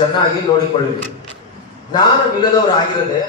ಚೆನ್ನಾಗಿ ನೋಡಿಕೊಳ್ಳಿರಿ. ಜ್ಞಾನವಿಲ್ಲದವರಾಗಿರದೆ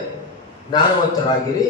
ಜ್ಞಾನವಂತರಾಗಿರಿ.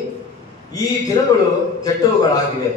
ಈ ದಿನಗಳು ಕೆಟ್ಟವುಗಳಾಗಿವೆ.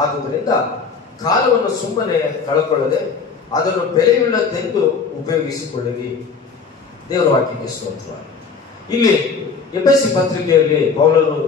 ಆದುದರಿಂದ ಕಾಲವನ್ನು ಸುಮ್ಮನೆ ಕಳಕೊಳ್ಳದೆ ಅದನ್ನು ಬೆಲೆಯುಳ್ಳದ್ದೆಂದು ಉಪಯೋಗಿಸಿಕೊಳ್ಳಿರಿ. ದೇವರ ವಾಕ್ಯಕ್ಕೆ ಸ್ತೋತ್ರ. ಇಲ್ಲಿ ಎಫೆಸ ಪತ್ರಿಕೆಯಲ್ಲಿ ಪೌಲನು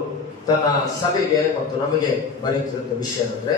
ತನ್ನ ಸಭೆಗೆ ಮತ್ತು ನಮಗೆ ಬರೆಯುತ್ತಿರುವ ವಿಷಯ ಅಂದ್ರೆ,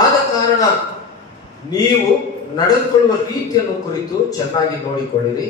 ಆದ ಕಾರಣ ನೀವು ನಡೆದುಕೊಳ್ಳುವ ರೀತಿಯನ್ನು ಕುರಿತು ಚೆನ್ನಾಗಿ ನೋಡಿಕೊಳ್ಳಿರಿ.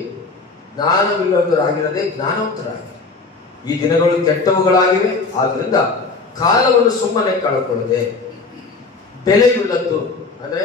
ಜ್ಞಾನವಿಲ್ಲದವರಾಗಿರದೆ ಜ್ಞಾನವಂತರಾಗಿರಿ. ಈ ದಿನಗಳು ಕೆಟ್ಟವುಗಳಾಗಿವೆ. ಆದ್ರಿಂದ ಕಾಲವನ್ನು ಸುಮ್ಮನೆ ಕಳಕೊಳ್ಳದೆ ಬೆಲೆಯುಳ್ಳದ್ದು ಅಂದ್ರೆ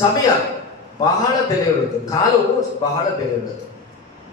ಸಮಯ ಬಹಳ ಬೆಲೆಯುಳ್ಳದ್ದು, ಕಾಲವು ಬಹಳ ಬೆಲೆಯುಳ್ಳದ್ದು.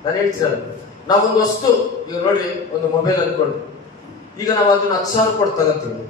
ನಾನು ಹೇಳ್ತೀನಿ, ನಾವೊಂದು ವಸ್ತು ಈಗ ನೋಡ್ರಿ, ಒಂದು ಮೊಬೈಲ್ ಅನ್ಕೊಳ್ಳಿ. ಈಗ ನಾವು ಅದನ್ನ 10,000 ಕೊಟ್ಟು ತಗೋತೀವಿ.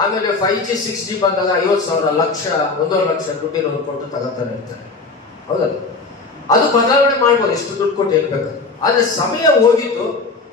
ಆಮೇಲೆ 5G 6G ಬಂದಾಗ 50,000 ಲಕ್ಷ 1.5 ಲಕ್ಷ ದುಡ್ಡಿನ ಕೊಟ್ಟು ತಗೋತಾನೆ ಇರ್ತಾರೆ. ಹೌದಲ್ಲ? ಅದು ಬದಲಾವಣೆ ಮಾಡ್ಬೋದು, ಎಷ್ಟು ದುಡ್ಡು ಕೊಟ್ಟು ಇರ್ಬೇಕು. ಆದ್ರೆ ಸಮಯ ಹೋಗಿದ್ದು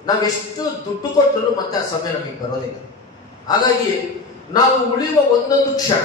ನಾವೆಷ್ಟು ದುಡ್ಡು ಕೊಟ್ಟರು ಮತ್ತೆ ಆ ಸಮಯ ನಮಗೆ ಬರೋದಿಲ್ಲ. ಹಾಗಾಗಿ ನಾವು ಉಳಿಯುವ ಒಂದೊಂದು ಕ್ಷಣ,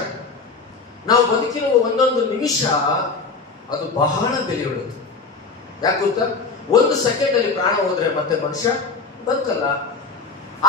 ನಾವು ಬದುಕಿರುವ ಒಂದೊಂದು ನಿಮಿಷ ಅದು ಬಹಳ ಬೆಲೆಯುಳ್ಳದು. ಯಾಕೆ ಗೊತ್ತಾ? 1 ಸೆಕೆಂಡ್ ಅಲ್ಲಿ ಪ್ರಾಣ ಹೋದ್ರೆ ಮತ್ತೆ ಮನುಷ್ಯ ಬದುಕಲ್ಲ.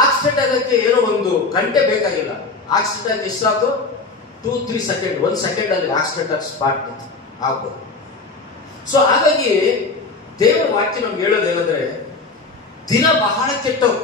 ಆಕ್ಸಿಡೆಂಟ್ ಆಗೋಕ್ಕೆ ಏನೋ 1 ಗಂಟೆ ಬೇಕಾಗಿಲ್ಲ. ಆಕ್ಸಿಡೆಂಟ್ ಆಗಿ ಎಷ್ಟಾದ್ರು 2-3 ಸೆಕೆಂಡ್, 1 ಸೆಕೆಂಡ್ ಅಲ್ಲಿ ಆಕ್ಸಿಡೆಂಟ್ ಆಗಿ ಸ್ಪಾಟ್ ಆಗ್ಬೋದು. ಸೊ ಹಾಗಾಗಿ ದೇವರ ವಾಕ್ಯ ನಮ್ಗೆ ಹೇಳೋದೇನಂದ್ರೆ, ದಿನ ಬಹಳ ಕೆಟ್ಟವು.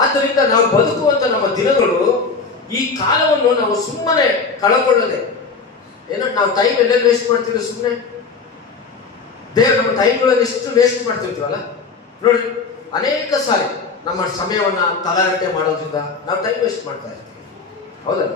ಆದ್ದರಿಂದ ನಾವು ಬದುಕುವಂತ ನಮ್ಮ ದಿನಗಳು, ಈ ಕಾಲವನ್ನು ನಾವು ಸುಮ್ಮನೆ ಕಳಕೊಳ್ಳದೆ, ಏನೋ ನಾವು ಟೈಮ್ ಎಲ್ಲೆಲ್ಲಿ ವೇಸ್ಟ್ ಮಾಡ್ತೀವಿ ಸುಮ್ಮನೆ. ದೇವ್ರು ನಮ್ಮ ಟೈಮ್ಗಳನ್ನು ಎಷ್ಟು ವೇಸ್ಟ್ ಮಾಡ್ತಿರ್ತೀವಲ್ಲ ನೋಡಿ. ಅನೇಕ ಸಾರಿ ನಮ್ಮ ಸಮಯವನ್ನ ತಲಾಟೆ ಮಾಡೋದ್ರಿಂದ ನಾವು ಟೈಮ್ ವೇಸ್ಟ್ ಮಾಡ್ತಾ ಇರ್ತೀವಿ. ಹೌದಲ್ಲ?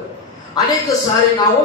ಅನೇಕ ಸಾರಿ ನಾವು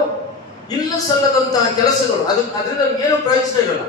ಇಲ್ಲ ಸಲ್ಲದಂತಹ ಕೆಲಸಗಳು, ಅದರಿಂದ ನಮ್ಗೆ ಏನು ಪ್ರಯೋಜನ ಇರಲ್ಲ.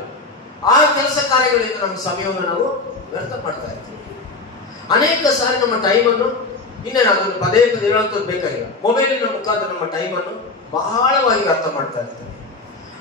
ಆ ಕೆಲಸ ಕಾರ್ಯಗಳಿಂದ ನಮ್ಮ ಸಮಯವನ್ನು ನಾವು ವ್ಯರ್ಥ ಮಾಡ್ತಾ ಇರ್ತೀವಿ. ಅನೇಕ ಸಾರಿ ನಮ್ಮ ಟೈಮನ್ನು ಅದನ್ನು ಪದೇ ಪದೇ ಹೇಳುವಂಥದ್ದು ಬೇಕಾಗಿಲ್ಲ. ಮೊಬೈಲಿನ ಮುಖಾಂತರ ನಮ್ಮ ಟೈಮನ್ನು ಬಹಳವಾಗಿ ಅರ್ಥ ಮಾಡ್ತಾ ಇರ್ತೀವಿ.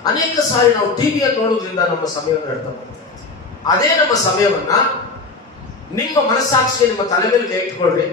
ಅನೇಕ ಸಾರಿ ನಾವು ಟಿವಿಯನ್ನು ನೋಡೋದ್ರಿಂದ ನಮ್ಮ ಸಮಯವನ್ನು ವ್ಯರ್ಥ ಮಾಡ್ತಾ ಇರ್ತೀವಿ. ಅದೇ ನಮ್ಮ ಸಮಯವನ್ನ ನಿಮ್ಮ ಮನಸ್ಸಾಕ್ಷಿಗೆ ನಿಮ್ಮ ತಲೆ ಮೇಲೆ ಕೈ ಇಟ್ಕೊಳ್ರಿ.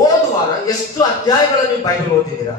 ಓದುವಾಗ ಎಷ್ಟು ಅಧ್ಯಾಯಗಳನ್ನು ನೀವು ಬೈಬಲ್ ಓದಿದ್ದೀರಾ?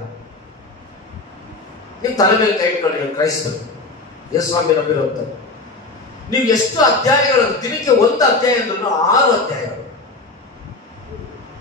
ನಿಮ್ ತಲೆ ಮೇಲೆ ಕೈ ಇಟ್ಕೊಳ್ಳಿ. ಕ್ರೈಸ್ತರು ಯೇಸುಸ್ವಾಮಿ ನಂಬಿರುವಂತ ನೀವು ಎಷ್ಟು ಅಧ್ಯಾಯಗಳನ್ನು, ದಿನಕ್ಕೆ 1 ಅಧ್ಯಾಯ ಅಂದ್ರೂ 6 ಅಧ್ಯಾಯಗಳು.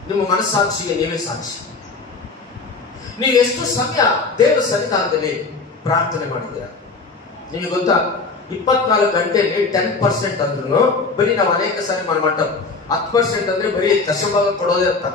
ನಿಮ್ಮ ಮನಸ್ಸಾಕ್ಷಿಗೆ ನೀವೇ ಸಾಕ್ಷಿ. ನೀವು ಎಷ್ಟು ಸಮಯ ದೇವರ ಸನ್ನಿಧಾನದಲ್ಲಿ ಪ್ರಾರ್ಥನೆ ಮಾಡಿದ್ದೀರಾ? ನಿಮಗೆ ಗೊತ್ತಾ, 24 ಗಂಟೆಯಲ್ಲಿ 10% ಅಂದ್ರೂ ಬರೀ ನಾವು ಅನೇಕ ಸಾರಿ ಮಟ್ಟ 10% ಅಂದ್ರೆ ಬರೀ ದಶಭಾಗ ಕೊಡೋದೇ ಅರ್ಥ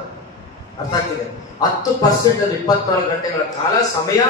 ಆಗ್ತಿದೆ. 10% ಅಲ್ಲಿ 24 ಗಂಟೆಗಳ ಕಾಲ ಸಮಯ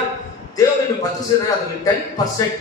ದೇವರನ್ನು ಬದುಕಿಸಿದ್ರೆ ಅದರಲ್ಲಿ 10%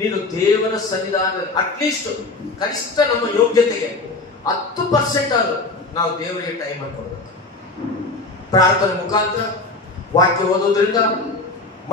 ನೀನು ದೇವರ ಸನ್ನಿಧಾನದಲ್ಲಿ, ಅಟ್ಲೀಸ್ಟ್ ಕನಿಷ್ಠ ನಮ್ಮ ಯೋಗ್ಯತೆಗೆ 10% ಆದ್ರೂ ನಾವು ದೇವರಿಗೆ ಟೈಮ್ ಅನ್ನು ಕೊಡಬೇಕು. ಪ್ರಾರ್ಥನೆ ಮುಖಾಂತರ, ವಾಕ್ಯ ಓದೋದ್ರಿಂದ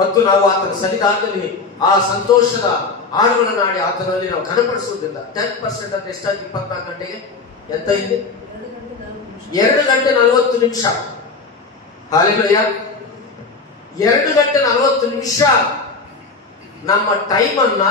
ಮತ್ತು ನಾವು ಆತನ ಸನ್ನಿಧಾನದಲ್ಲಿ ಆ ಸಂತೋಷದ ಹಾಡುಗಳನ್ನು ಆಡಿ ಆತನಲ್ಲಿ ನಾವು ಘನಪಡಿಸೋದ್ರಿಂದ 10% ಅಂದ್ರೆ ಎಷ್ಟಾಗಿ 24 ಗಂಟೆಗೆ ಎಂತ ಇದೆ? 2 ಗಂಟೆ 40 ನಿಮಿಷ. ಹಾಲೆಲೂಯಾ! 2 ಗಂಟೆ 40 ನಿಮಿಷ ನಮ್ಮ ಟೈಮ್ ಅನ್ನ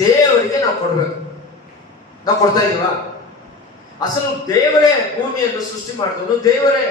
ದೇವರಿಗೆ ನಾವು ಕೊಡ್ಬೇಕು. ನಾವು ಕೊಡ್ತಾ ಇದೀವಾ? ಅಸಲು ದೇವರೇ ಭೂಮಿಯನ್ನು ಸೃಷ್ಟಿ ಮಾಡಿದನು. ದೇವರೇ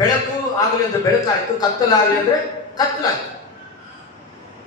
ಬೆಳಕು ಆಗಲಿ ಅಂದ್ರೆ ಬೆಳಕಾಯ್ತು, ಕತ್ತಲಾಗಲಿ ಅಂದ್ರೆ ಕತ್ತಲಾಯ್ತು.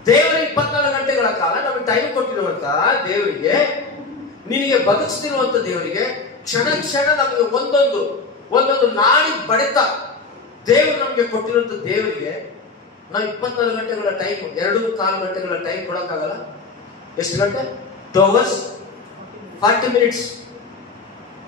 ದೇವರೇ 24 ಗಂಟೆಗಳ ಕಾಲ ನಮಗೆ ಟೈಮ್ ಕೊಟ್ಟಿರುವಂತ ದೇವರಿಗೆ, ನಿನಗೆ ಬದುಕಿಸ್ತಿರುವಂತ ದೇವರಿಗೆ, ಕ್ಷಣ ಕ್ಷಣ ನಮಗೆ ಒಂದೊಂದು ನಾಡಿ ಬಡಿತ ದೇವರು ನಮಗೆ ಕೊಟ್ಟಿರುವಂತ ದೇವರಿಗೆ ನಾವು 24 ಗಂಟೆಗಳ ಟೈಮ್, 2.25 ಗಂಟೆಗಳ ಟೈಮ್ ಕೊಡಕ್ಕಾಗಲ್ಲ. ಎಷ್ಟು ಗಂಟೆ? 2 hours 40 minutes,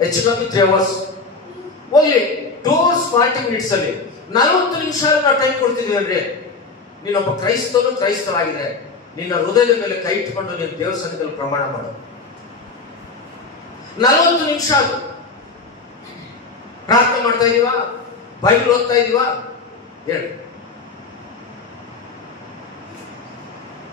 ಹೆಚ್ಚು ಕಮ್ಮಿ 3 hours. ಹೋಗ್ಲಿ, 2 hours 40 minutes ಅಲ್ಲಿ 40 ನಿಮಿಷ ನಾವು ಟೈಮ್ ಕೊಡ್ತಿದ್ವಿ ಅಂದ್ರೆ, ನೀನೊಬ್ಬ ಕ್ರೈಸ್ತರಾಗಿದೆ, ನಿನ್ನ ಹೃದಯದ ಮೇಲೆ ಕೈ ಇಟ್ಕೊಂಡು ನೀನು ದೇವರ ಸನ್ನಿಧಿಯಲ್ಲಿ ಪ್ರಮಾಣ ಮಾಡು. 40 ನಿಮಿಷ ಅದು ಪ್ರಾರ್ಥನೆ ಮಾಡ್ತಾ ಇದೀವಾ? ಬೈಬಲ್ ಓದ್ತಾ ಇದೀವಾ? ಹೇಳಿ.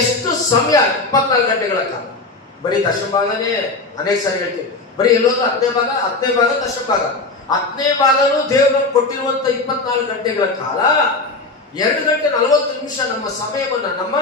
ಎಷ್ಟು ಸಮಯ? 24 ಗಂಟೆಗಳ ಕಾಲ. ಬರೀ ದಶಭಾಗನೇ ಅನೇಕ ಸಾರಿ ಹೇಳ್ತೀವಿ. ಬರೀ ಎಲ್ಲೋದು 10ನೇ ಭಾಗ ದಶಭಾಗ. 10ನೇ ಭಾಗನೂ ದೇವರು ಕೊಟ್ಟಿರುವಂತ 24 ಗಂಟೆಗಳ ಕಾಲ 2 ಗಂಟೆ 40 ನಿಮಿಷ ನಮ್ಮ ಸಮಯವನ್ನ, ನಮ್ಮ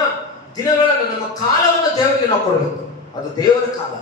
ದಿನಗಳನ್ನ, ನಮ್ಮ ಕಾಲವನ್ನು ದೇವರಿಗೆ ನಾವು ಕೊಡಬೇಕು. ಅದು ದೇವರ ಕಾಲ.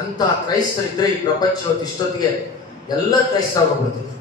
ಅಂತ ಕ್ರೈಸ್ತರಿದ್ರೆ ಈ ಪ್ರಪಂಚ ಇಷ್ಟೊತ್ತಿಗೆ ಎಲ್ಲ ಕ್ರೈಸ್ತರು ಬರ್ತಿದ್ರು.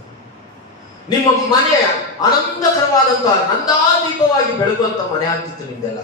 ನಿಮ್ಮ ಮನೆ ಆನಂದಕರವಾದಂತಹ ನಂದಾದೀಪವಾಗಿ ಬೆಳಗುವಂತ ಮನೆ ಆಗ್ತಿತ್ತು ನಿಮ್ದೆಲ್ಲ.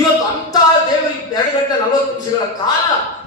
ಇವತ್ತು ಅಂತ ದೇವರಿಗೆ 2 ಗಂಟೆ 40 ನಿಮಿಷಗಳ ಕಾಲ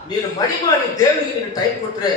ನೀನು ಮಡಿ ಮಾಡಿ ದೇವರಿಗೆ ನೀನು ಟೈಮ್ ಕೊಟ್ರೆ,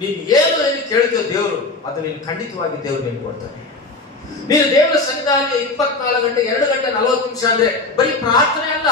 ನೀನು ಏನು ಕೇಳ್ತೀಯೋ ದೇವರು ಅದು ನೀನು ಖಂಡಿತವಾಗಿ ದೇವರು ನೀನು ಕೊಡ್ತಾನೆ. ನೀನು ದೇವರ ಸನ್ನಿಧಾನಕ್ಕೆ 24 ಗಂಟೆ 2 ಗಂಟೆ 40 ನಿಮಿಷ ಅಂದ್ರೆ ಬರೀ ಪ್ರಾರ್ಥನೆ ಅಲ್ಲ.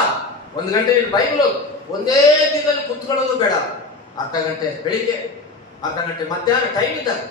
1 ಗಂಟೆ ನೀನು ಬೈಬಲ್ ಒಂದೇ ದಿನದಲ್ಲಿ ಕುತ್ಕೊಳ್ಳೋದು ಬೇಡ. ಅರ್ಧ ಗಂಟೆ ಬೆಳಿಗ್ಗೆ, ಅರ್ಧ ಗಂಟೆ ಮಧ್ಯಾಹ್ನ ಟೈಮ್ ಇದ್ದಾಗ,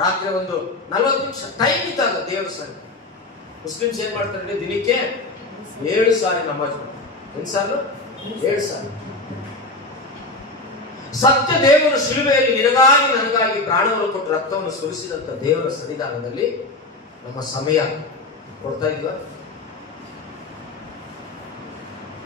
ರಾತ್ರಿ ಒಂದು 40 ನಿಮಿಷ ಟೈಮ್ ಇದ್ದಾಗ ದೇವರ ಸನ್ನಿಧಾನ. ಮುಸ್ಲಿಮ್ಸ್ ಏನ್ ಮಾಡ್ತಾರೆ, ದಿನಕ್ಕೆ 7 ಸಾರಿ ನಮಾಜ್ ಮಾಡ್ತಾರೆ. 7 ಸಾರಿ. ಸತ್ಯ ದೇವರು ಶಿಲುಬೆಯಲ್ಲಿ ನಿನಗಾಗಿ ನನಗಾಗಿ ಪ್ರಾಣವನ್ನು ಕೊಟ್ಟು ರಕ್ತವನ್ನು ಸುರಿಸಿದಂತ ದೇವರ ಸನ್ನಿಧಾನದಲ್ಲಿ ನಮ್ಮ ಸಮಯ ಕೊಡ್ತಾ ಇದ್ವ?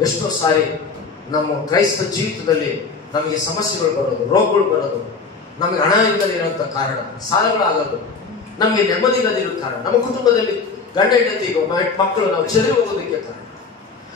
ಎಷ್ಟೋ ಸಾರಿ ನಮ್ಮ ಕ್ರೈಸ್ತ ಜೀವಿತದಲ್ಲಿ ನಮಗೆ ಸಮಸ್ಯೆಗಳು ಬರೋದು, ರೋಗಗಳು ಬರೋದು, ನಮಗೆ ಹಣ ಇಲ್ಲದೆ ಇರುವಂತ ಕಾರಣ, ಸಾಲಗಳಾಗೋದು, ನಮಗೆ ನೆಮ್ಮದಿ ಇಲ್ಲದಿರೋ ಕಾರಣ, ನಮ್ಮ ಕುಟುಂಬದಲ್ಲಿ ಗಂಡ ಹೆಂಡತಿ ಮಕ್ಕಳು ನಾವು ಚೆದರಿ ಹೋಗೋದಕ್ಕೆ ಕಾರಣ,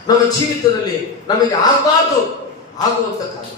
ನಮ್ಮ ಜೀವಿತದಲ್ಲಿ ನಮಗೆ ಆಗಬಾರ್ದು ಆಗುವಂತ ಕಾರಣ,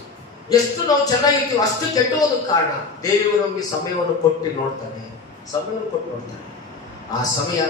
ಎಷ್ಟು ನಾವು ಚೆನ್ನಾಗಿರ್ತೀವಿ ಅಷ್ಟು ಕೆಟ್ಟು ಹೋಗೋದಕ್ಕೆ ಕಾರಣ ದೇವರು ನಮಗೆ ಸಮಯವನ್ನು ಕೊಟ್ಟು ನೋಡ್ತಾನೆ. ಸಮಯವನ್ನು ಕೊಟ್ಟು ನೋಡ್ತಾನೆ. ಆ ಸಮಯ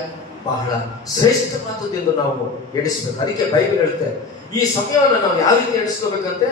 ಬಹಳ ಶ್ರೇಷ್ಠವಾದದ್ದು ಎಂದು ನಾವು ಎಣಿಸ್ಬೇಕು. ಅದಕ್ಕೆ ಬೈಬಲ್ ಹೇಳುತ್ತೆ, ಈ ಸಮಯವನ್ನು ನಾವು ಯಾವ ರೀತಿ ಎಣಿಸ್ಕೋಬೇಕಂತೆ,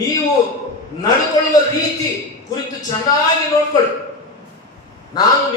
ನೀವು ನಡ್ಕೊಳ್ಳುವ ರೀತಿ ಕುರಿತು ಚೆನ್ನಾಗಿ ನೋಡ್ಕೊಳ್ಳಿ.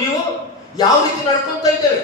ನೀವು ಯಾವ ರೀತಿ ನಡ್ಕೊಂತ ಇದ್ದೇವೆ,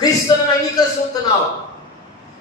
ಕ್ರಿಸ್ತನನ್ನು ಅಂಗೀಕರಿಸುವಂತ ನಾವು,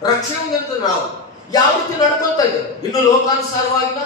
ರಕ್ಷಣೆ ಹೊಂದುವಂತ ನಾವು ಯಾವ ರೀತಿ ನಡ್ಕೊಂತ ಇದ್ದೇವೆ, ಇನ್ನು ಲೋಕಾನುಸಾರವಾಗಿಲ್ಲ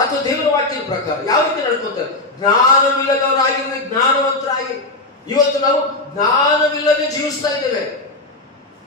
ಅಥವಾ ದೇವರ ವಾಕ್ಯದ ಪ್ರಕಾರ ಯಾವ ರೀತಿ ನಡ್ಕೊಂತ ಇದ್ದೇವೆ. ಜ್ಞಾನವಿಲ್ಲದವರಾಗಿದ್ರೆ ಜ್ಞಾನವಂತರಾಗಿ. ಇವತ್ತು ನಾವು ಜ್ಞಾನವಿಲ್ಲದೆ ಜೀವಿಸ್ತಾ ಇದ್ದೇವೆ.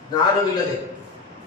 ಜ್ಞಾನವಿಲ್ಲದೆ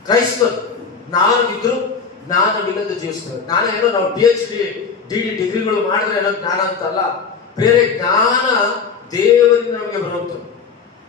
ಕ್ರೈಸ್ತರು ಜ್ಞಾನವಿದ್ರು ಜ್ಞಾನವಿಲ್ಲದೆ ಜೀವಿಸ್ತೇವೆ. ಜ್ಞಾನ ಏನೋ ನಾವು PhD DD ಡಿಗ್ರಿಗಳು ಮಾಡಿದ್ರೆ ಏನೋ ಜ್ಞಾನ ಅಂತಲ್ಲ, ಬೇರೆ ಜ್ಞಾನ ದೇವರಿಂದ ನಮಗೆ ಬರುವಂಥದ್ದು.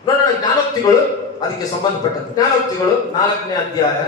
ನೋಡೋಣ, ಜ್ಞಾನೋಕ್ತಿಗಳು ಅದಕ್ಕೆ ಸಂಬಂಧಪಟ್ಟದ್ದು. ಜ್ಞಾನೋಕ್ತಿಗಳು 4ನೇ ಅಧ್ಯಾಯ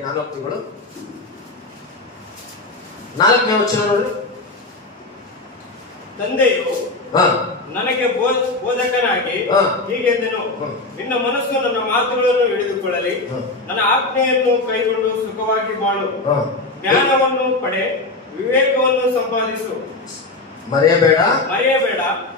ಜ್ಞಾನೋಕ್ತಿಗಳು 4ನೇ ವಚನ ನೋಡ್ರಿ. ತಂದೆಯು ನನಗೆ ಬೋಧಕನಾಗಿ ಹೀಗೆಂದನು, ನಿನ್ನ ಮನಸ್ಸು ನನ್ನ ಮಾತುಗಳನ್ನು ಹಿಡಿದುಕೊಳ್ಳಲಿ, ನನ್ನ ಆಜ್ಞೆಯನ್ನು ಕೈಗೊಂಡು ಸುಖವಾಗಿ ಬಾಳು, ಜ್ಞಾನವನ್ನು ಪಡೆ, ವಿವೇಕವನ್ನು ಸಂಪಾದಿಸು, ಮರೆಯಬೇಡ,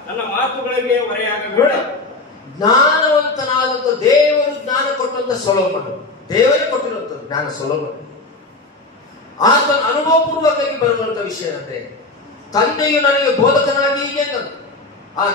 ನನ್ನ ಮಾತುಗಳಿಗೆ ಹೊರೆಯಾಗಬೇಡ. ಜ್ಞಾನವಂತನಾದಂತ ದೇವರು ಜ್ಞಾನ ಕೊಟ್ಟಂತ ಸೊಲೊಮೋನ, ದೇವರೇ ಕೊಟ್ಟಿರುವಂತದ್ದು ಜ್ಞಾನ ಸೊಲೊಮೋನ. ಆತನ ಅನುಭವಪೂರ್ವಕವಾಗಿ ಬರುವಂತ ವಿಷಯ ಅಂದ್ರೆ, ತಂದೆಯು ನನಗೆ ಬೋಧಕನಾಗಿ ಹೀಗೆ ಅಂದನು.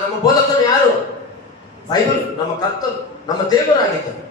ನಮ್ಮ ಬೋಧಕನು ಯಾರು? ಬೈಬಲ್, ನಮ್ಮ ಕರ್ತನು, ನಮ್ಮ ದೇವರಾಗಿದ್ದಾನೆ.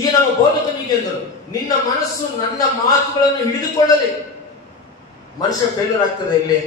ಈ ನಮ್ಮ ಬೋಧಕನಿಗೆ ಅಂದರು, ನಿನ್ನ ಮನಸ್ಸು ನನ್ನ ಮಾತುಗಳನ್ನು ಹಿಡಿದುಕೊಳ್ಳಲಿ. ಮನುಷ್ಯ ಫೇಲ್ಯೂರ್ ಆಗ್ತದೆ ಇಲ್ಲಿ,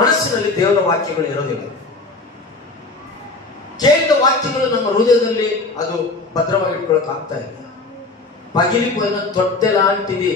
ಮನಸ್ಸಿನಲ್ಲಿ ದೇವರ ವಾಕ್ಯಗಳು ಇರೋದಿಲ್ಲ. ಕೇಳಿದ ವಾಕ್ಯಗಳು ನಮ್ಮ ಹೃದಯದಲ್ಲಿ ಅದು ಭದ್ರವಾಗಿ ಇಟ್ಕೊಳಕ್ ಆಗ್ತಾ ಇಲ್ಲ. పగిలిపోయిన ತೊಟ್ಟೆ లాంటిది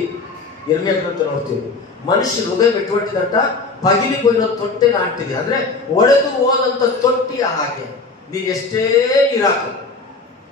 ಇರ್ಮಿಯಾ ಗ್ರಂಥ ನೋಡ್ತೀವಿ. ಮನುಷ್ಯ ಹೃದಯ ಬಿಟ್ಟುಬಿಟ್ಟಿದಂತ ಪಗಿಲಿపోయిನ ತೊಟ್ಟೆ లాంటిది, ಅಂದ್ರೆ ಒಡೆದು ಹೋದಂತ ತೊಟ್ಟಿಯ ಹಾಗೆ. ನೀನ್ ಎಷ್ಟೇ ನೀರಾಕು,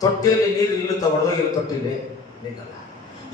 ತೊಟ್ಟಿಯಲ್ಲಿ ನೀರು ನಿಲ್ಲುತ್ತಾ, ಒಡೆದೋಗಿರೋ ತೊಟ್ಟಿಲಿ ನಿಲ್ಲಲ್ಲ.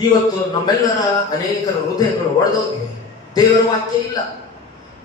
ಇವತ್ತು ನಮ್ಮೆಲ್ಲರ ಅನೇಕರ ಹೃದಯಗಳು ಒಡೆದೋಗಿವೆ. ದೇವರ ವಾಕ್ಯ ಇಲ್ಲ,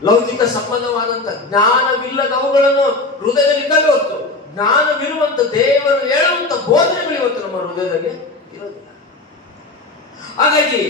ಲೌಕಿಕ ಸಂಬಂಧವಾದಂತ ಜ್ಞಾನವಿಲ್ಲದವುಗಳನ್ನು ಹೃದಯದಲ್ಲಿ ಇದ್ದಾವೆ ಹೊತ್ತು, ಜ್ಞಾನವಿರುವಂತ ದೇವರು ಹೇಳುವಂತ ಬೋಧನೆಗಳು ಇವತ್ತು ನಮ್ಮ ಹೃದಯದಲ್ಲಿ ಇರೋದಿಲ್ಲ. ಹಾಗಾಗಿ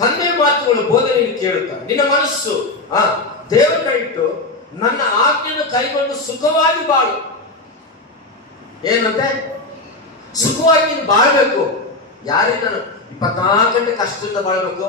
ತಂದೆ ಮಾತುಗಳು ಬೋಧನೆಯನ್ನು ಕೇಳುತ್ತಾ ನಿನ್ನ ಮನಸ್ಸು ದೇವರ ಕಡೆ ಇಟ್ಟು ನನ್ನ ಆಜ್ಞೆಯನ್ನು ಕೈಗೊಂಡು ಸುಖವಾಗಿ ಬಾಳು. ಏನಂತೆ? ಸುಖವಾಗಿ ನೀನು ಬಾಳ್ಬೇಕು. ಯಾರಿಂದ? 24 ಗಂಟೆ ಕಷ್ಟದಿಂದ ಬಾಳ್ಬೇಕು,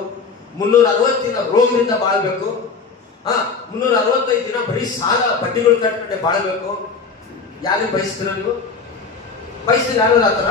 360 ದಿನ ರೋಗದಿಂದ ಬಾಳ್ಬೇಕು, 365 ದಿನ ಬರೀ ಸಾಲ ಬಡ್ಡಿಗಳು ಕಟ್ಕೊಂಡೆ ಬಾಳ್ಬೇಕು. ಯಾರಿಗೆ ಬಯಸ್ತೀರ ನೀವು? ಬಯಸ್ತೀರ ಯಾರು ಆತರ?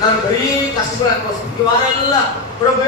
ನಾನು ಬರೀ ಕಷ್ಟಗಳು ಅನ್ಕೋಸ್ತೀನಿ. ಈ ವಾರ ಎಲ್ಲ ಪ್ರಭು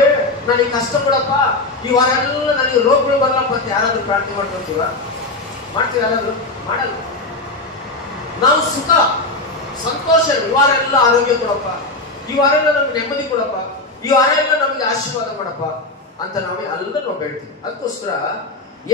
ನನಗೆ ಕಷ್ಟ ಕೊಡಪ್ಪ, ಈ ವಾರ ಎಲ್ಲ ನನಗೆ ರೋಗಗಳು ಬರಲಪ್ಪ ಅಂತ ಯಾರಾದ್ರೂ ಪ್ರಾರ್ಥನೆ ಮಾಡ್ಕೊತೀವ? ಮಾಡ್ತೀವಿ? ಯಾರಾದ್ರೂ ಮಾಡಲ್ಲ. ನಾವು ಸುಖ ಸಂತೋಷ, ಈ ವಾರ ಎಲ್ಲ ಆರೋಗ್ಯ ಕೊಡಪ್ಪ, ಈ ವಾರ ಎಲ್ಲ ನಮ್ಗೆ ನೆಮ್ಮದಿ ಕೊಡಪ್ಪ, ಈ ವಾರ ಎಲ್ಲ ನಮ್ಗೆ ಆಶೀರ್ವಾದ ಮಾಡಪ್ಪ ಅಂತ ನಾವು ನಾವು ಬೇಡ್ತೀವಿ. ಅದಕ್ಕೋಸ್ಕರ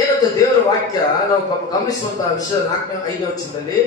ಏನಂತ ದೇವರ ವಾಕ್ಯ ನಾವು ಗಮನಿಸುವಂತಹ ವಿಷಯ 4-5 ವಚನದಲ್ಲಿ,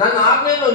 ನನ್ನ ಆಜ್ಞೆಯನ್ನು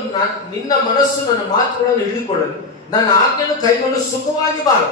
ನಿನ್ನ ಮನಸ್ಸು ನನ್ನ ಮಾತುಗಳನ್ನು ಹಿಡಿದುಕೊಳ್ಳಲು ನನ್ನ ಆಜ್ಞೆಯನ್ನು ಕೈಗೊಂಡು ಸುಖವಾಗಿ ಬಾಳು.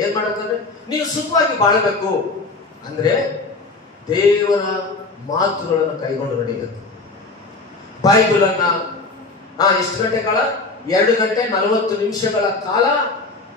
ಏನ್ ಮಾಡಬೇಕಂದ್ರೆ ನೀನು ಸುಖವಾಗಿ ಬಾಳಬೇಕು ಅಂದ್ರೆ ದೇವರ ಮಾತುಗಳನ್ನು ಕೈಗೊಂಡು ನಡೀಬೇಕು. ಬೈಬಲ್ ಅನ್ನ ಎಷ್ಟು ಗಂಟೆ ಕಾಲ? 2 ಗಂಟೆ 40 ನಿಮಿಷಗಳ ಕಾಲ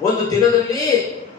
ಒಂದು ದಿನದಲ್ಲಿ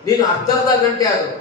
ನೀನು ಅರ್ಧ ಗಂಟೆ ಆದ್ರು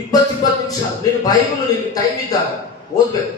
20 ನಿಮಿಷ ನೀನು ಬೈಬಲ್ ನಿನ್ ಟೈಮ್ ಇದ್ದಾಗ ಓದ್ಬೇಕು.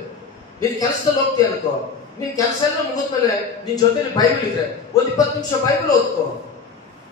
ನೀನ್ ಕೆಲಸದಲ್ಲಿ ಹೋಗ್ತೀಯ ಅನ್ಕೋ, ನಿನ್ ಕೆಲಸ ಎಲ್ಲ ಮುಗಿದ್ಮೇಲೆ ನಿನ್ ಜೊತೆ ಬೈಬಲ್ ಇದ್ರೆ ಒಂದು 20 ನಿಮಿಷ ಬೈಬಲ್ ಓದ್ಕೋ,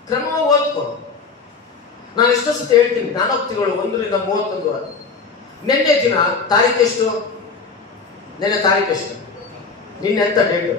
ಕ್ರಮವಾಗಿ ಓದ್ಕೋ. ನಾನು ಎಷ್ಟೋ ಸತಿ ಹೇಳ್ತೀನಿ, ಜ್ಞಾನೋಕ್ತಿಗಳು 1-31. ನಿನ್ನೆ ದಿನ ತಾರೀಕು ಎಷ್ಟು? ನಿನ್ನೆ ತಾರೀಕು ಎಷ್ಟು? ನಿನ್ನೆ ಎಂತ ಡೇಟು?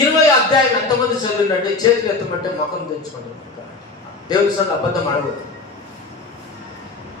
20 ಅಧ್ಯಾಯ ಎಂತమంది చదివినండి చేతులు ఎత్తమంటే ముఖం తెచ్చుకోండి. దేవుని సన్నిధిలో అబద్ధం ಮಾಡಬಹುದು.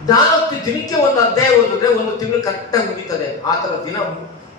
ಜ್ಞಾನೋಕ್ತಿ ದಿನಕ್ಕೆ ಒಂದು ಅಧ್ಯಾಯ ಓದಿದ್ರೆ 1 ತಿಂಗಳು ಕರೆಕ್ಟ್ ಆಗಿ ಮುಗಿತದೆ. ಆ ತರ ದಿನ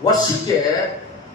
ವರ್ಷಕ್ಕೆ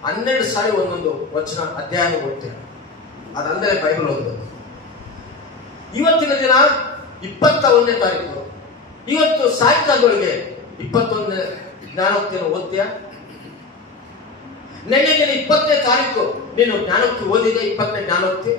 12 ಸಾರಿ ಒಂದೊಂದು ವಚನ ಅಧ್ಯಾಯ ಓದ್ತೇವೆ. ಅದಂದ್ರೆ ಬೈಬಲ್ ಓದೋದು. ಇವತ್ತಿನ ದಿನ 21ನೇ ತಾರೀಕು. ಇವತ್ತು ಸಾಯಂಕಾಲದೊಳಗೆ 21ನೇ ಜ್ಞಾನೋಕ್ತಿಯನ್ನು ಓದ್ತೀಯಾ? ನಿನ್ನೆ ದಿನ 20ನೇ ತಾರೀಕು ನೀನು ಜ್ಞಾನೋಕ್ತಿ ಓದಿದೆ? 20ನೇ ಜ್ಞಾನೋಕ್ತಿ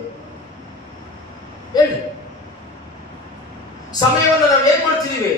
ಹೇಳಿ. ಸಮಯವನ್ನು ನಾವು ಏನ್ ಮಾಡ್ತಿದೀವಿ?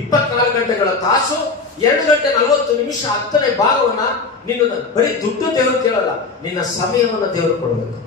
24 ಗಂಟೆಗಳ ತಾಸು, 2 ಗಂಟೆ 40 ನಿಮಿಷ 10ನೇ ಭಾಗವನ್ನ ನಿನ್ನ ಬರೀ ದುಡ್ಡು ದೇವರು ಕೇಳಲ್ಲ, ನಿನ್ನ ಸಮಯವನ್ನ ದೇವರು ಕೊಡಬೇಕು.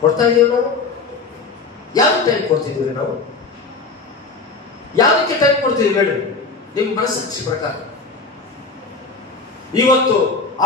ಕೊಡ್ತಾ ಇದೀವಿ ನಾವು? ಯಾವ ಟೈಮ್ ಕೊಡ್ತಿದೀವಿ ನಾವು? ಯಾವುದಕ್ಕೆ ಟೈಮ್ ಕೊಡ್ತಿದೀವಿ ಹೇಳಿ? ನಿಮ್ಮ ಮನಸ್ಸಾಕ್ಷಿ ಪ್ರಕಾರ. ಇವತ್ತು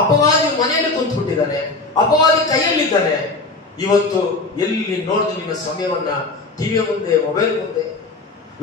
ಅಪವಾದಿ ಮನೆಯಲ್ಲಿ ಕುಂತ್ಬಿಟ್ಟಿದ್ದಾನೆ, ಅಪವಾದಿ ಕೈಯಲ್ಲಿದ್ದಾನೆ. ಇವತ್ತು ಎಲ್ಲಿ ನೋಡಿದ್ರು ನಿನ್ನ ಸಮಯವನ್ನ ಟಿವಿಯ ಮುಂದೆ, ಮೊಬೈಲ್ ಮುಂದೆ,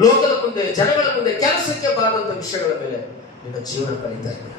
ಲೋಕದ ಮುಂದೆ, ಜನಗಳ ಮುಂದೆ, ಕೆಲಸಕ್ಕೆ ಬಾರದಂತ ವಿಷಯಗಳ ಮೇಲೆ ನಿನ್ನ ಜೀವನ ಕಳೀತಾ ಇಲ್ಲ.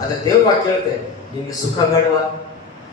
ಆದ್ರೆ ದೇವ್ರ ವಾಕ್ಯ ಹೇಳುತ್ತೆ, ನಿನ್ಗೆ ಸುಖ ಬೇಡವಾ?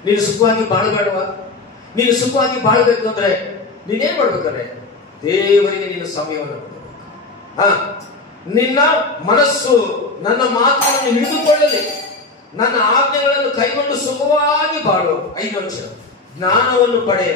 ನೀನು ಸುಖವಾಗಿ ಬಾಳಬೇಡವಾ? ನೀನು ಸುಖವಾಗಿ ಬಾಳ್ಬೇಕು ಅಂದ್ರೆ ನೀನೇನ್ ಮಾಡ್ಬೇಕಂದ್ರೆ ದೇವರಿಗೆ ನೀನು ಸಮಯವನ್ನು ಕೊಡಬೇಕು. ನಿನ್ನ ಮನಸ್ಸು ನನ್ನ ಮಾತನ್ನು ಹಿಡಿದುಕೊಳ್ಳಲಿ, ನನ್ನ ಆಜ್ಞೆಗಳನ್ನು ಕೈಗೊಂಡು ಸುಖವಾಗಿ ಬಾಳು. 5 ವರ್ಷ ಜ್ಞಾನವನ್ನು ಪಡೆ,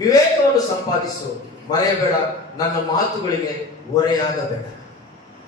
ವಿವೇಕವನ್ನು ಸಂಪಾದಿಸು, ಮರೆಯಬೇಡ, ನನ್ನ ಮಾತುಗಳಿಗೆ ಹೊರೆಯಾಗಬೇಡ.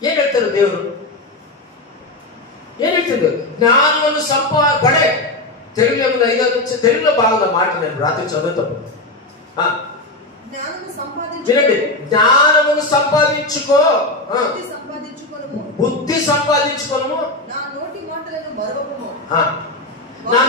ಏನ್ ಹೇಳ್ತಾರೆ ದೇವರು? ಏನ್ ಹೇಳ್ತಿದ್ರು? ಜ್ಞಾನವನ್ನು ಪಡೆ. తెలుగులో 5 నిమిషం తెలుగులో బాగా మాట నేను రాత్రి చదువుతాను. వినండి, జ్ఞానమును సంపాదించుకో, బుద్ధి సంపాదించుకోను, నా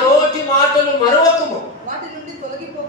నోటి మాటలు మరవకము,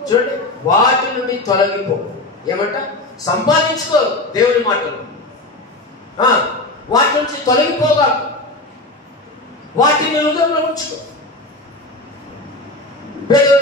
చూడండి, వాటి నుండి తొలగిపో. ఏమంట? సంపాదించుకో దేవుని మాటలు, వాటి నుంచి తొలగిపోగా వాటిని హృదయంలో ఉంచుకో.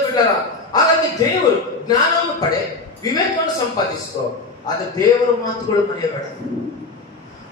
ಬಿಡಾರಾ? ಹಾಗಾಗಿ ದೇವರು ಜ್ಞಾನವನ್ನು ಪಡೆ, ವಿವೇಕವನ್ನು ಸಂಪಾದಿಸ್ಕೋ. ಆದ್ರೆ ದೇವರ ಮಾತುಗಳು ಮರೆಯಬೇಡ,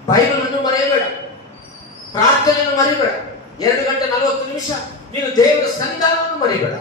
ಬೈಬಲ್ ಅನ್ನು ಮರೆಯಬೇಡ, ಪ್ರಾರ್ಥನೆಯನ್ನು ಮರೆಯಬೇಡ. 2 ಗಂಟೆ 40 ನಿಮಿಷ ನೀನು ದೇವರ ಸನ್ನಿಧಾನವನ್ನು ಮರೆಯಬೇಡ.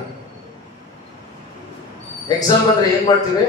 ಎಕ್ಸಾಮ್ ಅಂದ್ರೆ ಏನ್ ಮಾಡ್ತೀವಿ?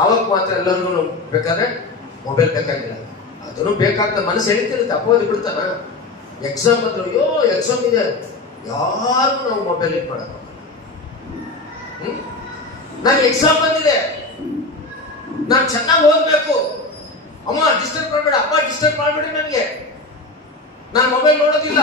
ಆವಾಗ ಮಾತ್ರ ಎಲ್ಲರಿಗೂ ಬೇಕಾದ್ರೆ ಮೊಬೈಲ್ ಬೇಕಾಗಿಲ್ಲ, ಅದನ್ನು ಬೇಕಾಗ್ತದೆ. ಮನಸ್ಸು ಹೇಳ್ತಿರುತ್ತೆ, ಅಪವಾದಿ ಬಿಡ್ತಾನ. ಎಕ್ಸಾಮ್ ಅಂದ್ರೆ ಅಯ್ಯೋ ಎಕ್ಸಾಮ್ ಇದೆ, ಯಾರು ನಾವು ಮೊಬೈಲ್ ಇಟ್ ಮಾಡಕ. ನನಗೆ ಎಕ್ಸಾಮ್ ಬಂದಿದೆ, ನಾನು ಚೆನ್ನಾಗಿ ಓದ್ಬೇಕು, ಅಮ್ಮ ಡಿಸ್ಟರ್ಬ್ ಮಾಡಬೇಡ, ಅಪ್ಪ ಡಿಸ್ಟರ್ಬ್ ಮಾಡಬೇಡಿ, ನನಗೆ ನಾನು ಮೊಬೈಲ್ ನೋಡೋದಿಲ್ಲ,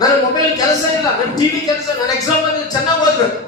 ನನ್ನ ಮೊಬೈಲ್ ಕೆಲಸ ಇಲ್ಲ, ನನ್ನ ಟಿವಿ ಕೆಲಸ, ನನ್ನ ಎಕ್ಸಾಮ್ ಬಂದಿದೆ, ಚೆನ್ನಾಗಿ ಓದ್ಬೇಕು.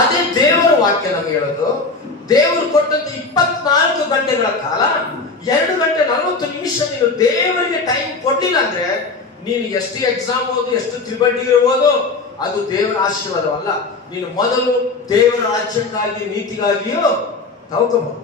ಅದೇ ದೇವರ ವಾಕ್ಯ ನಮಗೆ ಹೇಳೋದು. ದೇವರು ಕೊಟ್ಟಂತ 24 ಗಂಟೆಗಳ ಕಾಲ 2 ಗಂಟೆ 40 ನಿಮಿಷ ನೀನು ದೇವರಿಗೆ ಟೈಮ್ ಕೊಡ್ಲಿಲ್ಲ ಅಂದ್ರೆ ನೀನು ಎಷ್ಟು ಎಕ್ಸಾಮ್ ಓದು, ಎಷ್ಟು ತ್ರಿಬಲ್ ಡಿಗ್ರಿ ಓದು, ಅದು ದೇವರ ಆಶೀರ್ವಾದವಲ್ಲ. ನೀನು ಮೊದಲು ದೇವರ ರಾಜ್ಯಕ್ಕಾಗಿ, ನೀತಿಗಾಗಿಯೂ ತವಕಬಹುದು.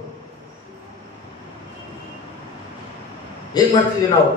ಏನ್ ಮಾಡ್ತಿದೀವಿ ನಾವು?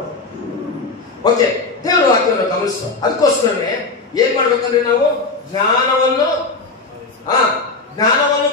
ಓಕೆ, ದೇವರ ವಾಕ್ಯವನ್ನು ಗಮನಿಸುವ. ಅದಕ್ಕೋಸ್ಕರನೇ ಏನ್ ಮಾಡ್ಬೇಕಂದ್ರೆ ನಾವು ಜ್ಞಾನವನ್ನು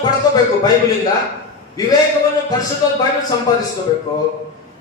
ಪಡ್ಕೋಬೇಕು ಬೈಬಲಿಂದ, ವಿವೇಕವನ್ನು ಪರಿಶುದ್ಧ ಬೈಬಲ್ ಸಂಪಾದಿಸ್ಕೋಬೇಕು.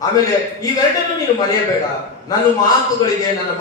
ಆಮೇಲೆ ಇವೆರಡನ್ನು ನೀನು ಮರೆಯಬೇಡ. ನನ್ನ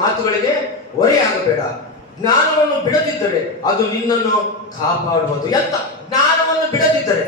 ಮಾತುಗಳಿಗೆ ಹೊರೆಯಾಗಬೇಡ. ಜ್ಞಾನವನ್ನು ಬಿಡದಿದ್ದರೆ ಅದು ನಿನ್ನನ್ನು ಕಾಪಾಡುವುದು. ಎಂತ ಜ್ಞಾನವನ್ನು ಬಿಡದಿದ್ದರೆ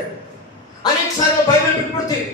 ಅನೇಕ ಸಾರಿ ಬೈಬಲ್ ಬಿಟ್ಬಿಡ್ತೀವಿ,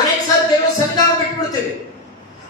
ಅನೇಕ ಸಾರಿ ದೇವರ ಸನ್ನಿಧಾನ ಬಿಟ್ಬಿಡ್ತೀವಿ,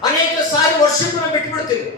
ಅನೇಕ ಸಾರಿ ವರ್ಷಿಪ್ ಬಿಟ್ಬಿಡ್ತೀವಿ,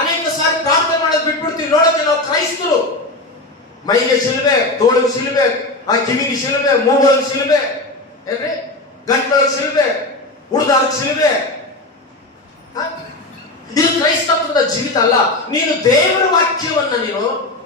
ಅನೇಕ ಸಾರಿ ಪ್ರಾರ್ಥನೆ ಮಾಡೋದು ಬಿಟ್ಬಿಡ್ತೀವಿ. ನೋಡೋಕೆ ನಾವು ಕ್ರೈಸ್ತರು, ಮೈಗೆ ಶಿಲುಬೆ, ತೋಳಿಗೆ ಶಿಲುಬೆ, ಆ ಕಿವಿಗೆ ಶಿಲುಬೆ, ಮೂಗಳಿಗೆ ಶಿಲುಬೆ, ಏನ್ರಿ ಗಂಟೊಳಗೆ ಶಿಲುಬೆ, ಉಳಿದಾರಕ್ಕೆ ಶಿಲುಬೆ. ಇದು ಕ್ರೈಸ್ತತ್ವದ ಜೀವಿತ ಅಲ್ಲ. ನೀನು ದೇವರ ವಾಕ್ಯವನ್ನ ನೀನು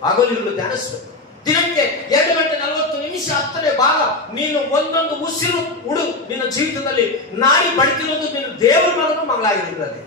ಹಗಲಿರುಳು ಧ್ಯಾನಿಸಬೇಕು. ದಿನಕ್ಕೆ 2 ಗಂಟೆ 40 ನಿಮಿಷ 10ನೇ ಭಾಗ ನೀನು ಒಂದೊಂದು ಉಸಿರು ಉಡು ನಿನ್ನ ಜೀವಿತದಲ್ಲಿ ನಾಡಿ ಬಡಿತಿರೋದು ನೀನು ದೇವರ ಮಗನು ಮಗಳಾಗಿರುತ್ತದೆ.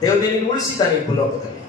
ದೇವರು ನಿನಗೆ ಉಳಿಸಿದ್ದಾನೆ ಈ ಭೂಲೋಕದಲ್ಲಿ.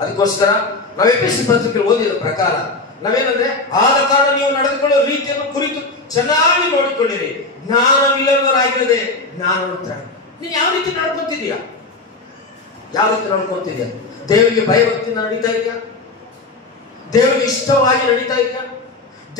ಅದಕ್ಕೋಸ್ಕರ ನಾವು ಎಫೆಸ ಪತ್ರಿಕೆ ಓದಿದ ಪ್ರಕಾರ ನಾವೇನಂದ್ರೆ, ಆದ ಕಾರಣ ನೀವು ನಡೆದುಕೊಳ್ಳುವ ರೀತಿಯನ್ನು ಕುರಿತು ಚೆನ್ನಾಗಿ ನೋಡಿಕೊಳ್ಳಿರಿ, ಜ್ಞಾನವಿಲ್ಲದವರಾಗಿರದೆ ಜ್ಞಾನವಂತರಾಗಿ. ನೀನು ಯಾವ ರೀತಿ ನಡ್ಕೊಂತಿದೀಯಾ? ಯಾವ ರೀತಿ ನಡ್ಕೊಂತಿದ್ಯಾ? ದೇವರಿಗೆ ಭಯಭಕ್ತಿಯಿಂದ ನಡೀತಾ ಇದೆಯಾ? ದೇವರಿಗೆ ಇಷ್ಟವಾಗಿ ನಡೀತಾ ಇದೆಯಾ?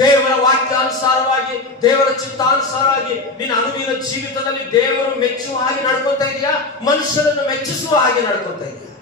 ದೇವರ ವಾಕ್ಯಾನುಸಾರವಾಗಿ, ದೇವರ ಚಿತ್ತಾನುಸಾರವಾಗಿ ನಿನ್ನ ಅನುದಿನ ಜೀವಿತದಲ್ಲಿ ದೇವರು ಮೆಚ್ಚುವ ಹಾಗೆ ನಡ್ಕೊತಾ ಇದೆಯಾ? ಮನುಷ್ಯರನ್ನು ಮೆಚ್ಚಿಸುವ ಹಾಗೆ ನಡ್ಕೊತಾ ಇದೆಯಾ?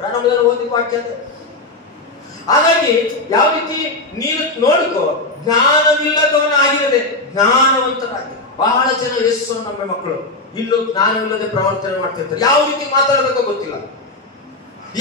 ಪ್ರಾರಂಭದಲ್ಲಿ ಓದಿದ ವಾಕ್ಯ ಅದೇ. ಹಾಗಾಗಿ ಯಾವ ರೀತಿ ನೀನು ನೋಡಿಕೋ, ಜ್ಞಾನವಿಲ್ಲದವನಾಗಿರದೆ ಜ್ಞಾನವಂತನಾಗಿ. ಬಹಳ ಜನ ಯೇಸು ನಮ್ಮ ಮಕ್ಕಳು ಇನ್ನು ಜ್ಞಾನವಿಲ್ಲದೆ ಪ್ರವರ್ತನೆ ಮಾಡ್ತಿರ್ತಾರೆ. ಯಾವ ರೀತಿ ಮಾತಾಡಬೇಕೋ ಗೊತ್ತಿಲ್ಲ.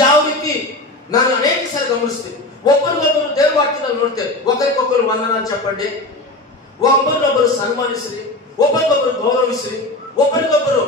ಯಾವ ರೀತಿ ನಾನು ಅನೇಕ ಸಾರಿ ಗಮನಿಸ್ತೀನಿ, ಒಬ್ಬರಿಗೊಬ್ಬರು ದೇವ ವಾಕ್ಯದಲ್ಲಿ ನೋಡ್ತೇವೆ, ಒಬ್ಬರಿಗೊಬ್ಬರು ವಂದನಾ ಚಪ್ಪಂಡಿ, ಒಬ್ಬರಿಗೊಬ್ಬರು ಸನ್ಮಾನಿಸ್ರಿ, ಒಬ್ಬರಿಗೊಬ್ಬರು ಗೌರವಿಸ್ರಿ, ಒಬ್ಬರಿಗೊಬ್ಬರು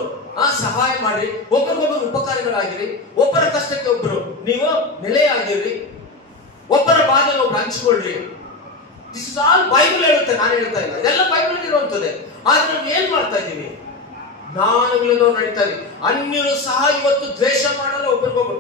ಸಹಾಯ ಮಾಡಿ, ಒಬ್ಬರಿಗೊಬ್ಬರು ಉಪಕಾರಿಗಳಾಗಿರಿ, ಒಬ್ಬರ ಕಷ್ಟಕ್ಕೆ ಒಬ್ಬರು ನೀವು ನೆಲೆಯಾಗಿರ್ರಿ, ಒಬ್ಬರ ಬಾಧೆಯನ್ನು ಒಬ್ರು ಹಂಚಿಕೊಳ್ಳ್ರಿ. ದಿಸ್ ಇಸ್ ಆಲ್ ಬೈಬಲ್ ಹೇಳುತ್ತೆ, ನಾನು ಹೇಳ್ತಾ ಇಲ್ಲ, ಇದೆಲ್ಲ ಬೈಬಲ್ ಇರುವಂತದ್ದೇ. ಆದ್ರೆ ನಾವು ಏನ್ ಮಾಡ್ತಾ ಇದ್ದೀವಿ? ಜ್ಞಾನವಿಲ್ಲದವ್ರು ನಡೀತಾ ಇದೀವಿ. ಅನ್ಯರು ಸಹ ಇವತ್ತು ದ್ವೇಷ ಮಾಡಲ್ಲ ಒಬ್ಬರಿಗೊಬ್ಬರು.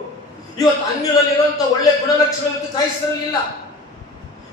ಇವತ್ತು ಅನ್ಯರಲ್ಲಿರುವಂತ ಒಳ್ಳೆ ಗುಣಲಕ್ಷಣ ಇವತ್ತು ಕ್ರೈಸ್ತರಲ್ಲಿ ಇಲ್ಲ.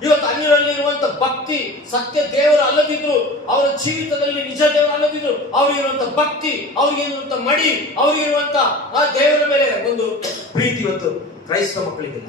ಇವತ್ತು ಅನ್ಯರಲ್ಲಿ ಇರುವಂತ ಭಕ್ತಿ, ಸತ್ಯ ದೇವರು ಅಲ್ಲದಿದ್ರು, ಅವರ ಜೀವಿತದಲ್ಲಿ ನಿಜ ದೇವರು ಅಲ್ಲದಿದ್ರು, ಅವ್ರಿಗಿರುವಂತ ಭಕ್ತಿ, ಅವ್ರಿಗಿರುವಂತ ಮಡಿ, ಅವ್ರಿಗಿರುವಂತ ಆ ದೇವರ ಮೇಲೆ ಒಂದು ಪ್ರೀತಿ ಇವತ್ತು ಕ್ರೈಸ್ತ ಮಕ್ಕಳಿಗಿಲ್ಲ.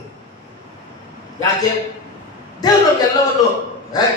ಯಾಕೆ? ದೇವರು ನಮ್ಗೆಲ್ಲವನ್ನು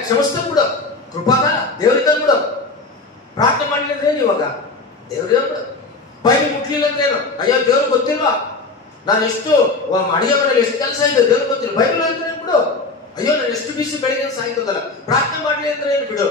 ಕ್ಷಮಿಸ್ತಾ ಬಿಡು, ಕೃಪಾದಾನ ದೇವರಿದ್ದ ಬಿಡು. ಪ್ರಾರ್ಥನೆ ಮಾಡಲಿಲ್ಲ ಅಂದ್ರೆ ಇವಾಗ ದೇವ್ರಿಗೆ ಬಿಡು. ಬೈಬಲ್ ಮುಟ್ಲಿಲ್ಲ ಅಂದ್ರೆ ಏನು? ಅಯ್ಯೋ ದೇವ್ರು ಗೊತ್ತಿಲ್ವಾ, ನಾನು ಎಷ್ಟು ಅಡಿಗೆ ಮನೇಲಿ ಎಷ್ಟು ಕೆಲಸ ಇದೆ ದೇವ್ರು ಗೊತ್ತಿಲ್ಲ, ಬೈಬಲ್ ಅಂದ್ರೆ ಬಿಡು. ಅಯ್ಯೋ ನಾನು ಎಷ್ಟು ಬಿಸಿ ಬೆಳಿಗ್ಗೆ ಸಾಯ್ತದಲ್ಲ, ಪ್ರಾರ್ಥನೆ ಮಾಡಲಿ ಅಂದ್ರೆ ಏನು ಬಿಡು.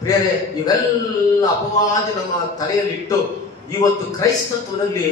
ಪ್ರಿಯರೇ, ಇವೆಲ್ಲ ಅಪವಾದ ನಮ್ಮ ತಲೆಯಲ್ಲಿ ಇಟ್ಟು ಇವತ್ತು ಕ್ರೈಸ್ತತ್ವದಲ್ಲಿ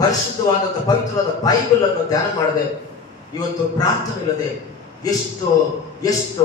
ಪರಿಶುದ್ಧವಾದಂತಹ ಪವಿತ್ರವಾದ ಬೈಬಲ್ ಅನ್ನು ಧ್ಯಾನ ಮಾಡದೆ, ಇವತ್ತು ಪ್ರಾರ್ಥನೆ ಇಲ್ಲದೆ ಎಷ್ಟು ಎಷ್ಟು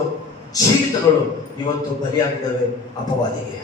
ಜೀವಿತಗಳು ಇವತ್ತು ಬಲಿಯಾಗಿದ್ದಾವೆ ಅಪವಾದಿಗೆ.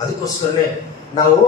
ಅದಕ್ಕೋಸ್ಕರನೇ ನಾವು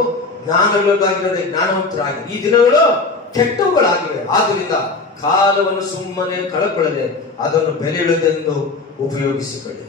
ಜ್ಞಾನವಿಲ್ಲದಾಗಿರದೆ ಜ್ಞಾನವಂತರಾಗಿ, ಈ ದಿನಗಳು ಕೆಟ್ಟವುಗಳಾಗಿವೆ. ಆದ್ದರಿಂದ ಕಾಲವನ್ನು ಸುಮ್ಮನೆ ಕಳಕೊಳ್ಳದೆ ಅದನ್ನು ಬೆಲೆ ಇಳುವುದೆಂದು ಉಪಯೋಗಿಸಿಕೊಳ್ಳಿ.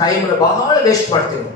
ಟೈಮ್ ಬಹಳ ವೇಸ್ಟ್ ಮಾಡ್ತೇವೆ.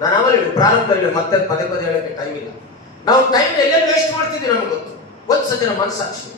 ನಾನು ಆಮೇಲೆ ಪ್ರಾರಂಭದಲ್ಲಿ ಮತ್ತೆ ಪದೇ ಪದೇ ಹೇಳಕ್ಕೆ ಟೈಮ್ ಇಲ್ಲ. ನಾವು ಟೈಮ್ ಎಲ್ಲೇ ವೇಸ್ಟ್ ಮಾಡ್ತಿದ್ದೀವಿ ನಮ್ಗೆ ಗೊತ್ತು, ಒಂದ್ಸತಿ ನಮ್ಮ ಮನಸ್ಸಾಕ್ಷಿ.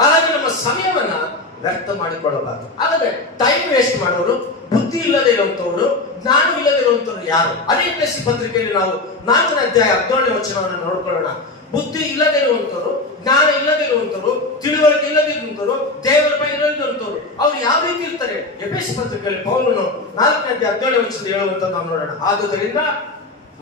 ಹಾಗಾಗಿ ನಮ್ಮ ಸಮಯವನ್ನ ವ್ಯರ್ಥ ಮಾಡಿಕೊಳ್ಳಬಾರದು. ಹಾಗಾದ್ರೆ ಟೈಮ್ ವೇಸ್ಟ್ ಮಾಡೋರು, ಬುದ್ಧಿ ಇಲ್ಲದೆ ಇರುವಂತವರು, ಜ್ಞಾನ ಇಲ್ಲದೆ ಇರುವಂತವ್ರು ಯಾರು? ಅನೇಕ ಪತ್ರಿಕೆಯಲ್ಲಿ ನಾವು 4ನೇ ಅಧ್ಯಾಯ 17ನೇ ವಚನವನ್ನು ನೋಡ್ಕೊಳ್ಳೋಣ. ಬುದ್ಧಿ ಇಲ್ಲದೆ ಇರುವಂತವರು, ಜ್ಞಾನ ಇಲ್ಲದೆ ಇರುವಂತವರು, ತಿಳುವಳಿಕೆ ಇಲ್ಲದೆ ಇರುವಂತವರು, ದೇವರ ಭಯ ಇಲ್ಲದಿರುವಂತವರು, ಅವ್ರು ಯಾವ ರೀತಿ ಇರ್ತಾರೆ? ಎಫೆಸ ಪತ್ರಿಕೆಯಲ್ಲಿ ಪೌಲನು 4ನೇ ಅಧ್ಯಾಯ 17ನೇ ವಚನ ಹೇಳುವಂತ ನಾವು ನೋಡೋಣ. ಆದುದರಿಂದ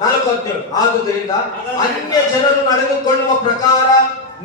4:17, ಆದುದರಿಂದ ಅನ್ಯ ಜನರು ನಡೆದುಕೊಳ್ಳುವ ಪ್ರಕಾರ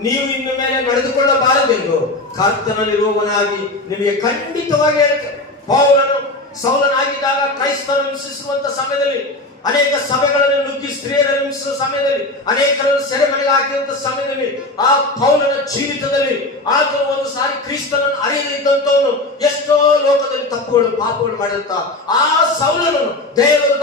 ನೀವು ಇನ್ನು ಮೇಲೆ ನಡೆದುಕೊಳ್ಳಬಾರದೆಂದು ಕರ್ತನಲ್ಲಿರುವವನಾಗಿ ನಿಮಗೆ ಖಂಡಿತವಾಗಿ ಹೇಳ್ತೇನೆ. ಪೌಲನು ಸೌಲನಾಗಿದ್ದಾಗ ಕ್ರೈಸ್ತರನ್ನು ಹಿಂಸಿಸುವಂತ ಸಮಯದಲ್ಲಿ, ಅನೇಕ ಸಭೆಗಳನ್ನು ನುಗ್ಗಿ ಸ್ತ್ರೀಯರನ್ನು ಹಿಂಸಿಸುವ ಸಮಯದಲ್ಲಿ, ಅನೇಕರನ್ನು ಸೆರೆಮನೆಗೆ ಹಾಕಿದಂತ ಸಮಯದಲ್ಲಿ, ಆ ಪೌಲನ ಜೀವಿತದಲ್ಲಿ ಆತನು ಒಂದು ಸಾರಿ ಕ್ರಿಸ್ತನನ್ನು ಅರಿಯದೇ ಇದ್ದಂತವನು, ಎಷ್ಟೋ ಲೋಕದಲ್ಲಿ ತಪ್ಪುಗಳು ಪಾಪಗಳು ಮಾಡಿದಂತ ಆ ಸೌಲನನ್ನು ದೇವರು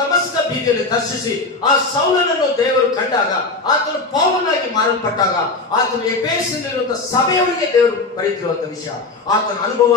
ದಮಸ್ಕ ಬೀದಿಯಲ್ಲಿ ದರ್ಶಿಸಿ, ಆ ಸೌಲನನ್ನು ದೇವರು ಕಂಡಾಗ, ಆತನು ಪೌಲನಾಗಿ ಮಾರಲ್ಪಟ್ಟಾಗ, ಆತನು ಎಫೆಸದಲ್ಲಿರುವಂತಹ ಸಭೆಯವರಿಗೆ ದೇವರು ಬರೀತಿರುವಂತಹ ವಿಷಯ, ಆತನ ಅನುಭವ.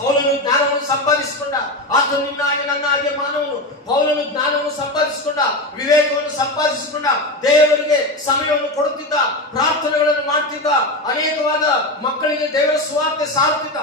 ಪೌಲನು ಜ್ಞಾನವನ್ನು ಸಂಪಾದಿಸಿಕೊಂಡ, ಆತನು ನಿನ್ನ ಹಾಗೆ ನನ್ನ ಹಾಗೆ ಮಾನವನು. ಪೌಲನು ಜ್ಞಾನವನ್ನು ಸಂಪಾದಿಸಿಕೊಂಡ, ವಿವೇಕವನ್ನು ಸಂಪಾದಿಸಿಕೊಂಡ, ದೇವರಿಗೆ ಸಮಯವನ್ನು ಕೊಡುತ್ತಿದ್ದ, ಪ್ರಾರ್ಥನೆಗಳನ್ನು ಮಾಡ್ತಿದ್ದ, ಅನೇಕವಾದ ಮಕ್ಕಳಿಗೆ ದೇವರ ಸುವಾರ್ತೆ ಸಾರುತ್ತಿದ್ದ,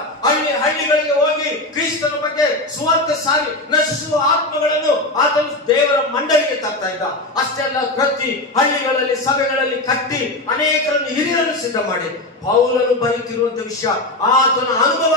ಹಳ್ಳಿಗಳಿಗೆ ಹೋಗಿ ಕ್ರಿಸ್ತನ ಬಗ್ಗೆ ಸುವಾರ್ತೆ ಸಾರಿ ನಶಿಸುವ ಆತ್ಮಗಳನ್ನು ಆತನು ದೇವರ ಮಂಡಳಿಗೆ ತರ್ತಾ ಇದ್ದ. ಅಷ್ಟೇ ಅಲ್ಲ, ಪ್ರತಿ ಹಳ್ಳಿಗಳಲ್ಲಿ ಸಭೆಗಳಲ್ಲಿ ಕಟ್ಟಿ ಅನೇಕರನ್ನು ಹಿರಿಯರನ್ನು ಸಿದ್ಧ ಮಾಡಿ ಪೌಲನು ಬರೀತಿರುವಂತ ವಿಷಯ, ಆತನ ಅನುಭವ.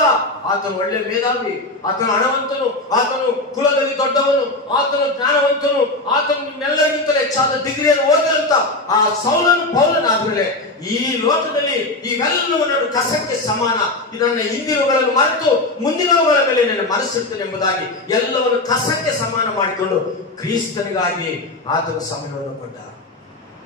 ಆತನು ಒಳ್ಳೆ ಮೇಧಾವಿ, ಆತನ ಹಣವಂತನು, ಆತನು ಕುಲದಲ್ಲಿ ದೊಡ್ಡವನು, ಆತನು ಜ್ಞಾನವಂತನು, ಆತನು ನಿಮ್ಮೆಲ್ಲರಿಗಿಂತಲೂ ಹೆಚ್ಚಾದ ಡಿಗ್ರಿಯನ್ನು ಓದಿದಂತ ಆ ಸೌಲನು ಪೌಲನಾದ್ಮೇಲೆ ಈ ಲೋಕದಲ್ಲಿ ಇವೆಲ್ಲವನ್ನು ಕಸಕ್ಕೆ ಸಮಾನ, ಇದನ್ನ ಹಿಂದಿನವುಗಳನ್ನು ಮರೆತು ಮುಂದಿನವುಗಳ ಮೇಲೆ ನನ್ನ ಮನಸ್ಸಿರ್ತೇನೆ ಎಂಬುದಾಗಿ ಎಲ್ಲವನ್ನು ಕಸಕ್ಕೆ ಸಮಾನ ಮಾಡಿಕೊಂಡು ಕ್ರಿಸ್ತನಿಗಾಗಿ ಆತನ ಸಮಯವನ್ನು ಕೊಟ್ಟ.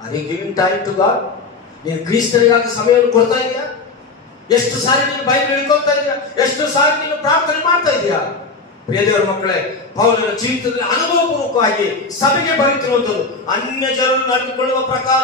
Are you giving time to God? ನೀನು ಕ್ರಿಸ್ತನಿಗಾಗಿ ಸಮಯವನ್ನು ಕೊಡ್ತಾ ಇದೆಯಾ? ಎಷ್ಟು ಸಾರಿ ನೀನು ಬೈಬಲ್ ಹಿಡ್ಕೊಳ್ತಾ ಇದೆಯಾ? ಎಷ್ಟು ಸಾರಿ ನೀನು ಪ್ರಾರ್ಥನೆ ಮಾಡ್ತಾ ಇದೆಯಾ? ಪ್ರಿಯ ದೇವರ ಮಕ್ಕಳೇ, ಪೌಲನ ಜೀವಿತದಲ್ಲಿ ಅನುಭವಪೂರ್ವಕವಾಗಿ ಸಭೆಗೆ ಬರೀತಿರುವಂತದ್ದು, ಅನ್ಯ ಜನರು ನಡೆದುಕೊಳ್ಳುವ ಪ್ರಕಾರ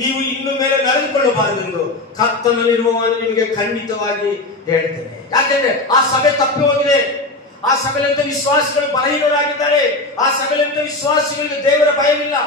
ನೀವು ಇನ್ನು ಮೇಲೆ ನಡೆದುಕೊಳ್ಳಬಾರದೆಂದು ಕರ್ತನಲ್ಲಿರುವವನು ನಿಮಗೆ ಖಂಡಿತವಾಗಿ ಹೇಳ್ತೇನೆ. ಯಾಕೆಂದ್ರೆ ಆ ಸಭೆ ತಪ್ಪಿ ಹೋಗಿದೆ. ಆ ಸಭೆಯಂತ ವಿಶ್ವಾಸಿಗಳು ಬಲಹೀನರಾಗಿದ್ದಾರೆ. ಆ ಸಭೆಯಂತ ವಿಶ್ವಾಸಿಗಳಿಗೆ ದೇವರ ಭಯವಿಲ್ಲ.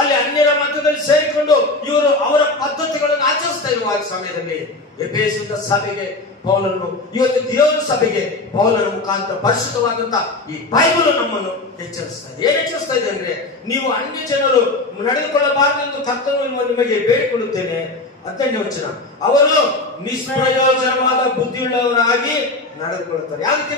ಅಲ್ಲಿ ಅನ್ಯರ ಮಧ್ಯದಲ್ಲಿ ಸೇರಿಕೊಂಡು ಇವರು ಅವರ ಪದ್ಧತಿಗಳನ್ನು ಆಚರಿಸ್ತಾ ಇರುವ ಸಮಯದಲ್ಲಿ ಎಫೆಸದ ಸಭೆಗೆ ಪೌಲನು, ಇವತ್ತು ದೇವರ ಸಭೆಗೆ ಪೌಲನ ಮುಖಾಂತರ ಪರಿಶುದ್ಧವಾದಂತ ಈ ಬೈಬಲ್ ನಮ್ಮನ್ನು ಎಚ್ಚರಿಸ್ತಾ ಇದೆ. ಏನ್ ಎಚ್ಚರಿಸ್ತಾ ಇದೆ ಅಂದ್ರೆ, ನೀವು ಅನ್ಯ ಜನರು ನಡೆದುಕೊಳ್ಳಬಾರದೆಂದು ಕರ್ತನು ನಿಮಗೆ ಬೇಡಿಕೊಳ್ಳುತ್ತೇನೆ, 18ನೇ ವಚನ, ಅವರು ನಿಷ್ಪ್ರಯೋಜನವಾದ ಬುದ್ಧಿಯುಳ್ಳವರಾಗಿ ನಡೆದುಕೊಳ್ಳುತ್ತಾರೆ. ಯಾವ ರೀತಿ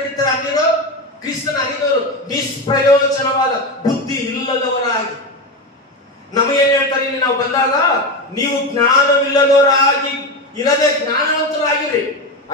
ನಡೀತಾರೆ ಅನ್ಯರು? ಕ್ರಿಸ್ತನ ಅರಿದವರು ನಿಷ್ಪ್ರಯೋಜನವಾದ ಬುದ್ಧಿ ಇಲ್ಲದವರಾಗಿ. ನಮಗೇನ್ ಹೇಳ್ತಾರೆ ಇಲ್ಲಿ ನಾವು ಬಂದಾಗ? ನೀವು ಜ್ಞಾನವಿಲ್ಲದವರಾಗಿ ಇರದೆ ಜ್ಞಾನವಂತರಾಗಿರಿ.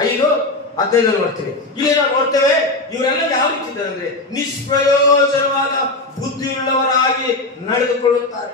5:15 ನೋಡ್ತೀವಿ. ಇಲ್ಲಿ ನಾವು ನೋಡ್ತೇವೆ ಇವರೆಲ್ಲ ಯಾವ ರೀತಿ ಇದ್ದಾರೆ ಅಂದ್ರೆ ನಿಷ್ಪ್ರಯೋಜನವಾದ ಬುದ್ಧಿಯುಳ್ಳವರಾಗಿ ನಡೆದುಕೊಳ್ಳುತ್ತಾರೆ.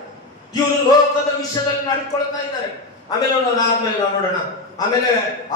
ಇವರು ಲೋಕದ ವಿಷಯದಲ್ಲಿ ನಡೆದುಕೊಳ್ತಾ ಇದ್ದಾರೆ. ಆಮೇಲೆ ನೋಡೋಣ. ಆಮೇಲೆ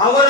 ಅವರ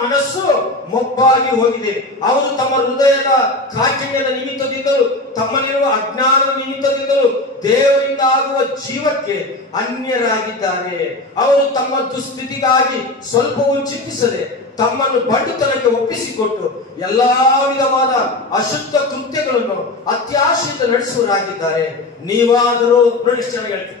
ಮನಸ್ಸು ಮೊಬ್ಬಾಗಿ ಹೋಗಿದೆ. ಅವರು ತಮ್ಮ ಹೃದಯದ ಕಾಠಿಣ್ಯದ ನಿಮಿತ್ತದಿಂದಲೂ ತಮ್ಮಲ್ಲಿರುವ ಅಜ್ಞಾನದ ನಿಮಿತ್ತದಿಂದಲೂ ದೇವರಿಂದ ಆಗುವ ಜೀವಕ್ಕೆ ಅನ್ಯರಾಗಿದ್ದಾರೆ. ಅವರು ತಮ್ಮ ದುಸ್ಥಿತಿಗಾಗಿ ಸ್ವಲ್ಪವೂ ಚಿಂತಿಸದೆ ತಮ್ಮನ್ನು ಬಂಡುತನಕ್ಕೆ ಒಪ್ಪಿಸಿಕೊಟ್ಟು ಎಲ್ಲಾ ವಿಧವಾದ ಅಶುದ್ಧ ಕೃತ್ಯಗಳನ್ನು ಅತ್ಯಾಶೆಯಿಂದ ನಡೆಸುವರಾಗಿದ್ದಾರೆ. ನೀವಾದರೂ ನೋಡಿ, ಎಷ್ಟು ಚೆನ್ನಾಗಿ ಹೇಳ್ತೀವಿ.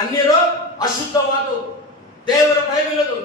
ಅನ್ಯರು ಅಶುದ್ಧವಾದ, ದೇವರ ಭಯವಿಲ್ಲದು,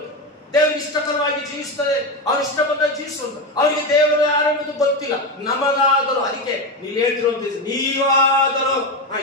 ದೇವರಿಗೆ ಇಷ್ಟಕರವಾಗಿ ಜೀವಿಸ್ತದೆ, ಅವ್ರು ಇಷ್ಟ ಬಂದಾಗ ಜೀವಿಸುವಂತ, ಅವರಿಗೆ ದೇವರು ಯಾರೆಂಬುದು ಗೊತ್ತಿಲ್ಲ. ನಮಗಾದರೂ, ಅದಕ್ಕೆ ನೀವು ಹೇಳ್ತಿರುವಂತ ನೀವಾದರೂ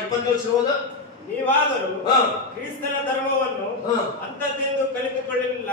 20 ನೀವಾದರೂ ಕ್ರಿಸ್ತನ ಧರ್ಮವನ್ನು ಅಂತದ್ದೆಂದು ಕಲಿತುಕೊಳ್ಳಲಿಲ್ಲ,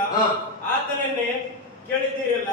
ಆತನನ್ನೇ ಕೇಳಿದ್ದೀರಲ್ಲ,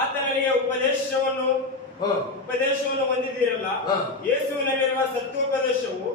ಆತನಿಗೆ ಉಪದೇಶವನ್ನು ಹೊಂದಿದ್ದೀರಲ್ಲ. ಯೇಸುವಿನಲ್ಲಿರುವ ಸತ್ಯೋಪದೇಶವು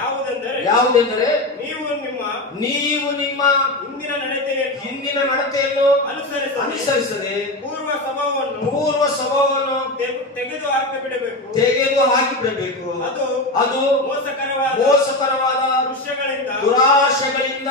ಯಾವುದೆಂದರೆ ನೀವು ನಿಮ್ಮ ಹಿಂದಿನ ನಡತೆಯನ್ನು ಅನುಸರಿಸದೆ ಪೂರ್ವ ಸ್ವಭಾವವನ್ನು ತೆಗೆದು ಹಾಕಿಬಿಡಬೇಕು. ಅದು ಮೋಸಕರವಾದ ದುರಾಶೆಗಳಿಂದ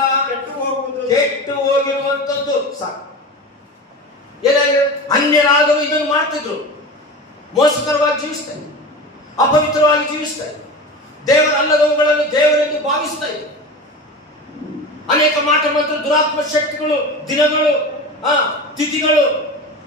ಕೆಟ್ಟು ಹೋಗಿರುವಂತದ್ದು. ಏನಾಗಿದೆ? ಅನ್ಯರಾದರೂ ಇದನ್ನು ಮಾಡ್ತಿದ್ರು. ಮೋಸಕರವಾಗಿ ಜೀವಿಸ್ತಾರೆ, ಅಪವಿತ್ರವಾಗಿ ಜೀವಿಸ್ತಾರೆ, ದೇವರಲ್ಲದವುಗಳನ್ನು ದೇವರೆಂದು ಭಾವಿಸ್ತಾ ಇದ್ದಾರೆ. ಅನೇಕ ಮಾಟ ಮಂತ್ರ, ದುರಾತ್ಮ ಶಕ್ತಿಗಳು, ದಿನಗಳು, ತಿಥಿಗಳು,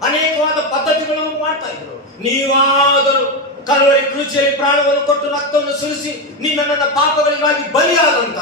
ಅನೇಕವಾದ ಪದ್ಧತಿಗಳನ್ನು ಮಾಡ್ತಾ ಇದ್ರು. ನೀವಾದರೂ ಕಲ್ವರಿ ಕ್ರೂಚಿಯಲ್ಲಿ ಪ್ರಾಣವನ್ನು ಕೊಟ್ಟು ರಕ್ತವನ್ನು ಸುರಿಸಿ ನನ್ನ ಪಾಪಗಳಿಗಾಗಿ ಬಲಿಯಾದಂತ,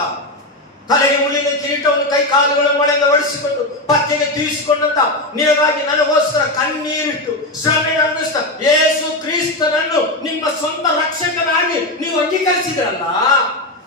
ತಲೆಗೆ ಮುಳ್ಳಿನ ಕಿರೀಟವನ್ನು ಕೈ ಕಾಲುಗಳ ಮಳೆಯಿಂದ ಒಡಿಸಿಕೊಂಡು ಪತ್ತೆಗೆ ತೀರಿಸಿಕೊಂಡಂತ, ನಿನಗಾಗಿ ನನಗೋಸ್ಕರ ಕಣ್ಣೀರಿಟ್ಟು ಶ್ರಮೆ ಅನುಭವಿಸಿದ ಯೇಸು ಕ್ರಿಸ್ತನನ್ನು ನಿಮ್ಮ ಸ್ವಂತ ರಕ್ಷಕನಾಗಿ ನೀವು ಅಂಗೀಕರಿಸಿದ್ರಲ್ಲ.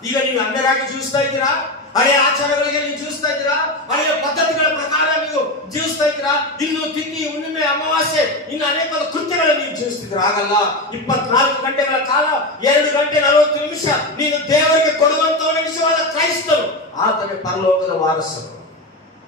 ಈಗ ನೀವು ಅನ್ಯರಾಗಿ ಜೀವಿಸ್ತಾ ಇದ್ದೀರಾ. ಹಳೆಯ ಆಚಾರಗಳಿಗೆ ನೀವು ಜೀವಿಸ್ತಾ ಇದ್ದೀರಾ. ಹಳೆಯ ಪದ್ಧತಿಗಳ ಪ್ರಕಾರ ನೀವು ಜೀವಿಸ್ತಾ ಇದ್ದೀರಾ. ಇನ್ನು ತಿಥಿ, ಹುಣ್ಣಿಮೆ, ಅಮಾವಾಸ್ಯೆ, ಇನ್ನು ಅನೇಕ ಕೃತ್ಯಗಳನ್ನು ನೀವು ಜೀವಿಸ್ತಿದ್ದೀರಾ. ಆಗಲ್ಲ. 24 ಗಂಟೆಗಳ ಕಾಲ 2 ಗಂಟೆ 40 ನಿಮಿಷ ನೀನು ದೇವರಿಗೆ ಕೊಡುವಂತಹ ನಿಮಿಷವಾದ ಕ್ರೈಸ್ತರು, ಆತನೇ ಪರಲೋಕದ ವಾರಸರು.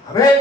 ಆಮೇಲೆ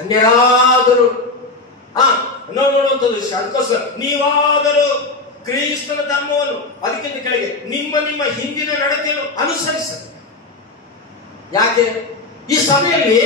ಅನ್ಯರಾದರೂ ನೋಡುವಂಥದ್ದು ವಿಷಯ. ಅದಕ್ಕೋಸ್ಕರ ನೀವಾದರೂ ಕ್ರಿಸ್ತನ ಧರ್ಮವನ್ನು, ಅದಕ್ಕಿಂತ ಕೆಳಗೆ ನಿಮ್ಮ ಹಿಂದಿನ ನಡತೆಯನ್ನು ಅನುಸರಿಸದೆ. ಯಾಕೆ ಈ ಸಭೆಯಲ್ಲಿ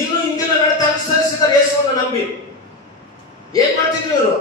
ಇನ್ನು ಹಿಂದಿನ ನಡತೆ ಅನುಸರಿಸಿದರೆ ಯೇಸುವನ್ನು ನಂಬಿ ಏನ್ ಮಾಡ್ತಿದ್ರು ಇವರು?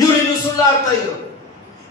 ಇವರು ಇನ್ನು ಸುಳ್ಳಾಡ್ತಾ ಇದ್ರು,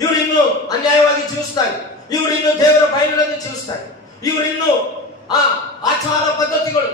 ಇವರು ಇನ್ನು ಅನ್ಯಾಯವಾಗಿ ಜೀವಿಸ್ತಾ ಇದ್ರು, ಇವರು ಇನ್ನು ದೇವರ ಬಯಲಿನಲ್ಲಿ ಜೀವಿಸ್ತಾ ಇದ್ರು, ಇವರು ಇನ್ನು ಆಚಾರ ಪದ್ಧತಿಗಳು,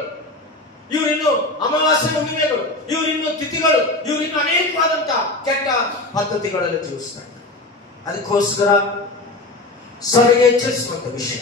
ಇವರಿನ್ನು ಅಮಾವಾಸ್ಯೆ ಹುಣ್ಣಿಮೆಗಳು, ಇವರಿನ್ನು ತಿಥಿಗಳು, ಇವರಿನ್ನು ಅನೇಕವಾದಂತಹ ಕೆಟ್ಟ ಪದ್ಧತಿಗಳಲ್ಲಿ ಜೀವಿಸ್ತಾ ಇದ್ದಾರೆ. ಅದಕ್ಕೋಸ್ಕರ ಸಭೆಗೆ ಎಚ್ಚರಿಸುವಂತ ವಿಷಯ.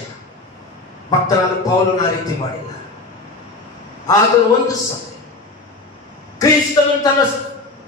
ಭಕ್ತನಾದ ಪೌಲನು ಆ ರೀತಿ ಮಾಡಿಲ್ಲ. ಆತನು ಒಂದು ಸಭೆ ಕ್ರಿಸ್ತನು ತನ್ನ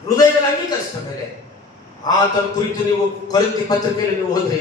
ಹೃದಯದಲ್ಲಿ ಅಂಗೀಕರಿಸಿದ ಮೇಲೆ ಆತನ ಕುರಿತು ನೀವು ಕೊರಿಂಥಿ ಪತ್ರಿಕೆಯಲ್ಲಿ ನೀವು ಹೋದ್ರೆ,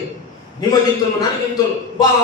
ನಿಮಗಿಂತಲೂ ನನಗಿಂತಲೂ ಬಹಳ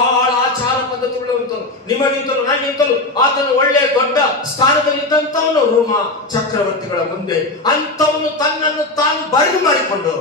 ಆಚಾರ ಪದ್ಧತಿಗಳುಂಟನು, ನಿಮಗಿಂತಲೂ ನನಗಿಂತಲೂ ಆತನು ಒಳ್ಳೆ ದೊಡ್ಡ ಸ್ಥಾನದಲ್ಲಿದ್ದಂಥವನು ರೋಮ ಚಕ್ರವರ್ತಿಗಳ ಮುಂದೆ ಅಂತವನು ತನ್ನನ್ನು ತಾನು ಬರಿದು ಮಾಡಿಕೊಂಡು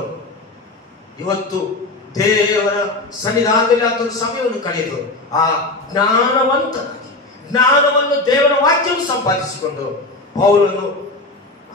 ಇವತ್ತು ದೇವರ ಸನ್ನಿಧಾನದಲ್ಲಿ ಆತನ ಸಮಯವನ್ನು ಕಳೆದು ಆ ಜ್ಞಾನವನ್ನು ದೇವರ ವಾಕ್ಯವನ್ನು ಸಂಪಾದಿಸಿಕೊಂಡು ಪೌಲನು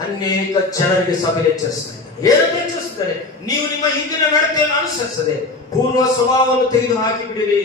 ಅನೇಕ ಜನರಿಗೆ ಸಭೆಗೆ ಎಚ್ಚರಿಸ್ತಾ ಇದ್ದಾನೆ. ಏನಂತ ಎಚ್ಚರಿಸ್ತಾನೆ? ನೀವು ನಿಮ್ಮ ಹಿಂದಿನ ನಡತೆಯನ್ನು ಅನುಸರಿಸದೆ ಪೂರ್ವ ಸ್ವಭಾವವನ್ನು ತೆಗೆದು ಹಾಕಿ ಬಿಡಿರಿ.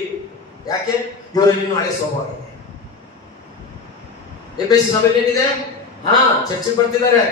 ಯಾಕೆ? ಇವರಲ್ಲಿ ಇನ್ನೂ ಹಳೆ ಸ್ವಭಾವ ಇದೆ. ಎಫೆಸ ಸಭೆಯಲ್ಲಿ ಏನಿದೆ? ಚರ್ಚೆಗೆ ಬರ್ತಿದ್ದಾರೆ,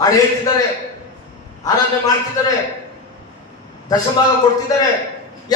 ಹಾಡು ಹೇಳ್ತಿದ್ದಾರೆ, ಆರಾಧನೆ ಮಾಡ್ತಿದ್ದಾರೆ, ದಶಭಾಗ ಕೊಡ್ತಿದ್ದಾರೆ,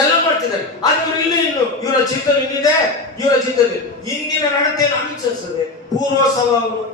ಎಲ್ಲ ಮಾಡ್ತಿದ್ದಾರೆ. ಆದ್ರೆ ಇನ್ನು ಇವರ ಜೀವಿತ ಇನ್ನಿದೆ. ಇವರ ಜೀವಿತದಲ್ಲಿ ಹಿಂದಿನ ನಡತೆಯನ್ನು ಅನುಸರಿಸದೆ ಪೂರ್ವ ಸ್ವಭಾವವನ್ನು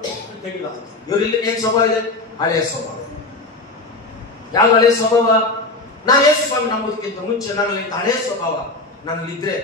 ತೆಗೆದು ಹಾಕಿ. ಇವರಲ್ಲಿ ಏನ್ ಸ್ವಭಾವ ಇದೆ? ಹಳೆಯ ಸ್ವಭಾವ. ಯಾವ ಹಳೆಯ ಸ್ವಭಾವ? ನಾನು ಯೇಸು ಸ್ವಾಮಿ ನಂಬುದಕ್ಕಿಂತ ಮುಂಚೆ ನನ್ನಲ್ಲಿ ಹಳೆಯ ಸ್ವಭಾವ ನನ್ನಲ್ಲಿದ್ರೆ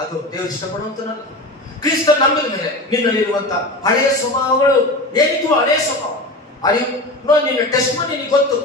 ಅದು ದೇವರು ಇಷ್ಟಪಡುವಂತನಲ್ಲ. ಕ್ರಿಸ್ತ ನಂಬಿದ ಮೇಲೆ ನಿನ್ನಲ್ಲಿರುವಂತ ಹಳೆಯ ಸ್ವಭಾವಗಳು ಏನಿತ್ತು? ಹಳೆಯ ಸ್ವಭಾವ ನಿನ್ನ ಟೆಸ್ಟ್ ಮಾಡಿ ನಿನಗೆ ಗೊತ್ತು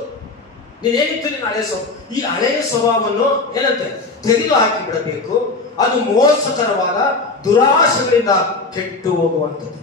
ನೀನೇನಿತ್ತು ನಿನ್ನ ಹಳೆಯ ಸ್ವಭಾವ. ಈ ಹಳೆಯ ಸ್ವಭಾವವನ್ನು ಏನಂತೆ ತೆಗೆದು ಹಾಕಿ ಬಿಡಬೇಕು. ಅದು ಮೋಸಕರವಾದ ದುರಾಶೆಗಳಿಂದ ಕೆಟ್ಟು ಹೋಗುವಂಥದ್ದು.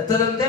ಎಂತದಂತೆ?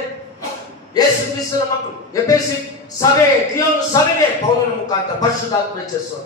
ಯೇಸು ಕ್ರಿಸ್ತನ ಮಕ್ಕಳು ಎಫೆಸಿ ಸಭೆ, ಕ್ರಿಯೋನು ಸಭೆಗೆ ಪೌಲನ ಮುಖಾಂತರ ಪರಿಶುದ್ಧಾತ್ಮ ಹೆಚ್ಚಿಸುವ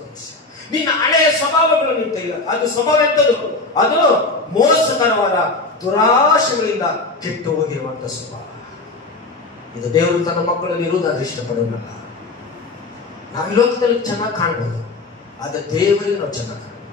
ನಿನ್ನ ಹಳೆಯ ಸ್ವಭಾವಗಳು ನೀನು ತೆಗೆದ. ಅದು ಸ್ವಭಾವ ಎಂತದು? ಅದು ಮೋಸಕರವಾದ ದುರಾಶೆಗಳಿಂದ ಕೆಟ್ಟು ಹೋಗಿರುವಂತ ಸ್ವಭಾವ. ಇದು ದೇವರು ತನ್ನ ಮಕ್ಕಳಲ್ಲಿ ಇರುವುದಾದ್ರೆ ಇಷ್ಟಪಡೋನಲ್ಲ. ನಾವು ಲೋಕದಲ್ಲಿ ಚೆನ್ನಾಗಿ ಕಾಣ್ಬೋದು, ಆದ್ರೆ ದೇವರಿಗೆ ನಾವು ಚೆನ್ನಾಗಿ ಕಾಣ್ಬೋದು.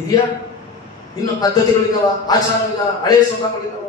ಇದೆಯಾ? ಇನ್ನು ಪದ್ಧತಿಗಳಿದಾವ, ಆಚಾರಗಳಿದಾವ, ಹಳೆಯ ಸ್ವಭಾವಗಳಿದಾವ.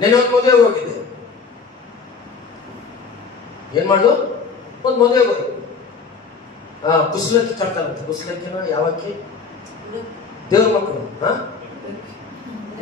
ನೆನೆ ಒಂದು ಮದುವೆ ಹೋಗಿದ್ದೆ. ಏನ್ ಮಾಡುದು? ಒಂದು ಮದುವೆ ಹೋಗಿ ಕುಸಲಕ್ಕಿ ಕಟ್ತಾರಂತೆ. ಕುಸಲಕ್ಕಿನ ಯಾವಕ್ಕಿ? ದೇವ್ರ ಮಕ್ಕಳು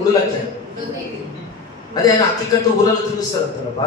ಉರುಳಕ್ಕಿ. ಅದೇ ಅಕ್ಕಿ ಕಟ್ಟು ಊರಲ್ಲಿ ತಿನ್ನಿಸ್ತಾರಂತಲ್ಲಪ್ಪ.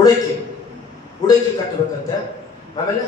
ಉಡಕ್ಕಿ ಕಟ್ಟಬೇಕಂತೆ. ಆಮೇಲೆ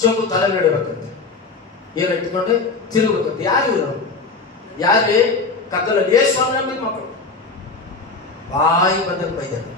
ಚೊಂಬು ತಲೆ ಇಡಬೇಕಂತೆ. ಏನ್ ಇಟ್ಕೊಂಡೆ ತಿರುಗಬೇಕಂತೆ. ಯಾರು ಇವರು? ಯಾರೇ ಕತ್ತಲಲ್ಲಿ ಏ ಸ್ವಾಮಿ ನಂಬಿದ ಮಕ್ಕಳು ಬಾಯಿ ಬಂದಾಗ ಬೈದಾರೆ.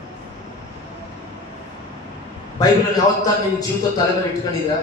ಬೈಬಲಲ್ಲಿ ಯಾವತ್ತ ನಿನ್ ಜೀವಿತ ತಲೆ ಮೇಲೆ ಇಟ್ಕೊಂಡಿದ್ರ?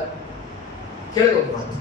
ಕೇಳಿ ಒಂದು ಮಾತು.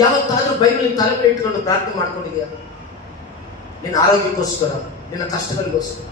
ಯಾವತ್ತಾದ್ರೂ ಬೈಬಲ್ ತಲೆ ಮೇಲೆ ಇಟ್ಕೊಂಡು ಪ್ರಾರ್ಥನೆ ಮಾಡ್ಕೊಂಡಿದ್ಯಾ? ನಿನ್ನ ಆರೋಗ್ಯಕ್ಕೋಸ್ಕರ, ನಿನ್ನ ಕಷ್ಟಗಳಿಗೋಸ್ಕರ?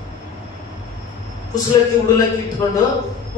ಕುಸಲಕ್ಕಿ ಉಡಲಕ್ಕಿ ಇಟ್ಕೊಂಡು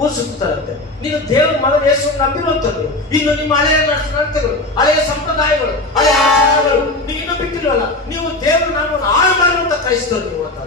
ಊರು ಸುತ್ತಾರಂತೆ. ನೀನು ದೇವರ ಮಗನ ಯೇಸು ನಂಬಿರುವಂತದ್ದು. ಇನ್ನು ನಿಮ್ಮ ಹಳೆಯ ನಡತೆಗಳು, ಹಳೆಯ ಸಂಪ್ರದಾಯಗಳು, ಹಳೆಯ ಆಚಾರಗಳು ನೀವು ಇನ್ನೂ ಬಿಟ್ಟಿಲ್ವಲ್ಲ. ನೀವು ದೇವರ ನಾಮವನ್ನು ಹಾಳು ಮಾಡುವಂತ ಕ್ರೈಸ್ತರು. ನೀವು ಅಂತ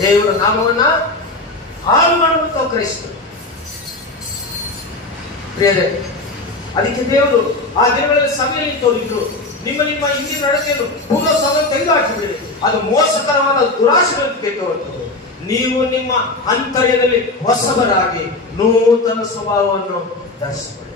ದೇವರ ನಾಮವನ್ನ ಹಾಳು ಮಾಡುವಂತ ಕ್ರೈಸ್ತರು. ಪ್ರಿಯರೇ, ಅದಕ್ಕೆ ದೇವರು ಆ ದಿನಗಳಲ್ಲಿ ಸಭೆಯಲ್ಲಿ ತೋರಿದ್ರು, ನಿಮ್ಮ ಹಿಂದಿನ ನಡತೆಯನ್ನು ಪೂರ್ಣ ಸಭೆ ತೆಗೆದುಹಾಕಿಬಿಡಿ. ಅದು ಮೋಸಕರವಾದ ದುರಾಶೆಗಳನ್ನು ಕೆಟ್ಟುವಂಥದ್ದು. ನೀವು ನಿಮ್ಮ ಅಂತರ್ಯದಲ್ಲಿ ಹೊಸಬರಾಗಿ ನೂತನ ಸ್ವಭಾವವನ್ನು ಧರಿಸಿಕೊಳ್ಳಿ.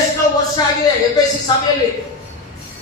ಎಷ್ಟೋ ವರ್ಷ ಆಗಿದೆ ಎಫೆಸಿ ಸಭೆಯಲ್ಲಿ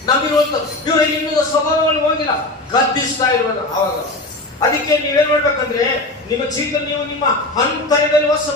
ನಂಬಿರುವಂಥದ್ದು. ಇವರಿಗೆ ಇನ್ನೂ ಸ್ವಭಾವಗಳು ಹೋಗಿಲ್ಲ, ಗದ್ದಿಸ್ತಾ ಇರುವಾಗ. ಆವಾಗ ಅದಕ್ಕೆ ನೀವೇನ್ ಮಾಡ್ಬೇಕಂದ್ರೆ, ನಿಮ್ಮ ಜೀವಿತ ನೀವು ನಿಮ್ಮ ಅಂತರ್ಯದಲ್ಲಿ ಹೊಸ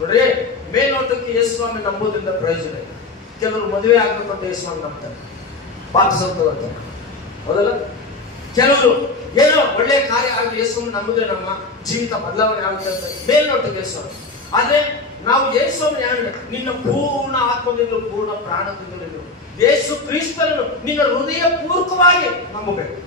ನೋಡ್ರಿ. ಮೇಲ್ನೋಟಕ್ಕೆ ಯೇಸುಸ್ವಾಮಿ ನಂಬೋದ್ರಿಂದ ಪ್ರಯೋಜನ ಇಲ್ಲ. ಕೆಲವರು ಮದುವೆ ಆಗ್ಬೇಕು ಅಂತ ಯೇಸುಸ್ವಾಮಿ ನಂಬ್ತಾರೆ, ಪಾಠಸಂತ. ಹೌದಲ್ಲ? ಕೆಲವರು ಏನೋ ಒಳ್ಳೆ ಕಾರ್ಯ ಆಗಿ ಯೇಸುಸ್ವಾಮಿ ನಂಬಿದ್ರೆ ನಮ್ಮ ಜೀವಿತ ಬದಲಾವಣೆ ಆಗುತ್ತೆ ಅಂತ ಮೇಲ್ನೋಟಕ್ಕೆ ಯೇಸುಸ್ವಾಮಿ. ಆದ್ರೆ ನಾವು ಯೇಸುಸ್ವಾಮಿ ನಿನ್ನ ಪೂರ್ಣ ಆತ್ಮದಿಂದಲೂ ಪೂರ್ಣ ಪ್ರಾಣದಿಂದಲೂ ಯೇಸು ಕ್ರಿಸ್ತನನ್ನು ನಿನ್ನ ಹೃದಯ ಪೂರ್ವಕವಾಗಿ ನಂಬಬೇಕು.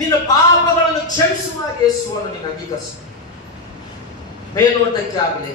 ನಿನ್ನ ಪಾಪಗಳನ್ನು ಕ್ಷಮಿಸುವ ಯೇಸುವನ್ನು ನೀನು ಅಂಗೀಕರಿಸ. ಮೇಲ್ನೋಟಕ್ಕೆ ಆಗಲಿ,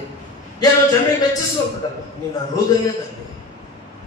ಏನೋ ಜನರಿಗೆ ಮೆಚ್ಚಿಸುವಂತದಲ್ಲ, ನಿನ್ನ ಹೃದಯದಲ್ಲಿ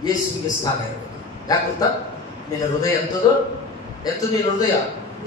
ಯೇಸುವಿಗೆ ಸ್ಥಾನ ಇರಬೇಕು. ಯಾಕಂತ ನಿನ್ನ ಹೃದಯ ಎಂತದು? ನಿನ್ನ ಹೃದಯ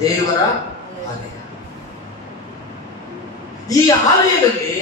ದೇವರ ಆಲಯ. ಈ ಆಲಯದಲ್ಲಿ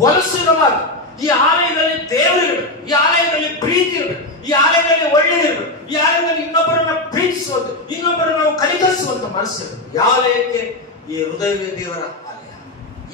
ಹೊಲಸಿರುವಾಗ, ಈ ಆಲಯದಲ್ಲಿ ದೇವರಿರಬೇಕು, ಈ ಆಲಯದಲ್ಲಿ ಪ್ರೀತಿ ಇರಬೇಕು, ಈ ಆಲಯದಲ್ಲಿ ಒಳ್ಳೆಯದಿರಬೇಕು, ಈ ಆಲಯದಲ್ಲಿ ಇನ್ನೊಬ್ಬರನ್ನ ಪ್ರೀತಿಸುವಂತ, ಇನ್ನೊಬ್ಬರನ್ನು ನಾವು ಕಲಿಕರಿಸುವಂತ ಮನಸ್ಸಿರಬೇಕು. ಈ ಆಲಯಕ್ಕೆ ಈ ಹೃದಯವೇ ದೇವರ ಆಲಯ.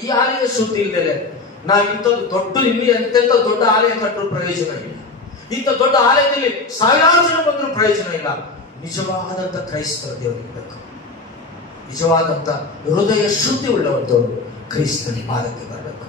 ಈ ಆಲಯ ಶುದ್ಧಿ ಇಲ್ಲದೆ ನಾವು ಇಂಥದ್ದು ಇನ್ನು ಎಂತೆಂಥ ದೊಡ್ಡ ಆಲಯ ಕಟ್ಟಲು ಪ್ರಯೋಜನ ಇಲ್ಲ. ಇಂಥ ದೊಡ್ಡ ಆಲಯದಲ್ಲಿ ಸಾವಿರಾರು ಜನ ಬಂದರೂ ಪ್ರಯೋಜನ ಇಲ್ಲ. ನಿಜವಾದಂತ ಕ್ರೈಸ್ತರ ದೇವರಿಗೆ ಬೇಕು. ನಿಜವಾದಂತ ಹೃದಯ ಶುದ್ಧಿ ಉಳ್ಳವಂತವರು ಕ್ರೈಸ್ತನ ಪಾದಕ್ಕೆ ಬರಬೇಕು.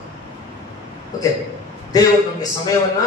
ಓಕೆ, ದೇವರು ನಮಗೆ ಸಮಯವನ್ನ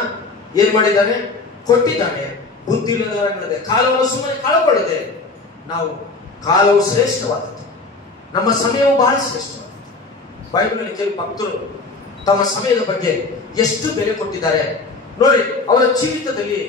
ಏನ್ ಮಾಡಿದ್ದಾನೆ? ಕೊಟ್ಟಿದ್ದಾನೆ. ಬುದ್ಧಿ ಇಲ್ಲದೆ ಕಾಲವನ್ನು ಸುಮ್ಮನೆ ಕಳಕೊಳ್ಳದೆ ನಾವು ಕಾಲವು ಶ್ರೇಷ್ಠವಾದದ್ದು, ನಮ್ಮ ಸಮಯವು ಬಹಳ ಶ್ರೇಷ್ಠವಾದದ್ದು. ಬೈಬಲ್ನಲ್ಲಿ ಕೆಲವು ಭಕ್ತರು ತಮ್ಮ ಸಮಯದ ಬಗ್ಗೆ ಎಷ್ಟು ಬೆಲೆ ಕೊಟ್ಟಿದ್ದಾರೆ ನೋಡಿ. ಅವರ ಜೀವಿತದಲ್ಲಿ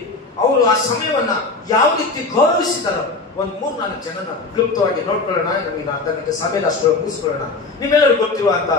ಅವರು ಆ ಸಮಯವನ್ನ ಯಾವ ರೀತಿ ಗೌರವಿಸಿದಾರೋ ಒಂದು 3-4 ಜನನ ಕ್ಲುಪ್ತವಾಗಿ ನೋಡ್ಕೊಳ್ಳೋಣ. ನಮಗೆ ಅರ್ಧ ಗಂಟೆ ಸಮಯದ ಅಷ್ಟೊಳಗೆ ಮುಗಿಸ್ಕೊಳ್ಳೋಣ. ನಿಮ್ಮೆಲ್ಲರೂ ಗೊತ್ತಿರುವಂತ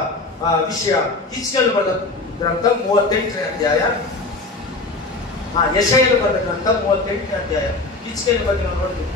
ವಿಷಯ ಹಿಜ್ಕೀಯನು ಬರೆದ ಗ್ರಂಥ 38ನೇ ಅಧ್ಯಾಯ, ಯೆಶಾಯನು ಬರೆದ ಗ್ರಂಥ 38ನೇ ಅಧ್ಯಾಯ. ಹಿಜ್ಕೀಯನು ಬಗ್ಗೆ ನಾವು ನೋಡಿದ್ವಿ.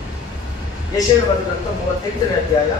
ಯೆಶಾಯನು ಬರೆದ ಗ್ರಂಥ 38ನೇ ಅಧ್ಯಾಯ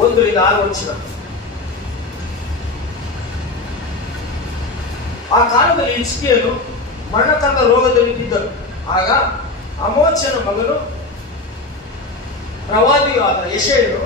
1-6 ವಚನ. ಆ ಕಾಲದಲ್ಲಿ ಹಿಜ್ಕೀಯನು ಮರಣಕರದ ರೋಗದಲ್ಲಿ ಬಿದ್ದರು. ಆಗ ಆಮೋಚನ ಮಗನು ಪ್ರವಾದಿಯೂ ಆದ ಯೆಶಾಯನು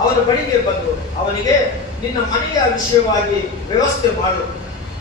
ಅವನ ಬಳಿಗೆ ಬಂದು ಅವನಿಗೆ, ನಿನ್ನ ಮನೆಯ ವಿಷಯವಾಗಿ ವ್ಯವಸ್ಥೆ ಮಾಡು,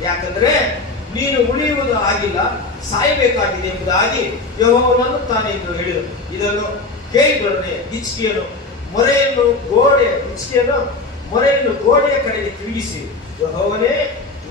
ಯಾಕಂದ್ರೆ ನೀನು ಉಳಿಯುವುದು ಆಗಿಲ್ಲ, ಸಾಯಬೇಕಾಗಿದೆ ಎಂಬುದಾಗಿ ಯೆಹೋವನು ತಾನೇ ಎಂದು ಹೇಳಿದನು. ಇದನ್ನು ಕೇಳಿದೊಡನೆ ಹಿಜ್ಕೀಯನು ಮೊರೆಯನ್ನು ಗೋಡೆಯ ಕಡೆಗೆ ತಿರುಗಿಸಿ, ಯೆಹೋವನೇ,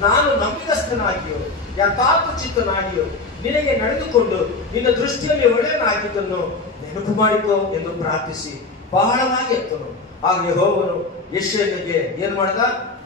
ನಾನು ನಂಬಿಗಸ್ತನಾಗಿಯೋ ಯಥಾರ್ಥ ಚಿತ್ತನಾಗಿಯೋ ನಿನಗೆ ನಡೆದುಕೊಂಡು ನಿನ್ನ ದೃಷ್ಟಿಯಲ್ಲಿ ಒಳ್ಳೆಯನಾಗಿದ್ದನ್ನು ನೆನಪು ಮಾಡಿಕೋ ಎಂದು ಪ್ರಾರ್ಥಿಸಿ ಬಹಳವಾಗಿ ಎತ್ತನು. ಆಗ ಯೆಹೋವನು ಯೆಶಾಯನಿಗೆ ಏನ್ ಮಾಡ್ದ?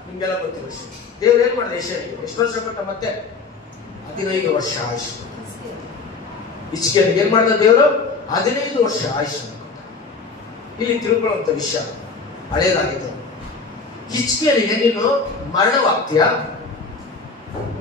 ನಿಮ್ಗೆಲ್ಲ ಗೊತ್ತಿರೋ ವಿಷಯ. ದೇವ್ರು ಏನ್ ಮಾಡ್ದ? ಯೆಶಾಯನಿಗೆ ಎಷ್ಟು ವರ್ಷ ಕೊಟ್ಟ? ಮತ್ತೆ 15 ವರ್ಷ ಆಯುಷ್. ಹಿಜ್ಕೀಯನಿಗೆ ಏನ್ ಮಾಡಿದ ದೇವರು? 15 ವರ್ಷ ಆಯುಷ್. ಇಲ್ಲಿ ತಿಳ್ಕೊಳ್ಳುವಂತ ವಿಷಯ ಹಳೇದಾಗಿದೆ. ಹಿಜ್ಕೀಯನಿಗೆ ನೀನು ಮರಣವಾಗ್ತೀಯ,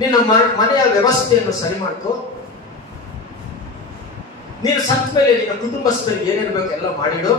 ನಿನ್ನ ಮನೆಯ ವ್ಯವಸ್ಥೆಯನ್ನು ಸರಿ ಮಾಡ್ಕೋ, ನೀನು ಸತ್ತ ಮೇಲೆ ನಿನ್ನ ಕುಟುಂಬಸ್ಥರಿಗೆ ಏನೇನು ಬೇಕು ಎಲ್ಲ ಮಾಡಿಡು.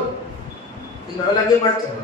ಈಗ ನಾವೆಲ್ಲ ಹಂಗೆ ಮಾಡ್ತೇವೆ.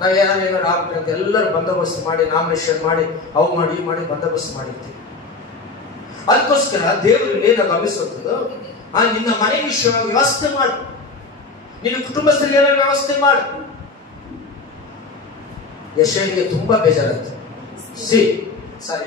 ನಾವು ಏನಾರು ಆಗ್ಬೇಕು ಅಂತ ಎಲ್ಲರೂ ಬಂದೋಬಸ್ತ್ ಮಾಡಿ, ನಾಮಿನೇಷನ್ ಮಾಡಿ, ಅವು ಮಾಡಿ ಈ ಮಾಡಿ ಬಂದೋಬಸ್ತ್ ಮಾಡಿರ್ತೀವಿ. ಅದಕ್ಕೋಸ್ಕರ ದೇವರು ಏನು ಗಮನಿಸುವಂಥದ್ದು, ನಿನ್ನ ಮನೆ ವಿಷಯ ವ್ಯವಸ್ಥೆ ಮಾಡು, ನಿನ್ನ ಕುಟುಂಬಸ್ಥರಿಗೆ ಏನಾದ್ರು ವ್ಯವಸ್ಥೆ ಮಾಡು. ಯಶನಿಗೆ ತುಂಬಾ ಬೇಜಾರಾಯ್ತು.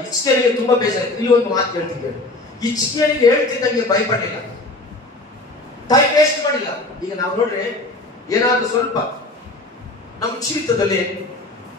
ಹಿಜ್ಕೀಯನಿಗೆ ತುಂಬಾ ಬೇಜಾರಾಯ್ತು. ಇಲ್ಲಿ ಒಂದು ಮಾತು ಹೇಳ್ತಿದ್ದೆ, ಹಿಜ್ಕೀಯನಿಗೆ ಹೇಳ್ತಿದ್ದಂಗೆ ಭಯಪಡಿಲ್ಲ, ಟೈಮ್ ವೇಸ್ಟ್ ಮಾಡಿಲ್ಲ. ಈಗ ನಾವು ನೋಡ್ರಿ, ಏನಾದ್ರೂ ಸ್ವಲ್ಪ ನಮ್ಮ ಜೀವಿತದಲ್ಲಿ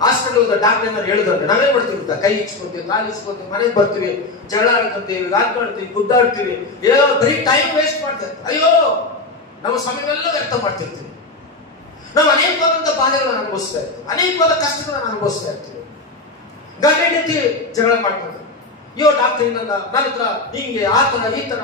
ಹಾಸ್ಪಿಟಲ್ ಡಾಕ್ಟರ್ ಏನಾದ್ರು ಹೇಳಿದ್ರೆ ನಾವೇನ್ ಮಾಡ್ತೀವಿ ಗೊತ್ತಾ? ಕೈ ಇಚ್ಕೊಂತೀವಿ, ಕಾಲು ಇಚ್ಕೊಂತೀವಿ, ಮನೆಗೆ ಬರ್ತೀವಿ, ಜಗಳ ಆಡ್ಕೊಂತೀವಿ, ಆಡ್ಕೊಳ್ತೀವಿ, ಗುದ್ದಾಡ್ತೀವಿ, ಏನೋ ಬರೀ ಟೈಮ್ ವೇಸ್ಟ್ ಮಾಡ್ತೇವೆ. ಅಯ್ಯೋ, ನಮ್ಮ ಸಮಯವೆಲ್ಲ ವ್ಯರ್ಥ ಮಾಡ್ತಿರ್ತೀವಿ. ನಾವು ಅನೇಕವಾದಂತ ಬಾಧೆಗಳನ್ನ ಅನುಭವಿಸ್ತಾ ಇರ್ತೀವಿ, ಅನೇಕವಾದ ಕಷ್ಟಗಳನ್ನ ಅನುಭವಿಸ್ತಾ ಇರ್ತೀವಿ. ಗಂಡ ಹೆಂಡತಿ ಜಗಳ ಮಾಡ್ಕೊಂಡು, ಅಯ್ಯೋ ಡಾಕ್ಟರ್ ನನ್ನ ಹತ್ರ ಹಿಂಗೆ ಆ ತರ ಈ ತರ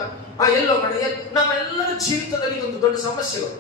ಎಲ್ಲೋ ಕಡೆ ನಮ್ಮೆಲ್ಲರ ಜೀವಿತದಲ್ಲಿ ಒಂದು ದೊಡ್ಡ ಸಮಸ್ಯೆಗಳು.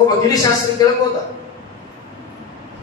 ಒಬ್ಬ ಗಿರಿಶಾಸ್ತ್ರಿ ಕೇಳಕ್ ಹೋದ,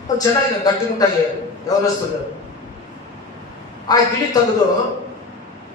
ಅವ್ನು ಚೆನ್ನಾಗಿದೆ, ಗಟ್ಟಿಮುಟ್ಟಾಗಿ ವ್ಯವಸ್ಥೆ. ಆ ಗಿಳಿ ತೆಗೆದು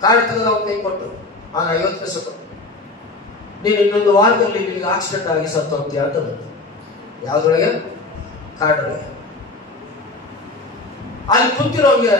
ಕಾಯಿ ತೆಗೆದು ಅವ್ನ ಕೈ ಕೊಟ್ಟು 50 ಪೈಸೆ ಕೊಟ್ಟು, ನೀನು ಇನ್ನೊಂದು ವಾರದಲ್ಲಿ ನಿನಗೆ ಆಕ್ಸಿಡೆಂಟ್ ಆಗಿ ಸತ್ತು ಹೋಗ್ತೀಯ ಅಂತ. ಯಾವ್ದ್ರೊಳಗೆ? ಕಾಡೊಳಗೆ. ಅಲ್ಲಿ ಕುಂತಿರೋಂಗೆ,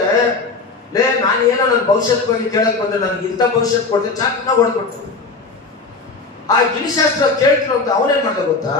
ನಾನು ಏನೋ ನನ್ನ ಭವಿಷ್ಯತ್ ಬಗ್ಗೆ ಕೇಳಕ್ ಬಂದ್ರೆ ನನಗೆ ಇಂಥ ಭವಿಷ್ಯತ್ ಕೊಡ್ತೇನೆ, ಚೆನ್ನಾಗಿ ಹೊಡೆದ್ಕೊಡ್ತೇನೆ. ಆ ಗಿಳಿಶಾಸ್ತ್ರ ಕೇಳ್ತಿರೋ ಅಂತ ಅವನೇನ್ ಮಾಡ್ದ ಗೊತ್ತಾ?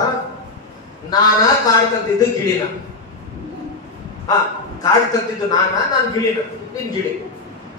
ನಾನಾ ಕಾಡ್ ತಂದಿದ್ದು ಗಿಳಿನ, ಕಾಡ್ ತಂದಿದ್ದು ನಾನು ಗಿಳಿನ, ನಿನ್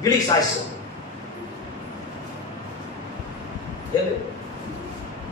ಗಿಳಿಗೆ ಸಾಯಿಸು. ಏನು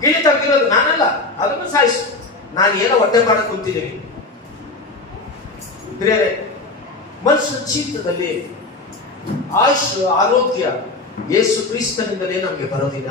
ಗಿಳಿ ತಂದಿರೋದು ನಾನಲ್ಲ, ಅದನ್ನು ಸಾಯಿಸು. ನಾನು ಏನೋ ಹೊಟ್ಟೆ ಮಾಡಕ್ ಕುಂತಿದ್ದೀನಿ. ಬೇರೆ ಮನುಷ್ಯನ ಜೀವಿತದಲ್ಲಿ ಆಯುಷ್, ಆರೋಗ್ಯ ಯೇಸು ಕ್ರಿಸ್ತನಿಂದಲೇ ನಮಗೆ ಬರೋದಿಲ್ಲ.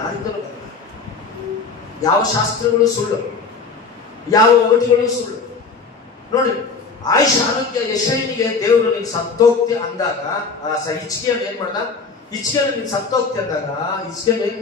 ಯಾವ ಶಾಸ್ತ್ರಗಳು ಸುಳ್ಳು, ಯಾವ ಒಗಟುಗಳು ಸುಳ್ಳು. ನೋಡಿ, ಆಯುಷ್ ಆರೋಗ್ಯ ಯಶನಿಗೆ ದೇವರು ನೀನು ಸತ್ತೋಗ್ತಿ ಅಂದಾಗ, ಹಿಜ್ಕೀಯನು ಏನ್ ಮಾಡ್ದ? ಹಿಜ್ಕೀಯನು ನೀನು ಸತ್ತೋಗ್ತಿ ಅಂದಾಗ ಹಿಜ್ಕೀಯನು ಏನ್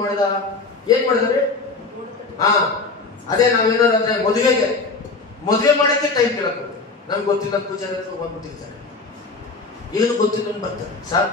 ಮಾಡಿದ್ರೆ ಅದೇ ನಾವೇನಾದ್ರು ಅಂದ್ರೆ ಮದುವೆ ಮಾಡಕ್ಕೆ ಟೈಮ್ ಕೇಳಕ್ ನಮ್ಗೆ ಗೊತ್ತಿಲ್ಲ, ಪೂಜಾರಿ ಹತ್ರ ಬಂದ್ಬಿಟ್ಟಿರ್ತಾರೆ, ಏನು ಗೊತ್ತಿಲ್ಲ ಬರ್ತಾರೆ. ಸರ್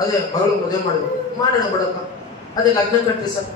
ಅದೇ ಮಗಳು ಮದುವೆ ಮಾಡಬೇಕು, ಮಾಡೋಣ ಬಿಡಪ್ಪ, ಅದೇ ಲಗ್ನ ಕಟ್ರಿ ಸರ್.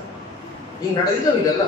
ಹಿಂಗ್ ನಡೆದಿದ್ದಾವೆ ಇಲ್ಲೆಲ್ಲ.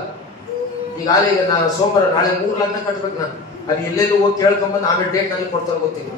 ಈಗ ನಾನು ಸೋಮವಾರ ನಾಳೆ 3 ಲಗ್ನ ಕಟ್ಬೇಕು. ನಾನು ಅದು ಎಲ್ಲೆಲ್ಲೂ ಹೋಗಿ ಕೇಳ್ಕೊಂಬಂದು ಆಮೇಲೆ ಡೇಟ್ ನನಗೆ ಕೊಡ್ತಾರೆ, ಗೊತ್ತಿಲ್ಲ.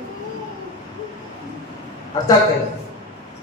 ಅರ್ಥ ಆಗ್ತಾ ಇದೆ.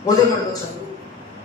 ಮದುವೆ ಮಾಡ್ಬೇಕು ಸರ್,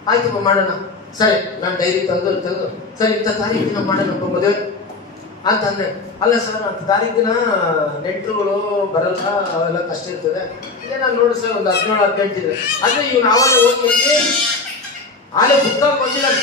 ಆಯ್ತಪ್ಪ ಮಾಡೋಣ. ಸರಿ, ನಾನು ಡೈರಿ ತೆಗೆದು ಸರಿ ಇಂಥ ತಾರೀಕಿನ ಮಾಡೋಣಪ್ಪ ಮದುವೆ ಅಂತಂದ್ರೆ, ಅಲ್ಲ ಸರ್ ಅಂತ ತಾರೀಕಿನ ನೆಂಟರುಗಳು ಬರಲ್ಲ, ಅವೆಲ್ಲ ಕಷ್ಟ ಇರ್ತದೆ. ಏನಾದ್ರು ನೋಡಿ ಸರ್ ಒಂದು 17-18 ಇದೆ ಅಂದ್ರೆ ಇವ್ನು ಆವಾಗ ಹೋಗಿ ಆಲೆ ಬುಕ್ಕಾಗ ಬಂದಿದ್ದಾನೆ.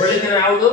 ಒಳ್ಳೆ ದಿನ ಯಾವುದು,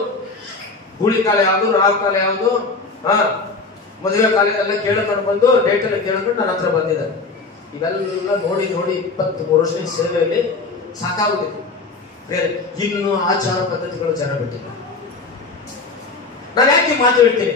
ಗೂಳಿ ಕಾಲ ಯಾವುದು, ರಾವ್ ಕಾಲ ಯಾವುದು, ಮದುವೆ ಕಾಲ ಎಲ್ಲ ಕೇಳ್ಕೊಂಡು ಬಂದು ಡೇಟ್ ಎಲ್ಲ ಕೇಳ್ಕೊಂಡು ನನ್ನ ಹತ್ರ ಬಂದಿದ್ದಾರೆ. ಇವೆಲ್ಲ ನೋಡಿ 23 ವರ್ಷದ ಸೇವೆಯಲ್ಲಿ ಸಾಕಾಗುತ್ತಿದೆ. ಬೇರೆ ಇನ್ನು ಆಚಾರ ಪದ್ಧತಿಗಳು ಜನ ಬಿಟ್ಟಿಲ್ಲ. ನಾನು ಯಾಕೆ ಮಾತು ಹೇಳ್ತೀನಿ,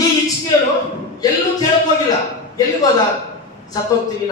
ಈ ಹಿಜ್ಕೀಯನು ಎಲ್ಲೂ ಕೇಳಕ್ ಹೋಗಿಲ್ಲ. ಎಲ್ಲಿ ಹೋದ? ಸತ್ತೋಗ್ತೀನಿ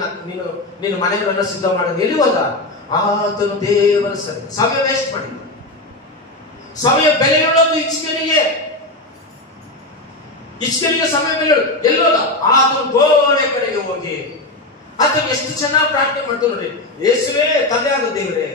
ನೀನು ಮನೆಗಳನ್ನ ಸಿದ್ಧ ಮಾಡೋದು. ಎಲ್ಲಿ ಹೋದ? ಆತನು ದೇವರ ಸಮಯ ವೇಸ್ಟ್ ಮಾಡಿಲ್ಲ. ಸಮಯ ಬೆಲೆ ಹೇಳೋದು ಹಿಜ್ಕೀಯನಿಗೆ ಸಮಯ ಬೆಲೆ ಹೇಳೋದು. ಎಲ್ಲೋದ? ಆತನು ಗೋಡೆ ಕಡೆಗೆ ಹೋಗಿ ಆತನು ಎಷ್ಟು ಚೆನ್ನಾಗಿ ಪ್ರಾರ್ಥನೆ ಮಾಡ್ತು ನೋಡಿ. ಯೇಸುವೇ, ತಂದೆಯಾದ ದೇವರೇ,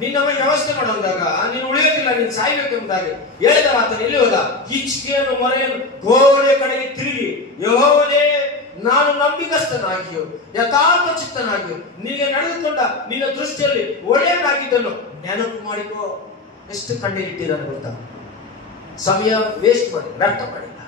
ನಿನ್ನ ವ್ಯವಸ್ಥೆ ಮಾಡೋದಾಗ ನೀನು ಉಳಿಯೋದಿಲ್ಲ, ನೀನು ಸಾಯ್ಬೇಕೆಂಬುದಾಗಿ ಹೇಳಿದ ಆತನು ಎಲ್ಲಿ ಹೋದ? ಹಿಜ್ಕೀಯನು ಮೊರೆಯನ್ನು ಗೋಡೆ ಕಡೆಗೆ ತಿರುಗಿ, ಯೆಹೋವನೇ, ನಾನು ನಂಬಿಕಸ್ಥನಾಗಿಯೂ ಯಥಾರ್ಥ ಚಿತ್ತನಾಗಿಯೂ ನಿನಗೆ ನಡೆದುಕೊಂಡ ನಿನ್ನ ದೃಷ್ಟಿಯಲ್ಲಿ ಒಳ್ಳೆಯದಾಗಿದ್ದನ್ನು ನೆನಪು ಮಾಡಿಕೋ. ಎಷ್ಟು ಕಣ್ಣೀರಿಟ್ಟಿದ್ದಾನೆ ಗೊತ್ತಾ? ಸಮಯ ವೇಸ್ಟ್ ಮಾಡಿ ವ್ಯರ್ಥ ಮಾಡಿಲ್ಲ.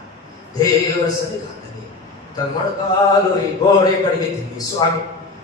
ದೇವರ ಸನ್ನಿಧಾನದಲ್ಲಿ ತನ್ನ ಮೊಣಕಾಲು ಈ ಗೋಡೆ ಕಡೆಗೆ ತಿರುಗಿ, ಸ್ವಾಮಿ,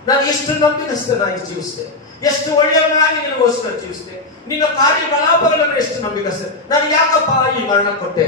ನಾನು ಎಷ್ಟು ನಂಬಿಕಸ್ಥನಾಗಿ ಜೀವಿಸಿದೆ, ಎಷ್ಟು ಒಳ್ಳೆಯವನಾಗಿ ನಿನಗೋಸ್ಕರ ಜೀವಿಸಿದೆ, ನಿನ್ನ ಕಾರ್ಯಕಲಾಪಗಳನ್ನು ಎಷ್ಟು ನಂಬಿಕಸ್ಥೆ, ನಾನು ಯಾಕಪ್ಪ ಈ ಮರಣ ಕೊಟ್ಟೆ?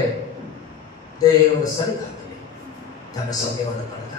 ದೇವರ ಸನ್ನಿಧಾನದಲ್ಲಿ ತನ್ನ ಸಮಯವನ್ನು ಕಳೆದ.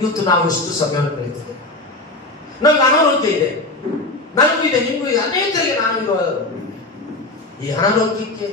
ಇವತ್ತು ನಾವು ಎಷ್ಟು ಸಮಯವನ್ನು ಕಳೀತಿದ್ದೇವೆ? ನಮ್ಗೆ ಅನಾರೋಗ್ಯ ಇದೆ, ನನಗೂ ಇದೆ, ನಿಮಗೂ ಇದೆ, ಅನೇಕರಿಗೆ ನಾನು ಇರುವುದು. ಈ ಅನಾರೋಗ್ಯಕ್ಕೆ,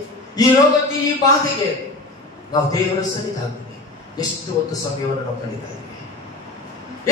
ಈ ರೋಗಕ್ಕೆ, ಈ ಬಾಧೆಗೆ ನಾವು ದೇವರ ಸನ್ನಿಧಾನದಲ್ಲಿ ಎಷ್ಟು ಒಂದು ಸಮಯವನ್ನು ನಾವು ಕಳೀತಾ ಇದ್ದೀವಿ.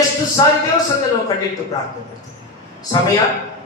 ಎಷ್ಟು ಸಾರಿ ದೇವರ ಸಂಘ ನಾವು ಕಣ್ಣಿಟ್ಟು ಪ್ರಾರ್ಥನೆ ಮಾಡ್ತೇವೆ. ಸಮಯ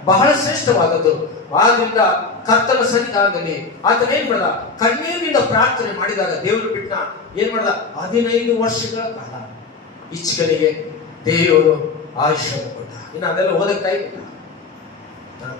ಬಹಳ ಶ್ರೇಷ್ಠವಾದದ್ದು. ಆದ್ರಿಂದ ಕರ್ತನ ಸನ್ನಿಧಾನದಲ್ಲಿ ಆತನ ಏನ್ ಮಾಡ್ದ, ಕಣ್ಣೀರಿನಿಂದ ಪ್ರಾರ್ಥನೆ ಮಾಡಿದಾಗ ದೇವರು ಬಿಟ್ಟ ಏನ್ ಮಾಡ್ದ, 15 ವರ್ಷಗಳ ಕಾಲ ಇಚ್ಕನಿಗೆ ದೇವರು ಆಯುಷ್ಯನ್ನು ಕೊಟ್ಟ. ಇನ್ನು ಅದೆಲ್ಲ ಓದಕ್ ಟೈಮ್ ಇಲ್ಲ.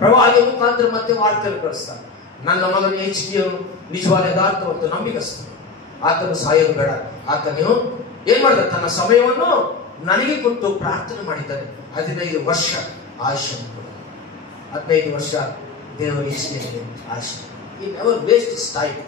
ಪ್ರವಾದಿಯ ಮುಖಾಂತರ ಮತ್ತೆ ವಾರ್ತೆಯನ್ನು ಕಳಿಸ್ತಾರೆ. ನನ್ನ ಮಗನ HDಯವನು ನಿಜವಾದ ಯಥಾರ್ಥ ಮತ್ತು ನಂಬಿಕಸ್ತನು, ಆತನು ಸಾಯೋದು ಬೇಡ. ಆತನು ಏನ್ ಮಾಡಿದ, ತನ್ನ ಸಮಯವನ್ನು ನನಗೆ ಕೊಟ್ಟು ಪ್ರಾರ್ಥನೆ ಮಾಡಿದ್ದಾನೆ. 15 ವರ್ಷ ಆಯುಷ್ಯನ್ನು ಕೊಡ. 15 ವರ್ಷ ದೇವರ ಇಚ್ಛೆಯಲ್ಲಿ ಆಯುಷ್ಯ. ಈ ನೆವರ್ ವೇಸ್ಟ್ ಇಸ್ ಟೈಮ್.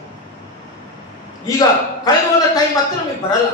ಈಗ ಕಳೆದ ಟೈಮ್ ಮತ್ತೆ ನಮಗೆ ಬರಲ್ಲ.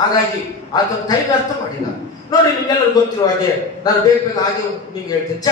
ಹಾಗಾಗಿ ಆತನ ಟೈಮ್ ಅರ್ಥ ಮಾಡಿಲ್ಲ. ನೋಡಿ, ನಿಮ್ಗೆಲ್ಲರೂ ಗೊತ್ತಿರುವ ಹಾಗೆ ನಾನು ಬೇಗ ಹಾಗೆ ನಿಮ್ಗೆ ಹೇಳ್ತೇನೆ.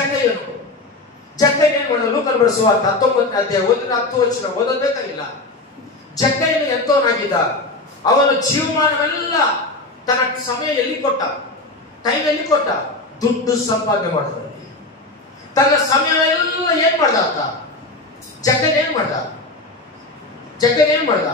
ಜಕ್ಕಯ್ಯ ಏನ್ ಮಾಡೋದು, ಲೂಕನ ಬರೆದ ಸುವಾರ್ತೆ 19ನೇ ಅಧ್ಯಾಯ 1-10 ವಚನ ಓದೋದು ಬೇಕಾಗಿಲ್ಲ. ಜಕ್ಕಯ್ಯನು ಎಂತವನಾಗಿದ್ದ, ಅವನ ಜೀವಮಾನವೆಲ್ಲ ತನ್ನ ಸಮಯ ಎಲ್ಲಿ ಕೊಟ್ಟ, ಟೈಮ್ ಎಲ್ಲಿ ಕೊಟ್ಟ, ದುಡ್ಡು ಸಂಪಾದನೆ ಮಾಡೋದ್ರಲ್ಲಿ ತನ್ನ ಸಮಯವೆಲ್ಲ ಏನ್ ಮಾಡ್ದ ಆತ. ಜಕ್ಕಯ್ಯ ಏನ್ ಮಾಡ್ದ,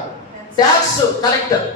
ಟ್ಯಾಕ್ಸ್ ಕಲೆಕ್ಟರ್.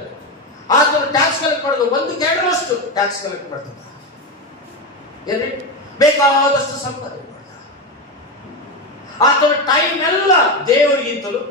ಆತನ ಟ್ಯಾಕ್ಸ್ ಕಲೆಕ್ಟ್ ಮಾಡೋದು 1 ಕ್ಯಾಡರಷ್ಟು ಟ್ಯಾಕ್ಸ್ ಕಲೆಕ್ಟ್ ಮಾಡ್ತಿದ್ದ. ಏನ್ರಿ, ಬೇಕಾದಷ್ಟು ಸಂಪಾದನೆ ಮಾಡ್ದ. ಆತನ ಟೈಮ್ ಎಲ್ಲ ದೇವರಿಗಿಂತಲೂ,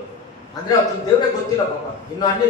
ಅಂದ್ರೆ ಆತನ ದೇವರೇ ಗೊತ್ತಿಲ್ಲ ಪಾಪ, ಇನ್ನು ಅನ್ಯ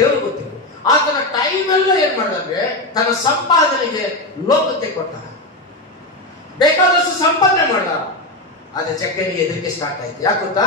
ದೇವ್ರಿಗೆ ಗೊತ್ತಿಲ್ಲ. ಆತನ ಟೈಮ್ ಎಲ್ಲ ಏನ್ ಮಾಡ್ದಂದ್ರೆ ತನ್ನ ಸಂಪಾದನೆಗೆ ಲೋಕಕ್ಕೆ ಕೊಟ್ಟ. ಬೇಕಾದಷ್ಟು ಸಂಪಾದನೆ ಮಾಡ. ಆದ್ರೆ ಜಕ್ಕನಿಗೆ ಹೆದರಿಕೆ ಸ್ಟಾರ್ಟ್ ಆಯ್ತು. ಯಾಕೆ ಗೊತ್ತಾ,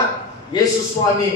ಯೇಸು ಸ್ವಾಮಿ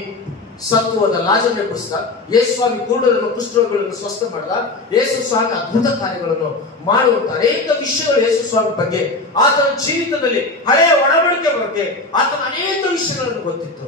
ಸತ್ತು ಹೋದ, ಲಾಜರನ ಎಬ್ಬಿಸಿದ, ಯೇಸು ಸ್ವಾಮಿ ಕುರುಡರನ್ನು ಕುಷ್ಠರೋಗಿಗಳನ್ನು ಸ್ವಸ್ಥ ಮಾಡಿದ, ಯೇಸು ಸ್ವಾಮಿ ಅದ್ಭುತ ಕಾರ್ಯಗಳನ್ನು ಮಾಡುವಂತ ಅನೇಕ ವಿಷಯಗಳು ಯೇಸು ಸ್ವಾಮಿ ಬಗ್ಗೆ, ಆತನ ಜೀವಿತದಲ್ಲಿ ಹಳೆಯ ಒಡಂಬಡಿಕೆ ಬಗ್ಗೆ ಆತನ ಅನೇಕ ವಿಷಯಗಳನ್ನು ಗೊತ್ತಿತ್ತು.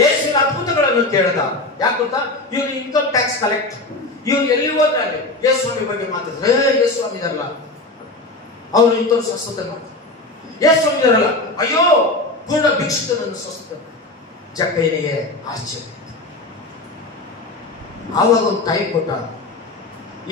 ಯೇಸುವಿನ ಅದ್ಭುತಗಳನ್ನು ಕೇಳ್ದ. ಯಾಕೆ ಗೊತ್ತಾ, ಇವನು ಇನ್ಕಮ್ ಟ್ಯಾಕ್ಸ್ ಕಲೆಕ್ಟರ್. ಇವನು ಎಲ್ಲಿ ಹೋದ್ರೆ ಯೇಸು ಸ್ವಾಮಿ ಬಗ್ಗೆ ಮಾತಾಡಿದ್ರೆ, ಯೇಸು ಸ್ವಾಮಿ ಇದಾರಲ್ಲ ಅವರು ಇಂಥವ್ರು ಸ್ವಸ್ಥತೆ ಮಾಡ್ತಾರೆ, ಯೇಸು ಸ್ವಾಮಿ ಇದಾರಲ್ಲ ಅಯ್ಯೋ ಪೂರ್ಣ ಭಿಕ್ಷುಕನನ್ನು ಸ್ವಸ್ಥತೆ. ಜಕ್ಕಯ್ಯನಿಗೆ ಆಶ್ಚರ್ಯ. ಆವಾಗ ಒಂದು ಟೈಮ್ ಕೊಟ್ಟ.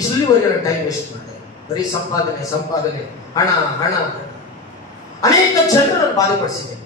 ಇಲ್ಲಿವರೆಗೆ ಟೈಮ್ ವೇಸ್ಟ್ ಮಾಡಿದೆ, ಬರೀ ಸಂಪಾದನೆ, ಹಣ. ಅನೇಕ ಜನರನ್ನು ಬಾಧೆಪಡಿಸಿದೆ.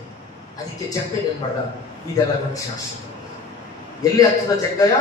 ಅದಕ್ಕೆ ಜಕ್ಕಯ್ಯ ಏನ್ ಮಾಡ್ದ, ಇದೆಲ್ಲ ನನ್ನ ಶಾಶ್ವತ. ಎಲ್ಲಿ ಹತ್ತದ ಜಕ್ಕಯ್ಯ,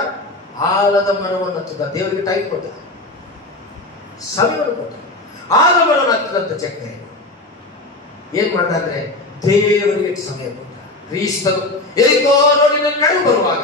ಆಲದ ಮರವನ್ನು ಹತ್ತದ. ದೇವರಿಗೆ ಟೈಮ್ ಕೊಟ್ಟ, ಸಮಯವನ್ನು ಕೊಟ್ಟ. ಆಲದ ಮರವನ್ನು ಹತ್ತದಂತ ಜಕ್ಕಯ್ಯ ಏನ್ ಮಾಡ್ದ ಅಂದ್ರೆ ದೇವರಿಗೆ ಸಮಯ ಕೊಟ್ಟ. ಕ್ರಿಸ್ತನು ಎಲ್ಲಿಗೋ ರೋಡಿನ ನಡು ಬರುವಾಗ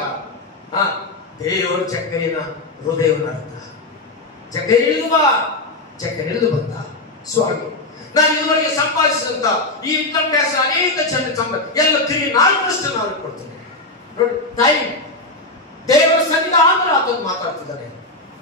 ದೇವರು ಜಕ್ಕಯ್ಯನ ಹೃದಯವನ್ನು ಅರ್ಥ. ಜಕ್ಕಯ್ಯ ಇಳಿದು ಬಂದ. ಸ್ವಾಮಿ, ನಾನು ಇದುವರೆಗೆ ಸಂಪಾದಿಸಿದಂತ ಈ ಇನ್ಕಮ್ ಟ್ಯಾಕ್ಸ್ ಅನೇಕ ಜನ ಎಲ್ಲ ತಿರುಗಿ 4 ವರ್ಷ ನಾನು ಕೊಡ್ತೇನೆ. ನೋಡಿ, ಟೈಮ್ ದೇವರ ಸನ್ನಿಧಾನ ಆತನು ಮಾತಾಡ್ತಿದ್ದಾನೆ.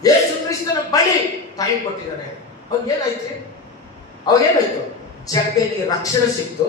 ಯೇಸು ಕ್ರಿಸ್ತನ ಬಳಿ ಟೈಮ್ ಕೊಟ್ಟಿದ್ದಾನೆ. ಅವಾಗೇನಾಯ್ತು, ಜಕ್ಕಯ್ಯನಿಗೆ ರಕ್ಷಣೆ ಸಿಕ್ತು.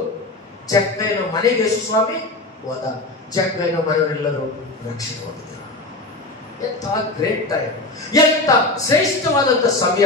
ಜಕ್ಕಯ್ಯನ ಮನೆಗೆ ಯೇಸು ಸ್ವಾಮಿ ಹೋದ. ಜಕ್ಕಯ್ಯನ ಮನೆಯವರೆಲ್ಲರೂ ರಕ್ಷಣೆ ಹೊಂದಿದರು. ಎಂತ ಗ್ರೇಟ್ ಟೈಮ್, ಎಂತ ಶ್ರೇಷ್ಠವಾದಂತ ಸಮಯ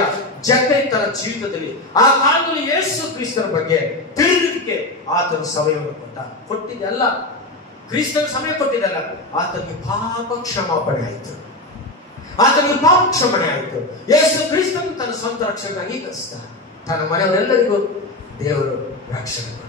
ಜಕ್ಕಯ್ಯ ತನ್ನ ಜೀವಿತದಲ್ಲಿ. ಆ ಕಾಲದಲ್ಲಿ ಯೇಸು ಕ್ರಿಸ್ತನ ಬಗ್ಗೆ ತಿಳಿದಕ್ಕೆ ಆತನ ಸಮಯವನ್ನು ಕೊಟ್ಟಿದ್ದಲ್ಲ, ಕ್ರಿಸ್ತನ ಸಮಯ ಕೊಟ್ಟಿದ್ದಲ್ಲ, ಆತನಿಗೆ ಪಾಪ ಕ್ಷಮಾಪಣೆ ಆಯಿತು. ಯೇಸು ಕ್ರಿಸ್ತನು ತನ್ನ ಸ್ವಂತ ರಕ್ಷಣೆ ಅಂಗೀಕರಿಸಿದ. ತನ್ನ ಮನೆಯವರೆಲ್ಲರಿಗೂ ದೇವರು ರಕ್ಷಣೆ ಕೊಟ್ಟ.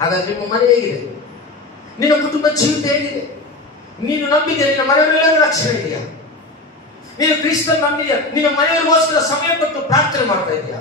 ಹಾಗಾದ್ರೆ ನಿಮ್ಮ ಮನೆ ಹೇಗಿದೆ, ನಿನ್ನ ಕುಟುಂಬ ಜೀವಿತ ಹೇಗಿದೆ, ನೀನು ನಂಬಿದ್ಯಾ, ನಿನ್ನ ಮನೆಯವರೆಲ್ಲರೂ ರಕ್ಷಣೆ ಇದೆಯಾ, ನೀನು ಕ್ರಿಸ್ತನ ನಂಬಿದ್ಯಾ, ನಿನ್ನ ಮನೆಯವರಿಗೋಸ್ಕರ ಸಮಯ ಕೊಟ್ಟು ಪ್ರಾರ್ಥನೆ ಮಾಡ್ತಾ ಇದೆಯಾ,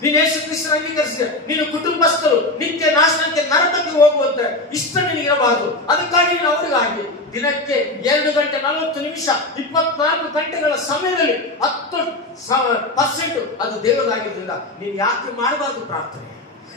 ನೀನು ಯೇಸು ಕ್ರಿಸ್ತನ ಅಂಗೀಕರಿಸಿದೆ, ನೀನು ಕುಟುಂಬಸ್ಥರು ನಿತ್ಯ ನಾಶನಕ್ಕೆ ನರಕಕ್ಕೆ ಹೋಗುವಂತೆ ಇಷ್ಟ ನಿನಗಿರಬಾರದು. ಅದಕ್ಕಾಗಿ ನೀನು ಅವರಿಗಾಗಿ ದಿನಕ್ಕೆ 2 ಗಂಟೆ 40 ನಿಮಿಷ 24 ಗಂಟೆಗಳ ಸಮಯದಲ್ಲಿ 10% ಅದು ದೇವರಾಗಿದ್ದರಿಂದ ನೀನು ಯಾಕೆ ಮಾಡಬಾರ್ದು ಪ್ರಾರ್ಥನೆ,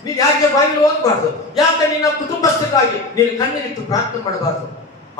ನೀನು ಯಾಕೆ ಬಾಗಿಲು ಹೋಗಬಾರ್ದು, ಯಾಕೆ ನಿನ್ನ ಕುಟುಂಬಸ್ಥರಿಗಾಗಿ ನೀನು ಕಣ್ಣೀರಿಟ್ಟು ಪ್ರಾರ್ಥನೆ ಮಾಡಬಾರ್ದು.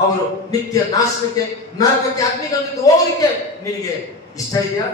ಅವರು ನಿತ್ಯ ನಾಶನಕ್ಕೆ ನರಕಕ್ಕೆ ಅಗ್ನಿಗಂಧಕ್ಕೆ ಹೋಗಲಿಕ್ಕೆ ನಿನಗೆ ಇಷ್ಟ ಇದೆಯಾ?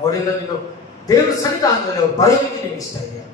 ಅವರಿಂದ ನೀನು ದೇವರ ಸನ್ನಿಧಾನದಲ್ಲಿ ಅವರು ಬರೋದಕ್ಕೆ ನಿನಗೆ ಇಷ್ಟ ಇದೆಯಾ?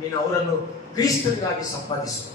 ನೀನು ಅವರನ್ನು ಕ್ರಿಸ್ತನಿಗಾಗಿ ಸಂಪಾದಿಸುವ,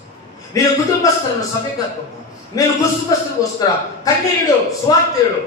ನೀನು ಕುಟುಂಬಸ್ಥರನ್ನು ಸಭೆಗೆ ಹಾಕೊಂಡು, ನೀನು ಕುಟುಂಬಸ್ಥರಿಗೋಸ್ಕರ ಕಣ್ಣೀರಿಡು, ಸ್ವಾರ್ಥ ಹೇಳು,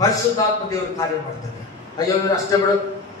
ಪರಿಶುದ್ಧಾತ್ಮ ದೇವರು ಕಾರ್ಯ ಮಾಡ್ತಾನೆ. ಅಯ್ಯೋ ಇವರು ಅಷ್ಟೇ ಬಿಡು,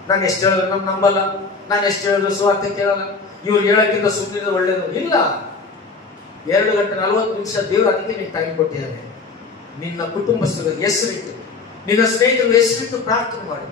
ನಾನು ಎಷ್ಟು ಹೇಳಿದ್ರು ನಂಬಲ್ಲ, ನಾನು ಎಷ್ಟು ಹೇಳಿದ್ರು ಸ್ವಾರ್ಥ ಕೇಳಲ್ಲ, ಇವ್ರು ಹೇಳಕ್ಕಿಂತ ಸುಮ್ಮನೆ ಒಳ್ಳೇದು ಇಲ್ಲ. 2 ಗಂಟೆ 40 ನಿಮಿಷ ದೇವರು ಅದಕ್ಕೆ ನೀನು ಟೈಮ್ ಕೊಟ್ಟಿದ್ದಾನೆ. ನಿನ್ನ ಕುಟುಂಬಸ್ಥರ ಹೆಸರಿಟ್ಟು, ನಿನ್ನ ಸ್ನೇಹಿತರು ಹೆಸರಿಟ್ಟು ಪ್ರಾರ್ಥನೆ ಮಾಡಿ.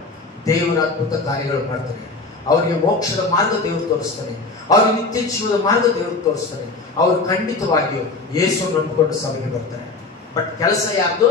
ದೇವರ ಅದ್ಭುತ ಕಾರ್ಯಗಳು ಮಾಡ್ತಾನೆ. ಅವರಿಗೆ ಮೋಕ್ಷದ ಮಾರ್ಗ ದೇವರು ತೋರಿಸ್ತಾನೆ, ಅವ್ರಿಗೆ ನಿತ್ಯ ಜೀವದ ಮಾರ್ಗ ದೇವರು ತೋರಿಸ್ತಾನೆ. ಅವರು ಖಂಡಿತವಾಗಿಯೂ ಯೇಸು ನಂಬಿಕೊಂಡು ಸಭೆಗೆ ಬರ್ತಾರೆ. ಬಟ್ ಕೆಲಸ ಯಾರ್ದು?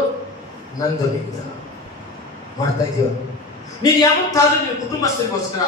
ನಂದು ನಿಂದ ಮಾಡ್ತಾ ಇದೀವ. ನೀನು ಯಾವತ್ತಾದ್ರೂ ನೀವು ಕುಟುಂಬಸ್ಥರಿಗೋಸ್ಕರ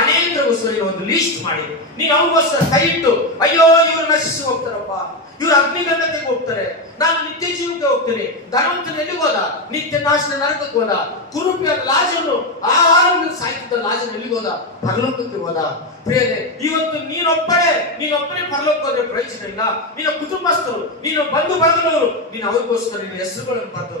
ಅನೇಕರಿಗೋಸ್ಕರ ನೀನು ಒಂದು ಲೀಸ್ಟ್ ಮಾಡಿ ನೀನು ಅವ್ರಿಗೋಸ್ಕರ ಕೈ ಇಟ್ಟು ಅಯ್ಯೋ ಇವರು ನಶಿಸಿ ಹೋಗ್ತಾರಪ್ಪ, ಇವರು ಅಗ್ನಿಗಂಧಕ್ಕೆ ಹೋಗ್ತಾರೆ, ನಾನು ನಿತ್ಯ ಜೀವಕ್ಕೆ ಹೋಗ್ತೇನೆ, ಧನವಂತನ ಎಲ್ಲಿಗೆ ಹೋದ, ನಿತ್ಯ ನಾಶನ ನರಕಕ್ಕೆ ಹೋದ, ಕುರುಪಿಯ ಲಾಜನು ಆಹಾರವನ್ನು ಸಾಯ್ತಿದ್ದ ಲಾಜನು ಎಲ್ಲಿಗೆ ಹೋದ, ಪರಲೋಕಕ್ಕೆ ಹೋದ. ಪ್ರಿಯರೇ, ಇವತ್ತು ನೀನೊಬ್ಬನೇ ಪರಲೋಕ ಹೋದ್ರೆ ಪ್ರಯೋಜನ ಇಲ್ಲ. ನಿನ್ನ ಕುಟುಂಬಸ್ಥರು, ನೀನು ಬಂಧು ಬಳಗದವರು, ನೀನು ಅವ್ರಿಗೋಸ್ಕರ ನಿನ್ನ ಹೆಸರುಗಳನ್ನು ಬರೆದು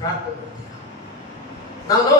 ಪ್ರಾರ್ಥನೆ ಮಾಡ್ತೀಯ. ನಾನು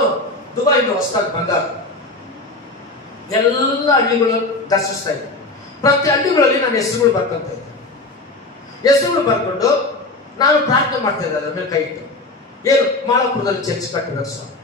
ದುಬೈಯಿಂದ ಹೊಸದಾಗಿ ಬಂದಾಗ ಎಲ್ಲ ಹಳ್ಳಿಗಳು ದರ್ಶಿಸ್ತಾ ಇದ್ದೆ. ಪ್ರತಿ ಹಳ್ಳಿಗಳಲ್ಲಿ ನಾನು ಹೆಸರುಗಳು ಬರ್ಕೊಂತ ಇದ್ದೆ. ಹೆಸರುಗಳು ಬರ್ಕೊಂಡು ನಾನು ಪ್ರಾರ್ಥನೆ ಮಾಡ್ತಾ ಇದ್ದೆ. ಅದ್ರ ಮೇಲೆ ಕೈ ಇಟ್ಟು ಏನು ಮಾಳಪುರದಲ್ಲಿ ಚರ್ಚ್ ಕಟ್ಟಬೇಕು ಸ್ವಾಮಿ,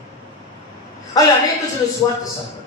ಅಲ್ಲಿ ಅನೇಕ ಜನ ಸ್ವಾರ್ಥ ಸಾಕು.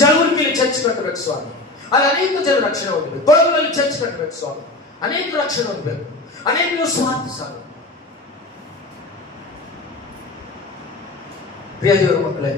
ಚಳವಳಿಕೆಯಲ್ಲಿ ಚರ್ಚ್ ಕಟ್ಟಬೇಕು ಸ್ವಾಮಿ, ಅಲ್ಲಿ ಅನೇಕ ಜನ ರಕ್ಷಣೆ ಹೊಂದಬೇಕು. ಕೊಳಗಲ್ಲಿ ಚರ್ಚ್ ಕಟ್ಟಬೇಕು ಸ್ವಾಮಿ, ಅನೇಕ ರಕ್ಷಣೆ ಹೊಂದಬೇಕು, ಅನೇಕ ಸ್ವಾರ್ಥ ಸಾಕು. ಪ್ರಿಯ ದೇವರ ಮಕ್ಕಳೇ,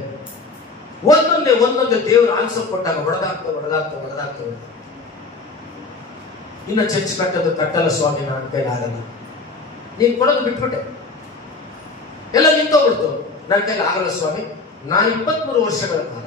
ಒಂದೊಂದೇ ದೇವರು ಆನ್ಸರ್ ಕೊಟ್ಟಾಗ ಹೊಡೆದಾಗ್ತಾ ಇನ್ನು ಚರ್ಚ್ ಕಟ್ಟಲ್ಲ ಸ್ವಾಮಿ, ನನ್ನ ಕೈಲಿ ಆಗಲ್ಲ. ನೀನ್ ಕೊಡೋದು ಬಿಟ್ಬಿಟ್ಟೆ, ಎಲ್ಲ ನಿಂತೋಗ್ಬಿಡ್ತು. ನನ್ನ ಕೈಲಿ ಆಗಲ್ಲ ಸ್ವಾಮಿ. ನಾನು 23 ವರ್ಷಗಳ ಕಾಲ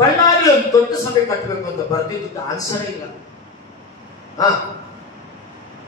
ಬಳ್ಳಾರಿ ಒಂದು ದೊಡ್ಡ ಸಭೆ ಕಟ್ಟಬೇಕು ಅಂತ ಬರ್ದಿದ್ದ ಆನ್ಸರೇ ಇಲ್ಲ.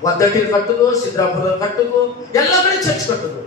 ಒದ್ದಟ್ಟಿನ ಕಟ್ಟುದು, ಸಿದ್ದರಾಪುರ ಕಟ್ಟುದು, ಎಲ್ಲ ಕಡೆ ಚರ್ಚ್ ಕಟ್ಟುದು.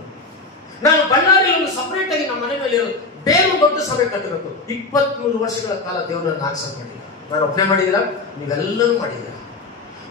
ನಾನು ಬಳ್ಳಾರಿ ಒಂದು ಸಪರೇಟ್ ಆಗಿ ನಮ್ಮ ಮನೆ ಮೇಲೆ ಬೇರೆ ದೊಡ್ಡ ಸಭೆ ಕಟ್ಟಬೇಕು. 23 ವರ್ಷಗಳ ಕಾಲ ದೇವರನ್ನು ಆನ್ಸರ್ ಮಾಡಿಲ್ಲ. ನಾನು ಒಬ್ಬನೇ ಮಾಡಿದಿಲ್ಲ, ನೀವೆಲ್ಲರೂ ಮಾಡಿದಿರ.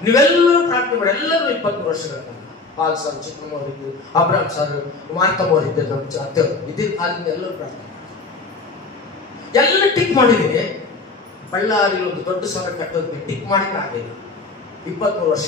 ನೀವೆಲ್ಲರೂ ಪ್ರಾರ್ಥನೆ ಮಾಡಿ, ಎಲ್ಲರೂ 23 ವರ್ಷಗಳ ಕಾಲ ಪಾಲ್ ಸರ್, ಚಿಕ್ಕಮ್ಮವರಿದ್ದು, ಅಬ್ರಾಮ್ ಸರ್, ಮಾರ್ತಮ್ಮವರಿದ್ದ, ನಮ್ಮ ಅತ್ತೆಯವರು ಇದ್ದಿದ್ದ ಕಾಲದಿಂದ ಎಲ್ಲರೂ ಪ್ರಾರ್ಥನೆ ಎಲ್ಲ ಟಿಕ್ ಮಾಡಿದ್ದೀನಿ. ಬಳ್ಳಾರಿ ಒಂದು ದೊಡ್ಡ ಸಭೆ ಕಟ್ಟೋದಕ್ಕೆ ಟಿಕ್ ಮಾಡಿದ್ರೆ ಆಗಿಲ್ಲ. 23 ವರ್ಷ.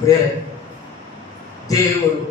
ಪ್ರಿಯರೇ, ದೇವರು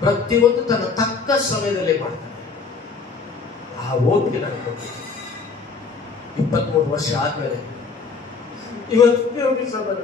ಪ್ರತಿಯೊಂದು ತನ್ನ ತಕ್ಕ ಸಮಯದಲ್ಲಿ ಮಾಡ್ತಾನೆ. ಆ ಓದಿಗೆ ನನಗೆ ಕೊಟ್ಟಿದ್ದೆ. 23 ವರ್ಷ ಆದ್ಮೇಲೆ ಇವತ್ತು ದೇವರಿಗೆ ಸಭೆ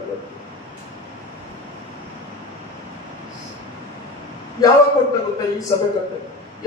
ಯಾವಾಗ ಕೊಟ್ಟಾಗುತ್ತೆ ಈ ಸಭೆ ಕಟ್ಟ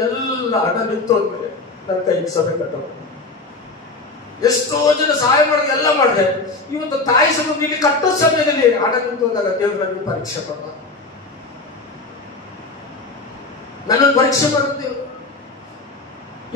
ಎಲ್ಲ ಹಣ ನಿಂತೋದ್ಮೇಲೆ ನನ್ನ ಕೈಗೆ ಸಭೆ ಕಟ್ಟ. ಎಷ್ಟೋ ಜನ ಸಹಾಯ ಮಾಡಿದ್ರೆ ಎಲ್ಲ ಮಾಡಿದೆ. ಇವತ್ತು ತಾಯಿ ಸಭೆ ಇಲ್ಲಿ ಕಟ್ಟೋ ಸಮಯದಲ್ಲಿ ಹಣ ನಿಂತೋದಾಗ ದೇವ್ರು ನನಗೆ ಪರೀಕ್ಷೆ ಕೊಟ್ಟ. ನನ್ನನ್ನು ಪರೀಕ್ಷೆ ಮಾಡುತ್ತೇವೆ.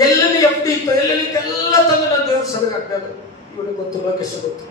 ಎಲ್ಲೆಲ್ಲಿ FD ಇತ್ತು, ಎಲ್ಲೆಲ್ಲಿ ಎಲ್ಲ ತಂದು ನನ್ನ ದೇವ್ರ ಸಭೆಗೆ ಹಾಕ್ಬೇಕು. ಇವನಿಗೆ ಗೊತ್ತು, ಲೋಕೇಶ್ ಗೊತ್ತು.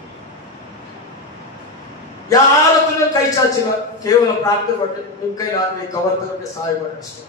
ಯಾರ ಹತ್ರ ಕೈ ಚಾಚಿಲ್ಲ, ಕೇವಲ ಪ್ರಾರ್ಥನೆ ಮಾಡಿ ನಿಮ್ ಕೈಲಾದ್ರೆ ಕವರ್ ತಗೊಂಡೆ ಸಹಾಯ ಮಾಡಿ ಅಷ್ಟೇ.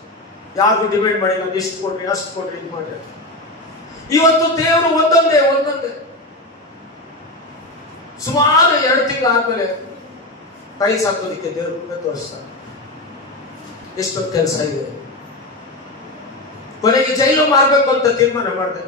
ಯಾರಿಗೂ ಡಿಪೆಂಡ್ ಮಾಡಿ ನಾನು ಇಷ್ಟು ಕೊಡ್ರಿ ಅಷ್ಟು ಕೊಡ್ರಿ ಇದು ಮಾಡಿ. ಇವತ್ತು ದೇವರು ಒಂದೊಂದೇ ಸುಮಾರು 2 ತಿಂಗಳಾದ್ಮೇಲೆ ಪ್ರೈಸ್ ಹಾಕೋದಿಕ್ಕೆ ದೇವರು ತೋರಿಸ್ತಾರೆ. ಎಷ್ಟೊಂದು ಕೆಲಸ ಇದೆ. ಕೊನೆಗೆ ಜೈಲು ಮಾರ್ಬೇಕು ಅಂತ ತೀರ್ಮಾನ ಮಾಡಿದೆ.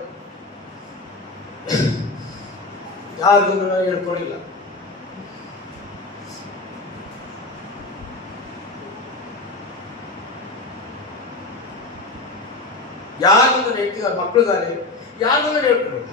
ಯಾರಿಗೂ ಹೇಳ್ಕೊಂಡಿಲ್ಲ. ಯಾರಿಗೂ ಹೇಳ್ತೀವಿ, ಮಕ್ಕಳಿಗಾಗಲಿ ಯಾರಿಗೂ ಹೇಳ್ಕೊಂಡಿಲ್ಲ.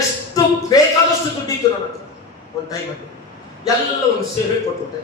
ಎಷ್ಟು ಬೇಕಾದಷ್ಟು ದುಡ್ಡಿತ್ತು ನನ್ನ ಹತ್ರ ಒಂದು ಟೈಮಲ್ಲಿ. ಎಲ್ಲ ಒಂದು ಸೇವೆ ಕೊಟ್ಬಿಟ್ಟೆ.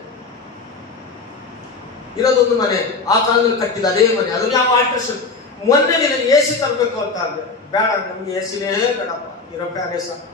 ಇರೋದೊಂದು ಮನೆ, ಆ ಕಾಲದಲ್ಲಿ ಕಟ್ಟಿದ ಅದೇ ಮನೆ. ಅದನ್ನ ಯಾವ ಆಲ್ಟ್ರೇಷನ್. ಮೊನ್ನೆ ನನಗೆ AC ತರಬೇಕು ಅಂತ ಅಂದ್ರೆ ಬೇಡ, ನಮ್ಗೆ ACನೇ ಬೇಡಪ್ಪ, ಇರೋ ಪ್ಯಾನೇ ಸಾಕು.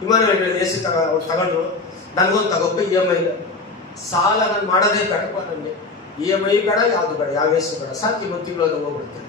ವಿಮಾನ AC ತಗೊಂಡ್ರು. ನನಗೊಂದು ತಗೋಬೇಕು, EMI ಸಾಲ ನಾನು ಮಾಡೋದೇ ಬೇಡಪ್ಪ. ನನಗೆ EMI ಬೇಡ, ಯಾವ್ದು ಬೇಡ, ಯಾವ AC ಬೇಡ, ಸಾಕಿ 1 ತಿಂಗಳು ಹೋಗ್ಬಿಡ್ತೇನೆ.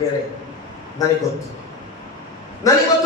ಬೇರೆ ನನಗೆ ಗೊತ್ತು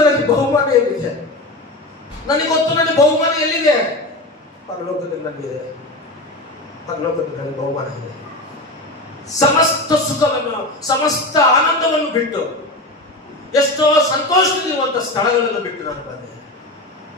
ನನಗೆ ಬಹುಮಾನ ಎಲ್ಲಿದೆ, ನನಗೆ ಬಹುಮಾನ ಎಲ್ಲಿದೆ. ಪರಲೋಕದಲ್ಲಿ ನನಗಿದೆ, ಪರಲೋಕದಲ್ಲಿ ನನಗೆ ಬಹುಮಾನ ಇದೆ. ಸಮಸ್ತ ಸುಖವನ್ನು, ಸಮಸ್ತ ಆನಂದವನ್ನು ಬಿಟ್ಟು, ಎಷ್ಟೋ ಸಂತೋಷದಿರುವಂತ ಸ್ಥಳಗಳನ್ನು ಬಿಟ್ಟು ನಾನು ಬಂದೆ.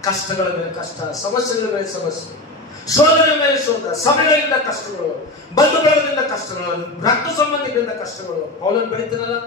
ಕಷ್ಟಗಳ ಮೇಲೆ ಕಷ್ಟ, ಸಮಸ್ಯೆಗಳ ಮೇಲೆ ಸಮಸ್ಯೆ, ಶೋಧನೆ ಮೇಲೆ ಶೋಧ, ಸಭೆಗಳಿಂದ ಕಷ್ಟಗಳು, ಬಂಧು ಬಳಗದಿಂದ ಕಷ್ಟಗಳು, ರಕ್ತ ಸಂಬಂಧಿಗಳಿಂದ ಕಷ್ಟಗಳು. ಪೌಲನು ಬರೀತಾನಲ್ಲ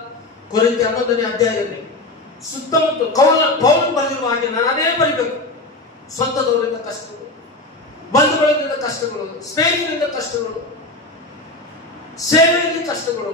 ಕೊರಿಂಥಿ 11ನೇ ಅಧ್ಯಾಯದಲ್ಲಿ, ಸುತ್ತಮುತ್ತ ಪೌಲನು ಬರೆದಿರುವ ಹಾಗೆ ನಾನು ಅದೇ ಬರೀಬೇಕು. ಸ್ವಂತದವರಿಂದ ಕಷ್ಟಗಳು, ಬಂಧು ಬಳಗದಿಂದ ಕಷ್ಟಗಳು, ಸ್ನೇಹಿತರಿಂದ ಕಷ್ಟಗಳು, ಸೇವೆಯಲ್ಲಿ ಕಷ್ಟಗಳು.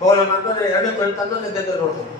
ಪೌಲನು ಅಂತಂದ್ರೆ 2 ಕೊರಿಂಥಿ 11ನೇ ನೋಡ್ತಾರೆ.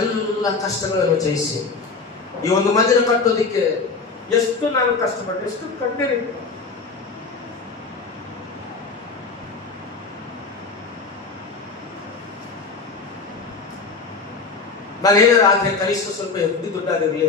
ಎಲ್ಲ ಕಷ್ಟಗಳನ್ನು ಜಯಿಸಿ ಈ ಒಂದು ಮಂದಿರ ಕಟ್ಟೋದಿಕ್ಕೆ ಎಷ್ಟು ನಾನು ಕಷ್ಟಪಟ್ಟೆ, ಎಷ್ಟು ಕಟ್ಟಿರಿ. ನಾನು ಏನಾರ ಆದ್ರೆ ಕನಿಷ್ಠ ಸ್ವಲ್ಪ ದುಡ್ಡಾಗಿರ್ಲಿ,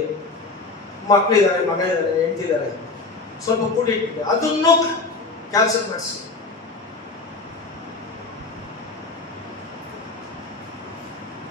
ಮಕ್ಕಳಿದ್ದಾರೆ, ಮಗ ಇದ್ದಾರೆ, ಹೆಂಡತಿದ್ದಾರೆ, ಸ್ವಲ್ಪ ಕೂಡಿ ಅದನ್ನು ಕ್ಯಾನ್ಸಲ್ ಮಾಡಿಸಿ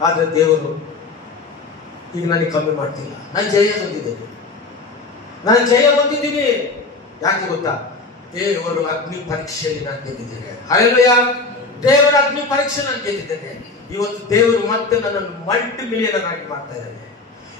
ಆದ್ರೆ ದೇವರು ಈಗ ನನಗೆ ಕಮ್ಮಿ ಮಾಡ್ತಿಲ್ಲ. ನಾನು ಜಯ ಹೊಂದಿದ್ದೇನೆ, ನಾನು ಜಯ ಹೊಂದಿದ್ದೀನಿ. ಯಾಕೆ ಗೊತ್ತಾ? ದೇವರು ಅಗ್ನಿ ಪರೀಕ್ಷೆಯಲ್ಲಿ ನಾನು ಗೆದ್ದಿದ್ದೇನೆ. ಹಲ್ಲೆಲೂಯಾ! ದೇವರ ಅಗ್ನಿ ಪರೀಕ್ಷೆ ನಾನು ಗೆದ್ದಿದ್ದೇನೆ. ಇವತ್ತು ದೇವರು ಮತ್ತೆ ನನ್ನನ್ನು ಮಲ್ಟಿ ಮಿಲಿಯನರ್ ಆಗಿ ಮಾಡ್ತಾ ಇದ್ದಾನೆ.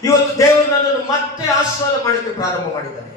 ಇವತ್ತು ದೇವರು ನನ್ನನ್ನು ಮತ್ತೆ ಆಶೀರ್ವಾದ ಮಾಡಲಿಕ್ಕೆ ಪ್ರಾರಂಭ ಮಾಡಿದ್ದಾನೆ.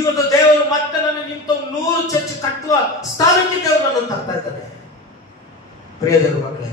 ಇವತ್ತು ದೇವರು ಮತ್ತೆ ನನ್ನ ನಿಂತ 100 ಚರ್ಚ್ ಕಟ್ಟುವ ಸ್ಥಾನಕ್ಕೆ ದೇವರು ನನ್ನನ್ನು ತರ್ತಾ ಇದ್ದಾನೆ. ಪ್ರಿಯ ದೇವರ ಮಕ್ಕಳೇ,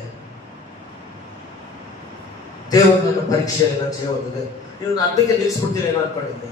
ದೇವರು ನನ್ನ ಪರೀಕ್ಷೆಯಲ್ಲಿ ನಾನು ಜಯ ಹೊಂದಿದೆ. ಇನ್ನು ಅರ್ಧಕ್ಕೆ ನಿಲ್ಲಿಸ್ಬಿಡ್ತೀನಿ ಏನೋ ಅನ್ಕೊಂಡಿದ್ದೆ.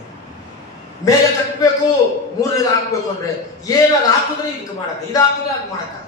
ಮೇಲೆ ಕಟ್ಟಬೇಕು, 3ನೇದು ಹಾಕ್ಬೇಕು ಅಂದ್ರೆ ಏನಾದ್ರು ಹಾಕಿದ್ರೆ ಇದಕ್ಕೆ ಮಾಡಕ್ಕ, ಇದು ಹಾಕಿದ್ರೆ ಅದು ಮಾಡಕ್ಕಾಗಲ್ಲ.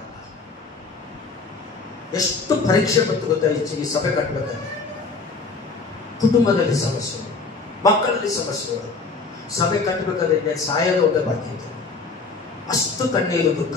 ಎಷ್ಟು ಪರೀಕ್ಷೆ ಬಂತು ಗೊತ್ತಾ ಈ ಸಭೆ ಕಟ್ಟಬೇಕಾದ್ರೆ. ಕುಟುಂಬದಲ್ಲಿ ಸಮಸ್ಯೆಗಳು, ಮಕ್ಕಳಲ್ಲಿ ಸಮಸ್ಯೆಗಳು. ಸಭೆ ಕಟ್ಟಬೇಕಾದ್ರೆ ಸಾಯದ ಒಂದೇ ಬಾಕಿ ಇತ್ತು. ಅಷ್ಟು ಕಣ್ಣೀರು ದುಃಖ,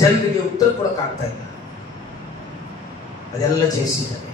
ಜನರಿಗೆ ಉತ್ತರ ಕೊಡಕ್ಕಾಗ್ತಾ ಇಲ್ಲ. ಅದೆಲ್ಲ ಜಯಿಸಿದ್ದೇನೆ,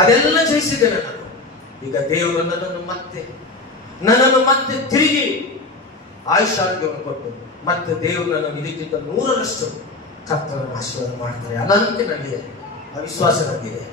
ಅದೆಲ್ಲ ಜಯಿಸಿದ್ದೇನೆ ನಾನು. ಈಗ ದೇವರು ನನ್ನನ್ನು ಮತ್ತೆ ತಿರುಗಿ ಆಯುಷ್ಯಾರೋಗ್ಯವನ್ನು ಕೊಟ್ಟು ಮತ್ತೆ ದೇವರು ನನ್ನನ್ನು ಇದಕ್ಕಿಂತ 100ರಷ್ಟು ಕರ್ತನನ್ನು ಆಶೀರ್ವಾದ ಮಾಡ್ತಾರೆ. ಅನಂತೆ ನನಗಿದೆ, ವಿಶ್ವಾಸ ನನಗಿದೆ.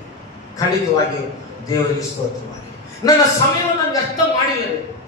ಖಂಡಿತವಾಗಿ ದೇವರಿಗೆ ಸ್ತೋತ್ರವಾಗಿ. ನನ್ನ ಸಮಯವನ್ನು ನಾನು ವ್ಯರ್ಥ ಮಾಡಿಲ್ಲ.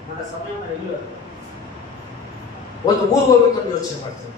ನನ್ನ ಸಮಯವನ್ನು ಇಲ್ಲ, ಒಂದು ಊರಿಗೆ ಹೋಗ್ಬೇಕಂತ ಯೋಚನೆ ಮಾಡ್ತೀನಿ.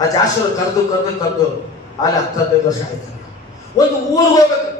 ಆ ಜಾಸ್ತಿ ಕರೆದು ಅಲ್ಲಿ 10-15 ವರ್ಷ ಆಯ್ತಲ್ಲ. ಒಂದು ಊರಿಗೆ ಹೋಗ್ಬೇಕು,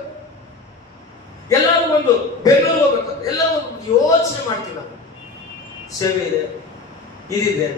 ಎಲ್ಲರೂ ಒಂದು ಬೆಂಗಳೂರು ಹೋಗ್ಬೇಕಂದ್ರೆ ಎಲ್ಲ ಯೋಚನೆ ಮಾಡ್ತೀವಿ ನಾವು. ಸೇವೆ ಇದೆ, ಇದಿದೆ,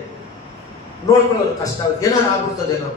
ನೋಡ್ಕೊಳ್ಳೋದು ಕಷ್ಟ ಆಗುತ್ತೆ. ಏನಾದ್ರು ಆಗ್ಬಿಡ್ತದೇನೋ,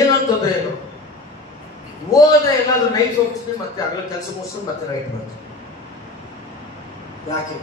ಏನಾದ್ರು ತೊಂದರೆ ಏನೋ. ಹೋದ್ರೆ ಏನಾದ್ರೂ ನೈಟ್ ಹೋಗ್ತೀನಿ, ಮತ್ತೆ ಆಗಲ ಕೆಲಸ ಮುಗಿಸ್ಕೊಂಡು ಮತ್ತೆ ನೈಟ್ ಬರ್ತೀನಿ. ಯಾಕೆ?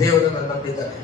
ದೇವರು ನನ್ನ ನಂಬಿದ್ದಾನೆ.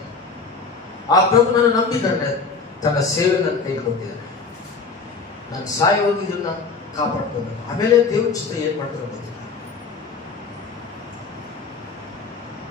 ಆ ಪ್ರಭು ನನ್ನ ನಂಬಿದ್ದಾನೆ, ತನ್ನ ಸೇವೆ ನನ್ನ ಕೈ ಕೊಟ್ಟಿದ್ದಾನೆ. ನಾನು ಸಾಯೋಗಿ ಇದನ್ನ ಕಾಪಾಡ್ಕೋಬೇಕು. ಆಮೇಲೆ ದೇವ್ರ ಚಿತ್ರ ಏನ್ ಮಾಡ್ತಾರೋ ಗೊತ್ತಿಲ್ಲ.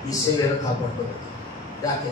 ಈ ಸೇವೆಯನ್ನು ಕಾಪಾಡ್ಕೋಬೇಕು. ಯಾಕೆ?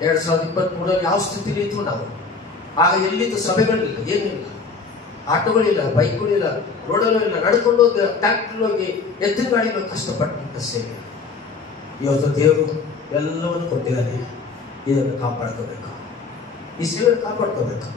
2023 ಯಾವ ಸ್ಥಿತಿಲಿ ಇತ್ತು ನಾವು? ಆಗ ಎಲ್ಲಿತ್ತು? ಸಭೆಗಳಿಲ್ಲ, ಏನಿಲ್ಲ, ಆಟೋಗಳಿಲ್ಲ, ಬೈಕ್ಗಳಿಲ್ಲ, ರೋಡಲ್ಲೂ ಇಲ್ಲ, ನಡ್ಕೊಂಡು ಹೋಗಿ, ಟ್ಯಾಕ್ಟರ್ ಹೋಗಿ, ಎತ್ತಿನ ಗಾಡಿಗಳು ಕಷ್ಟಪಟ್ಟಂತ ಸೇವೆ. ಇವತ್ತು ದೇವರು ಎಲ್ಲವನ್ನು ಕೊಟ್ಟಿದ್ದಾನೆ. ಇದನ್ನು ಕಾಪಾಡ್ಕೋಬೇಕು, ಈ ಸೇವೆ ಕಾಪಾಡ್ಕೋಬೇಕು.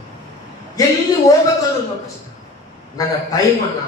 ಎಲ್ಲಿ ಹೋಗ್ಬೇಕಂದ್ರೂ ಕಷ್ಟ. ನನ್ನ ಟೈಮನ್ನ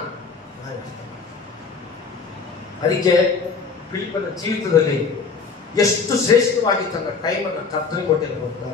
ನಾನು ಅರ್ಥ ಮಾಡ್ತೀನಿ. ಅದಕ್ಕೆ ಫಿಲಿಪ್ಪನ ಜೀವಿತದಲ್ಲಿ ಎಷ್ಟು ಶ್ರೇಷ್ಠವಾಗಿ ತನ್ನ ಟೈಮನ್ನು ಕರ್ತನಿಗೆ ಕೊಟ್ಟಿರಬಹುದು.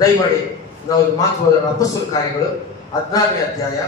ದಯಮಾಡಿ ನಾವು ಮಾತು ಹೋದ ಅಪೊಸ್ತಲ ಕಾರ್ಯಗಳು 16ನೇ ಅಧ್ಯಾಯ,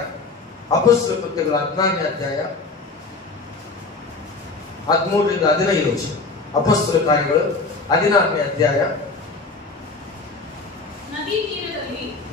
ಅಪೊಸ್ತಲ ಕೃತ್ಯಗಳು 16ನೇ ಅಧ್ಯಾಯ 13ರಿಂದ 15 ವರ್ಷ. ಅಪೊಸ್ತಲ ಕಾರ್ಯಗಳು 16ನೇ ಅಧ್ಯಾಯ.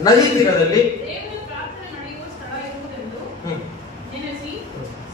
ನದಿ ತೀರದಲ್ಲಿ ದೇವರ ಪ್ರಾರ್ಥನೆ ನಡೆಯುವ ಸ್ಥಳ ಇರುವುದೆಂದು ನೆನೆಸಿ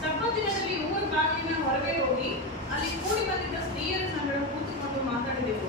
ಸಬ್ಬತ್ ದಿನದಲ್ಲಿ ಊರ ಬಾಗಿಲಿನ ಹೊರಗೆ ಹೋಗಿ ಅಲ್ಲಿ ಕೂಡಿ ಬಂದಿದ್ದ ಸ್ತ್ರೀಯರ ಸಂಗಡ ಕೂತುಕೊಂಡು ಮಾತಾಡಿದೆವು.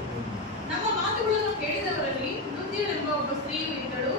ನಮ್ಮ ಮಾತುಗಳನ್ನು ಕೇಳಿದವರಲ್ಲಿ ಲುದ್ಯಳೆಂಬ ಒಬ್ಬ ಸ್ತ್ರೀಯು ಇದ್ದಳು.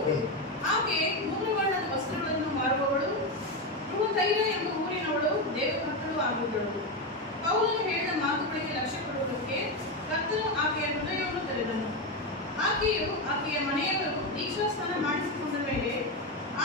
ಆಕೆ 3 ಬಣ್ಣದ ವಸ್ತ್ರಗಳನ್ನು ಮಾರುವವಳು, ಧ್ರುವತೈಲ ಎಂಬ ಊರಿನವಳು, ದೇವಭಕ್ತಳು ಆಗಿದ್ದಳು. ಪೌಲನು ಹೇಳಿದ ಮಾತುಗಳಿಗೆ ಲಕ್ಷ್ಯ ಕೊಡುವುದಕ್ಕೆ ಕರ್ತನು ಆಕೆಯ ಹೃದಯವನ್ನು ತೆರೆದನು. ಆಕೆಯ ಮನೆಯವರು ದೀಕ್ಷಾಸ್ನಾನ ಮಾಡಿಸಿಕೊಂಡ ಮೇಲೆ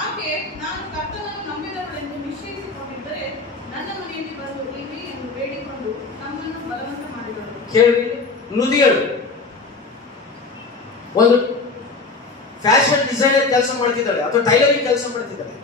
ಆಕೆ, ನಾನು ಕರ್ತನನ್ನು ನಂಬಿದವಳೆಂದು ನಿಶ್ಚಯಿಸಿಕೊಂಡಿದ್ದರೆ ನನ್ನ ಮನೆಯಲ್ಲಿ ಬಂದು ಇರಿ ಎಂದು ಬೇಡಿಕೊಂಡು ನಮ್ಮನ್ನು ಬಲವಂತ ಮಾಡಿದಳು. ಕೇಳಿ, ಲುದಿಯಳು ಒಂದು ಫ್ಯಾಷನ್ ಡಿಸೈನರ್ ಕೆಲಸ ಮಾಡ್ತಿದ್ದಾಳೆ, ಅಥವಾ ಟೈಲರಿಂಗ್ ಕೆಲಸ ಮಾಡ್ತಿದ್ದಾಳೆ.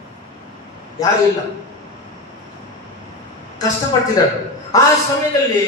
ಯಾರು ಇಲ್ಲ, ಕಷ್ಟಪಡ್ತಿದ್ದಾಳೆ. ಆ ಸಮಯದಲ್ಲಿ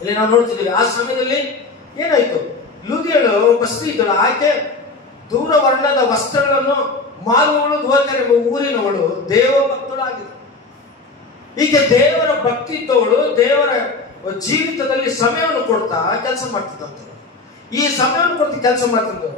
ಇಲ್ಲಿ ನಾವು ನೋಡ್ತಿದ್ದೀವಿ, ಆ ಸಮಯದಲ್ಲಿ ಏನಾಯ್ತು? ಲುದಿಯಳು ಒಬ್ಬ ಸ್ತ್ರೀ ಇದ್ದಳು. ಆಕೆ ದೂರ ವರ್ಣದ ವಸ್ತ್ರಗಳನ್ನು ಮಾರುವವಳು, ಧ್ರುವತೈಲ ಎಂಬ ಊರಿನವಳು, ದೇವ ಭಕ್ತಳಾಗಿದ್ದಳು. ಹೀಗೆ ದೇವರ ಭಕ್ತಿ ಇದ್ದವಳು ದೇವರ ಜೀವಿತದಲ್ಲಿ ಸಮಯವನ್ನು ಕೊಡ್ತಾ ಕೆಲಸ ಮಾಡ್ತಿದ್ದಂಥವ್ರು. ಈ ಸಮಯವನ್ನು ಕೊಡ್ತಾ ಕೆಲಸ ಮಾಡ್ತಿದ್ರು.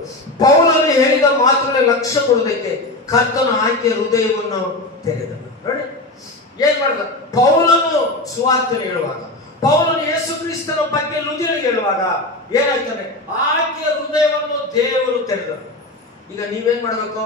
ಪೌಲನು ಹೇಳಿದ ಮಾತುಗಳಿಗೆ ಲಕ್ಷ್ಯ ಕೊಡುವುದಕ್ಕೆ ಕರ್ತನು ಆಕೆಯ ಹೃದಯವನ್ನು ತೆರೆದನು. ನೋಡಿ ಏನ್ ಮಾಡಿದ? ಪೌಲನು ಸುವಾರ್ತೆಯನ್ನು ಹೇಳುವಾಗ, ಪೌಲನು ಯೇಸು ಕ್ರಿಸ್ತನ ಬಗ್ಗೆ ಲುದಿಯಳಿಗೆ ಹೇಳುವಾಗ ಏನಾಯ್ತಾನೆ? ಆಕೆಯ ಹೃದಯವನ್ನು ದೇವರು ತೆರೆದರು. ಈಗ ನೀವೇನ್ ಮಾಡ್ಬೇಕು?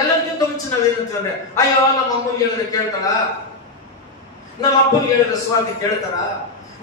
ಎಲ್ಲರಿಗಿಂತ ಮುಂಚೆ ನಾವೇನಂತಂದ್ರೆ, ಅಯ್ಯೋ ನಮ್ಮ ಅಮ್ಮನಿಗೆ ಹೇಳಿದ್ರೆ ಕೇಳ್ತಾಳ, ನಮ್ಮ ಅಪ್ಪನಿಗೆ ಹೇಳಿದ್ರೆ ಸ್ವಾರ್ಥ ಕೇಳ್ತಾರ,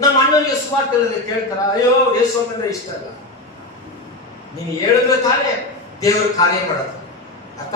ನಮ್ಮ ಅಣ್ಣನಿಗೆ ಸ್ವಾರ್ಥ ಹೇಳಿದ್ರೆ ಕೇಳ್ತಾರ? ಅಯ್ಯೋ ಯೇಸು ಅಂದ್ರೆ ಇಷ್ಟ ಅಲ್ಲ. ನೀನು ಹೇಳಿದ್ರೆ ತಾನೇ ದೇವರು ಕಾರ್ಯ ಮಾಡೋದು. ಅರ್ಥ?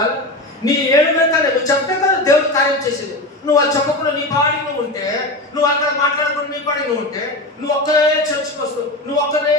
ನೀನು ಹೇಳಿದ್ರೆ ತಾನೇ చెప్పకుండా దేవుడు కార్యం చేసేది. నువ్వు అది చెప్పకుండా నీ పాడి నువ్వు ఉంటే, నువ్వు అక్కడ మాట్లాడుకుని నీ పాడి నువ్వు ఉంటే, నువ్వు ఒక్కరే చర్చికి వస్తూ నువ్వు ఒక్కరే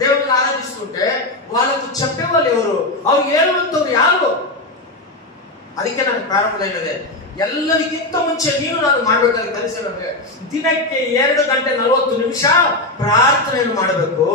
దేవుడిని ఆరాధిస్తుంటే వాళ్ళకు చెప్పేవాళ్ళు ఎవరు? ಅವ್ರು ಹೇಳುವಂತವ್ರು ಯಾರು? ಅದಕ್ಕೆ ನಾನು ಪ್ರಾರಂಭದಲ್ಲಿದೆ, ಎಲ್ಲರಿಗಿಂತ ಮುಂಚೆ ನೀನು ನಾನು ಮಾಡಬೇಕಾದ ಕೆಲಸ ಅಂದ್ರೆ ದಿನಕ್ಕೆ 2 ಗಂಟೆ 40 ನಿಮಿಷ ಪ್ರಾರ್ಥನೆಯನ್ನು ಮಾಡಬೇಕು,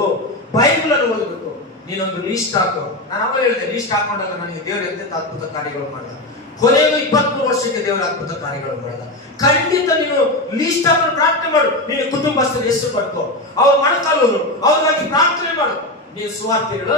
ಬೈಬಲ್ ಅನ್ನು ಓದಬೇಕು. ನೀನೊಂದು ಲೀಸ್ಟ್ ಹಾಕು. ನಾನು ಅವಾಗ ಹೇಳಿದೆ, ಲೀಸ್ಟ್ ಹಾಕೊಂಡಾಗ ನನಗೆ ದೇವರು ಎಂತೆಂತ ಅದ್ಭುತ ಕಾರ್ಯಗಳು ಮಾಡಿದ. ಕೊನೆಗೂ 23 ವರ್ಷಕ್ಕೆ ದೇವರ ಅದ್ಭುತ ಕಾರ್ಯಗಳು ಮಾಡಿದ. ಖಂಡಿತ ನೀನು ಲೀಸ್ಟ್ ಹಾಕೊಂಡು ಪ್ರಾರ್ಥನೆ ಮಾಡು. ನೀನು ಕುಟುಂಬಸ್ಥರ ಹೆಸರು ಬರ್ಕೋ, ಅವ್ರು ಮೊಣಕಾಲೂರು, ಅವ್ರಿಗಾಗಿ ಪ್ರಾರ್ಥನೆ ಮಾಡು. ನೀನು ಸುವಾರ್ತೆಗಳು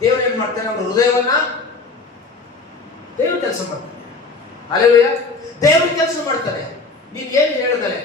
ದೇವರು ಏನ್ ಮಾಡ್ತಾನೆ, ಅವ್ರ ಹೃದಯವನ್ನ ದೇವ್ರ ಕೆಲಸ ಮಾಡ್ತಾನೆ. ಅಲ್ಲೆಲ್ಲೂಯ, ದೇವ್ರ ಕೆಲಸ ಮಾಡ್ತಾನೆ. ನೀನ್ ಏನ್ ಹೇಳ್ದಾನೆ,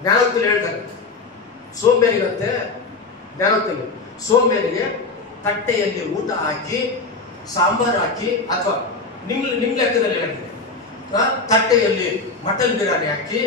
ಜ್ಞಾನೋಕ್ತಿಲಿ ಹೇಳ್ತಾನೆ, ಸೋಂಬೇರಿಗಂತೆ ಜ್ಞಾನೋಕ್ತಿಲಿ ಸೋಂಬೇರಿಗೆ ತಟ್ಟೆಯಲ್ಲಿ ಊಟ ಹಾಕಿ ಸಾಂಬಾರ್ ಹಾಕಿ, ಅಥವಾ ನಿಮ್ ಲೆಕ್ಕದಲ್ಲಿ ಹೇಳಿದೆ, ತಟ್ಟೆಯಲ್ಲಿ ಮಟನ್ ಬಿರಿಯಾನಿ ಹಾಕಿ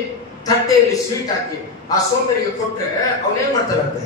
ತಟ್ಟೆಯಲ್ಲಿ ಸ್ವೀಟ್ ಹಾಕಿ ಆ ಸೋಂಬೇರಿಗೆ ಕೊಟ್ರೆ ಅವನೇನ್ ಮಾಡ್ತಾನಂತೆ,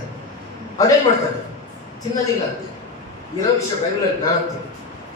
ಅವನೇನ್ ಮಾಡ್ತಾನೆ, ತಿನ್ನೋದಿಲ್ಲ ಅಂತೆ. ಇರೋ ವಿಷಯ ಬೈಬಲಲ್ಲಿ ಜ್ಞಾನೋಕ್ತಿಲಿ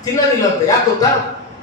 ತಿನ್ನೋದಿಲ್ಲ ಅಂತ. ಯಾಕೆ ಗೊತ್ತಾ,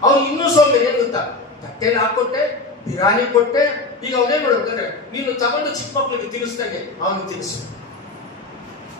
ಅವ್ನು ಇನ್ನೂ ಸೋಂಬೇರಿ. ಏನ್ ಗೊತ್ತಾ, ತಟ್ಟೆಯಲ್ಲಿ ಹಾಕೊಟ್ಟೆ, ಬಿರಿಯಾನಿ ಕೊಟ್ಟೆ, ಈಗ ಅವನೇನ್ ಮಾಡ್ಬೇಕಂದ್ರೆ ನೀನು ತಗೊಂಡು ಚಿಕ್ಕ ಮಕ್ಕಳಿಗೆ ತಿನ್ನಿಸ್ದಂಗೆ ಅವನಿಗೆ ತಿನ್ನಿಸು.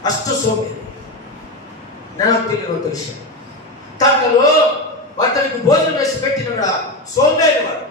ಅಷ್ಟು ಸೋಂಬೇರಿ ಜ್ಞಾನೋಕ್ತಿಲಿರುವಂತ ವಿಷಯ. ತಾಕಲು ಆತನಿಗೆ ಭೋಜನ ಮೇಸಿ పెట్టినವడ ಸೋಂಬೇರಿವಾడు.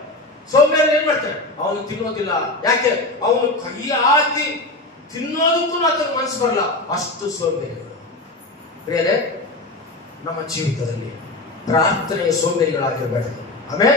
ಸೋಂಬೇರಿ ಏನ್ ಮಾಡ್ತಾನೆ, ಅವನು ತಿನ್ನೋದಿಲ್ಲ. ಯಾಕೆ, ಅವನು ಕೈ ಹಾಕಿ ತಿನ್ನೋದಕ್ಕೂ ಆತನ ಮನಸ್ಸು ಬರಲ್ಲ, ಅಷ್ಟು ಸೋಂಬೇರಿಗಳು. ಬೇರೆ ನಮ್ಮ ಜೀವಿತದಲ್ಲಿ ಪ್ರಾರ್ಥನೆಯ ಸೋಂಬೇರಿಗಳಾಗಿರಬೇಡ. ಆಮೇಲೆ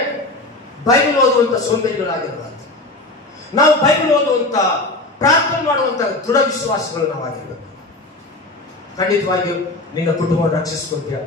ಬೈಬಲ್ ಓದುವಂತ ಸೋಂಬೇರಿಗಳಾಗಿರಬಾರ್ದು. ನಾವು ಬೈಬಲ್ ಓದುವಂತ ಪ್ರಾರ್ಥನೆ ಮಾಡುವಂತ ದೃಢ ವಿಶ್ವಾಸಗಳು ನಾವಾಗಿರ್ಬೇಕು. ಖಂಡಿತವಾಗಿಯೂ ನಿನ್ನ ಕುಟುಂಬವನ್ನು ರಕ್ಷಿಸ್ಕೊಳ್ತೀಯ.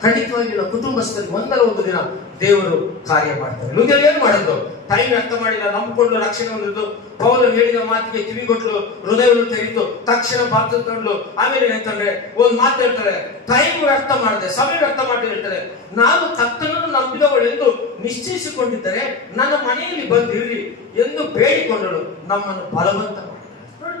ಖಂಡಿತವಾಗಿ ನಿನ್ನ ಕುಟುಂಬಸ್ಥರಿಗೆ ಒಂದಲ್ಲ ಒಂದು ದಿನ ದೇವರು ಕಾರ್ಯ ಮಾಡ್ತಾರೆ. ಲೂದ್ಯ ಏನ್ ಮಾಡಿದ್ರು, ಟೈಮ್ ವ್ಯರ್ಥ ಮಾಡಿಲ್ಲ, ನಂಬಿಕೊಂಡು ರಕ್ಷಣೆ ಹೊಂದಿದ್ದು, ಪೌಲನು ಹೇಳಿದ ಮಾತಿಗೆ ಕಿವಿಗೊಟ್ಲು, ಹೃದಯವನ್ನು ತೆರೆಯಿತು, ತಕ್ಷಣ ಬಾತಂಡ್ಲು. ಆಮೇಲೆ ಏನಂತಂದ್ರೆ ಒಂದು ಮಾತು ಹೇಳ್ತಾರೆ, ಟೈಮ್ ವ್ಯರ್ಥ ಮಾಡಿದೆ, ಸಮಯ ವ್ಯರ್ಥ ಮಾಡಿ ಹೇಳ್ತಾರೆ, ನಾನು ಕರ್ತನನ್ನು ನಂಬಿದವಳೆಂದು ನಿಶ್ಚಯಿಸಿಕೊಂಡಿದ್ದರೆ ನನ್ನ ಮನೆಯಲ್ಲಿ ಬಂದಿರಲಿ ಎಂದು ಬೇಡಿಕೊಂಡಳು, ನಮ್ಮನ್ನು ಬಲವಂತ ಮಾಡಿದ್ದಾರೆ.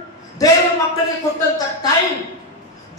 ದೇವರ ಮಕ್ಕಳಿಗೆ ಕೊಟ್ಟಂತ ಟೈಮ್,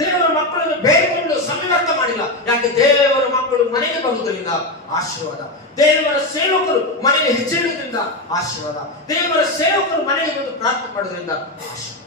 ದೇವರ ಮಕ್ಕಳನ್ನು ಬೇಡಿಕೊಂಡು ಸಮಯ ವ್ಯರ್ಥ ಮಾಡಿಲ್ಲ. ಯಾಕೆ, ದೇವರ ಮಕ್ಕಳು ಮನೆಗೆ ಬರುವುದರಿಂದ ಆಶೀರ್ವಾದ, ದೇವರ ಸೇವಕರು ಮನೆಗೆ ಹೆಚ್ಚಿಡುವುದರಿಂದ ಆಶೀರ್ವಾದ, ದೇವರ ಸೇವಕರು ಮನೆಗೆ ಬಂದು ಪ್ರಾರ್ಥನೆ ಮಾಡೋದ್ರಿಂದ ಆಶೀರ್ವಾದ.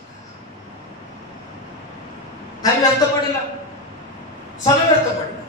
ಟೈಮ್ ವ್ಯರ್ಥ ಮಾಡಿಲ್ಲ, ಸಮಯ ವ್ಯರ್ಥ ಮಾಡಿಲ್ಲ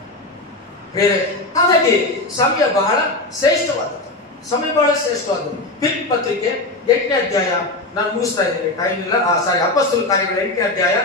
ಬೇರೆ. ಹಾಗಾಗಿ ಸಮಯ ಬಹಳ ಶ್ರೇಷ್ಠವಾದದ್ದು. ಸಮಯ ಬಹಳ ಶ್ರೇಷ್ಠವಾದದ್ದು. ಫಿಲಿಪ್ಪಿ ಪತ್ರಿಕೆ 8ನೇ ಅಧ್ಯಾಯ, ನಾನು ಮುಗಿಸ್ತಾ ಇದ್ದೀನಿ, ಟೈಮ್ ಇಲ್ಲ. ಅಪೊಸ್ತಲರ ಕಾರ್ಯಗಳು 8ನೇ ಅಧ್ಯಾಯ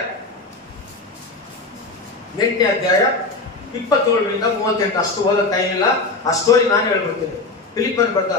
27ರಿಂದ 38. ಅಷ್ಟು ಓದೋ ಟೈಮ್ ಇಲ್ಲ, ಆ ಸ್ಟೋರಿ ನಾನು ಹೇಳ್ಬಿಡ್ತೀನಿ. ಫಿಲಿಪ್ಪನ್ ಬರ್ದ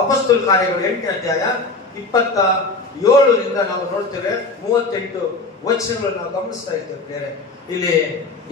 ಅಪೊಸ್ತಲರ ಕಾರ್ಯಗಳು 8ನೇ ಅಧ್ಯಾಯ 27ರಿಂದ ನಾವು ನೋಡ್ತೇವೆ. 38 ವಚನಗಳು ನಾವು ಗಮನಿಸ್ತಾ ಇರ್ತೇವೆ. ಬೇರೆ ಇಲ್ಲಿ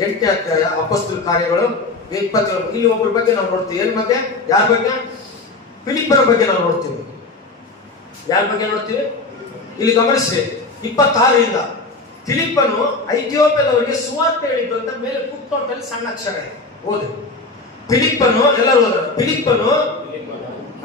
8ನೇ ಅಧ್ಯಾಯ ಅಪೊಸ್ತಲರ ಕಾರ್ಯಗಳು 27. ಇಲ್ಲಿ ಒಬ್ಬರ ಬಗ್ಗೆ ನಾವು ನೋಡ್ತೀವಿ. ಏನ್ ಬಗ್ಗೆ, ಯಾರ ಬಗ್ಗೆ, ಫಿಲಿಪ್ಪನ ಬಗ್ಗೆ ನಾವು ನೋಡ್ತೀವಿ. ಯಾರ ಬಗ್ಗೆ ನೋಡ್ತೀವಿ, ಇಲ್ಲಿ ಗಮನಿಸಿ. 26ರಿಂದ ಫಿಲಿಪ್ಪನು ಐಥಿಯೋಪ್ಯದವರಿಗೆ ಸುವಾರ್ತೆ ಹೇಳಿದ್ದು ಅಂತ ಮೇಲೆ ಪುಟ್ನೋಟಲ್ಲಿ ಸಣ್ಣ ಅಕ್ಷರ ಇದೆ, ಓದಿ. ಫಿಲಿಪ್ಪನು, ಎಲ್ಲರೂ ಓದೋಣ. ಫಿಲಿಪ್ಪನು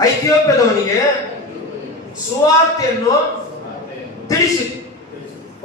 ಐಥಿಯೋಪ್ಯದವನಿಗೆ ಸುವಾರ್ತೆಯನ್ನು ತಿಳಿಸಿತು.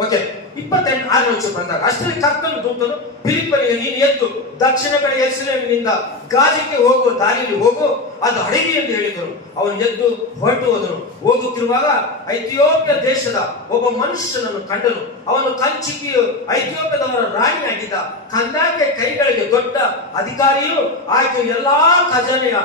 ಓಕೆ, 28 ಬಂದಾಗ ಅಷ್ಟರಲ್ಲಿ ಕರ್ತನ ದೂತನು ಫಿಲಿಪ್ಪನಿಗೆ, ನೀನು ಎದ್ದು ದಕ್ಷಿಣ ಕಡೆ ಯೆರೂಸಲೇಮಿನಿಂದ ಗಾಜಕ್ಕೆ ಹೋಗುವ ದಾರಿಯಲ್ಲಿ ಹೋಗು, ಅದು ಹಡಗಿ ಎಂದು ಹೇಳಿದರು. ಅವನು ಎದ್ದು ಹೊರಟು ಹೋದನು. ಹೋಗುತ್ತಿರುವಾಗ ಐಥಿಯೋಪ್ಯ ದೇಶದ ಒಬ್ಬ ಮನುಷ್ಯನನ್ನು ಕಂಡನು. ಅವನು ಕಂಚಿಕೆಯು ಐಥಿಯೋಪ್ಯದವರ ರಾಣಿಯಾಗಿದ್ದ. ಕಂದಾಕೆ ಕೈಗಳಿಗೆ ದೊಡ್ಡ ಅಧಿಕಾರಿಯು ಆಕೆ ಎಲ್ಲಾ ಖಜಾನೆಯ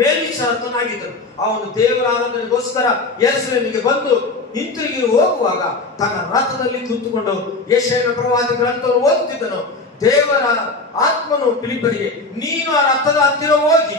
ಮೇಲ್ವಿಚಾರಕನಾಗಿದ್ದನು. ಅವನು ದೇವರ ಆರಾಧನೆಗೋಸ್ಕರ ಯೆರೂಸಲೇಮಿಗೆ ಬಂದು ಹಿಂತಿರುಗಿ ಹೋಗುವಾಗ ತನ್ನ ರಥದಲ್ಲಿ ಕುಳಿತುಕೊಂಡು ಯೆಶಾಯನ ಪ್ರವಾದಿ ಗ್ರಂಥವನ್ನು ಓದುತ್ತಿದ್ದನು. ದೇವರ ಆತ್ಮನು ಫಿಲಿಪ್ಪನಿಗೆ, ನೀನು ಆ ರಥದ ಹತ್ತಿರ ಹೋಗಿ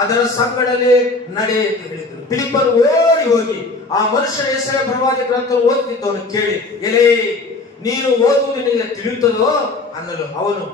ಅದರ ಸಂಗಡಲೇ ನಡೆ ಎಂದು ಹೇಳಿದರು. ಫಿಲಿಪ್ಪನು ಓಡಿ ಹೋಗಿ ಆ ಮನುಷ್ಯನ ಯೆಶಾಯನ ಪ್ರವಾದಿ ಗ್ರಂಥವನ್ನು ಓದುತ್ತಿದ್ದವನು ಕೇಳಿ, ಎಲೇ, ನೀನು ಓದುವುದು ನಿನಗೆ ತಿಳಿಯುತ್ತದೋ ಅನ್ನಲು. ಅವನು,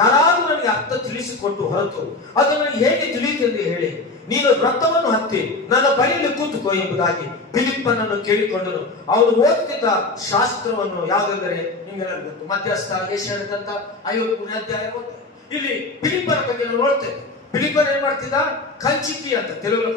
ಯಾರಾದರೂ ನನಗೆ ಅರ್ಥ ತಿಳಿಸಿಕೊಟ್ಟು ಹೊರತು ಅದು ನನಗೆ ಹೇಗೆ ತಿಳಿಯುತ್ತೆಂದು ಹೇಳಿ, ನೀನು ರಥವನ್ನು ಹತ್ತಿ ನನ್ನ ಬಳಿಯಲ್ಲಿ ಕೂತುಕೋ ಎಂಬುದಾಗಿ ಫಿಲಿಪ್ಪನನ್ನು ಕೇಳಿಕೊಂಡನು. ಅವನು ಓದುತ್ತಿದ್ದ ಶಾಸ್ತ್ರವನ್ನು ಯಾವುದೆಂದರೆ ನಿಮ್ಗೆಲ್ಲ ಗೊತ್ತು, ಮಧ್ಯಸ್ಥ, ಯೆಶಾಯನ ಗ್ರಂಥ 53ನೇ ಅಧ್ಯಾಯ ಓದ್ತಾರೆ. ಇಲ್ಲಿ ಫಿಲಿಪ್ಪನ ಬಗ್ಗೆ ನಾವು ನೋಡ್ತೇವೆ. ಫಿಲಿಪ್ಪನ್ ಏನ್ ಮಾಡ್ತಿದ್ದ, ಕಂಚಿಕಿ ಅಂತ ತೆಲುಗು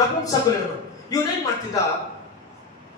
ನಪುಂಸಕನು. ಇವನೇನ್ ಮಾಡ್ತಿದ್ದ,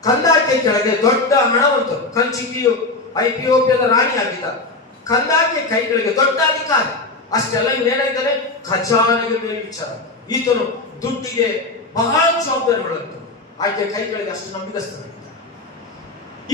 ಕಂದಾಕೆ ಕೆಳಗೆ ದೊಡ್ಡ ಹಣವಂತ. ಕಂಚಿಕಿಯು ಐಥಿಯೋಪ್ಯದ ರಾಣಿ ಆಗಿದ್ದ. ಕಂದಾಕೆ ಕೈಗಳಿಗೆ ದೊಡ್ಡ ಅಧಿಕಾರಿ. ಅಷ್ಟೆಲ್ಲ ಇವನೇನಾಗಿದ್ದಾನೆ, ಖಜಾನೆಗೆ ಮೇಲ್ವಿಚಾರ. ಈತನು ದುಡ್ಡಿಗೆ ಬಹಳ ಜವಾಬ್ದಾರಿಗಳಂತ. ಆಕೆ ಕೈಗಳಿಗೆ ಅಷ್ಟು ನಂಬಿಕಸ್ಥನಾಗಿದ್ದ.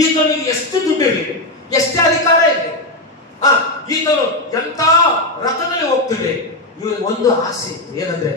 ಈತನಿಗೆ ಎಷ್ಟು ದುಡ್ಡು ಇರಲಿ, ಎಷ್ಟೇ ಅಧಿಕಾರ ಇರಲಿ, ಈತನು ಎಂತ ರಥದಲ್ಲಿ ಹೋಗ್ತಿದೆ. ಇವನು ಒಂದು ಆಸೆ ಇತ್ತು, ಏನಂದ್ರೆ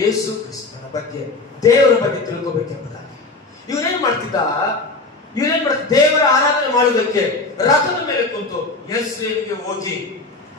ಯೇಸು ಕ್ರಿಸ್ತನ ಬಗ್ಗೆ, ದೇವರ ಬಗ್ಗೆ ತಿಳ್ಕೋಬೇಕೆಂಬುದಾಗಿ ಇವನೇನ್ ಮಾಡ್ತಿದ್ದ? ದೇವರ ಆರಾಧನೆ ಮಾಡುವುದಕ್ಕೆ ರಥದ ಮೇಲೆ ಕುಂತು ಯೆರೂಸಲೇಮಿಗೆ ಹೋಗಿ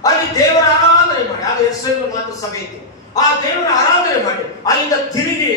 ಅಲ್ಲಿ ದೇವರ ಆರಾಧನೆ ಮಾಡಿ, ಆಗ ಯೆರೂಸಲೇಮಿನ ಮಾತ್ರ ಸಭೆ ಇತ್ತು, ಆ ದೇವರ ಆರಾಧನೆ ಮಾಡಿ ಅಲ್ಲಿಂದ ತಿರುಗಿ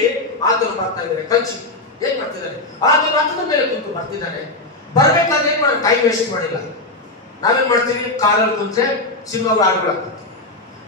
ಆತನು ಬರ್ತಾ ಇದ್ದಾರೆ. ಕಂಚಿ ಏನ್ ಮಾಡ್ತಿದ್ದಾನೆ? ಆತನು ರಥದ ಮೇಲೆ ಕುಂತು ಬರ್ತಿದ್ದಾನೆ. ಬರ್ಬೇಕಾದ್ರೆ ಏನ್ ಮಾಡಿ ಟೈಮ್ ವೇಸ್ಟ್ ಮಾಡಿಲ್ಲ. ನಾವೇನ್ ಮಾಡ್ತೀವಿ? ಕಾರಲ್ಲಿ ಕುಂತ್ರೆ ಸಿನಿಮಾಗಳು ಹಾಡುಗಳು ಹಾಕ್ತೀವಿ.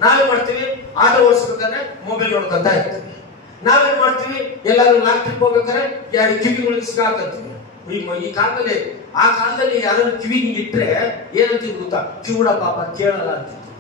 ನಾವೇನ್ ಮಾಡ್ತೀವಿ? ಆಟೋ ಓಡಿಸ್ಬೇಕಾದ್ರೆ ಮೊಬೈಲ್ ನೋಡ್ಕೊಂತ ಇರ್ತೀವಿ. ನಾವೇನ್ ಮಾಡ್ತೀವಿ? ಎಲ್ಲಾದ್ರೂ ಲಾಂಗ್ ಟ್ರಿಪ್ ಹೋಗ್ಬೇಕಾದ್ರೆ ಎರಡು ಕಿವಿಗಳಿಗೆ ಸಿಗಾಕಂತೀವಿ. ಈ ಕಾಲದಲ್ಲಿ, ಆ ಕಾಲದಲ್ಲಿ ಯಾರಾದ್ರೂ ಕಿವಿಗೆ ಇಟ್ರೆ ಏನಂತೀವಿ ಗೊತ್ತಾ? ಕಿವುಡ ಪಾಪ ಕೇಳಲ್ಲ ಅಂತಿತ್ತು.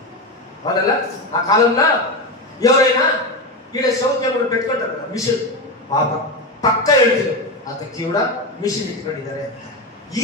ಹೌದಲ್ಲ? ಆ ಕಾಲಲ್ಲ ಇವರೇನ ಈಡೆ ಸೌಖ್ಯ ಬೆಟ್ಕೊಂಡ್ರಲ್ಲ ಮಿಷನ್, ಪಾಪ ಪಕ್ಕ ಹೇಳ್ತಿದ್ರು ಆತ ಕಿವುಡ, ಮಿಷನ್ ಇಟ್ಕೊಂಡಿದ್ದಾರೆ.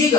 ಈಗ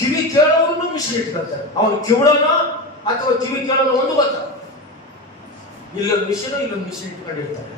ಕಿವಿ ಕೇಳೋನು ಮಿಷನ್ ಇಟ್ಕೊಳ್ತಾರೆ. ಅವನು ಕಿವುಡನೋ ಅಥವಾ ಕಿವಿ ಕೇಳೋನು ಒಂದು ಗೊತ್ತ, ಇಲ್ಲೊಂದು ಮಿಷನ್ ಇಲ್ಲೊಂದು ಮಿಷನ್ ಇಟ್ಕೊಂಡಿರ್ತಾರೆ.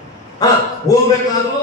ಹೋಗ್ಬೇಕಾದ್ರು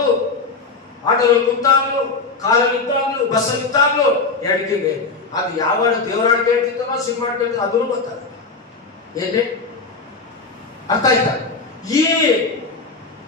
ಆಟೋದಲ್ಲಿ ಕುಂತಾಗ್ಲು, ಕಾರಲ್ಲಿ ಇದ್ದಾಗ್ಲು, ಬಸ್ಸಲ್ಲಿ ಇದ್ದಾಗ್ಲು ಎಡಕಿಗೆ ಅದು ಯಾವ ದೇವರಾಡ್ ಕೇಳ್ತಿದ್ದನೋ ಸಿನಿಮಾ ಕೇಳ್ತಿದ್ದ ಅದನ್ನು ಗೊತ್ತಾಗ. ಏನೇ ಅರ್ಥ ಆಯ್ತಾ? ಈ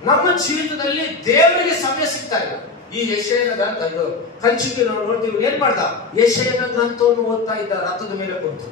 ನಮ್ಮ ಜೀವಿತದಲ್ಲಿ ದೇವರಿಗೆ ಸಮಯ ಸಿಗ್ತಾ ಇಲ್ಲ. ಈ ಯೆಶಾಯನ ಗ್ರಂಥ, ಇದು ಕಂಚಿಗೆ ನಾವು ನೋಡ್ತೀವಿ. ಏನ್ ಮಾಡ್ದ? ಯೆಶಾಯನ ಗ್ರಂಥವನ್ನು ಓದ್ತಾ ಇದ್ದ, ರಥದ ಮೇಲೆ ಕುಂತು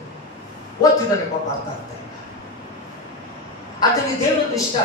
ಓದ್ತಿದ್ದಾನೆ. ಪಾಪ ಅರ್ಥ ಆಗ್ತಾ ಇಲ್ಲ. ಆತನಿಗೆ ದೇವರದ್ದು ಇಷ್ಟ,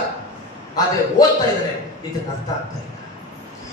ಆದ್ರೆ ಓದ್ತಾ ಇದ್ದಾನೆ, ಇದನ್ನ ಅರ್ಥ ಆಗ್ತಾ ಇಲ್ಲ.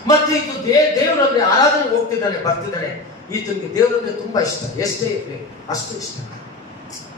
ಮತ್ತೆ ಇದು ದೇವರಲ್ಲಿ ಆರಾಧನೆ ಹೋಗ್ತಿದ್ದಾನೆ, ಬರ್ತಿದ್ದಾನೆ. ಈತನಿಗೆ ದೇವರಲ್ಲಿ ತುಂಬಾ ಇಷ್ಟ, ಎಷ್ಟೇ ಇರ್ಲಿ ಅಷ್ಟು ಇಷ್ಟ.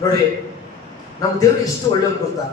ನೋಡಿ, ನಮ್ಮ ದೇವರು ಎಷ್ಟು ಒಳ್ಳೆಯವ್ರು ಗೊತ್ತಾ?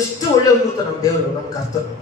ಎಷ್ಟು ಒಳ್ಳೆಯವ್ರು ಗೊತ್ತಾ ನಮ್ಮ ದೇವರು, ನಮ್ಮ ಕರ್ತನು.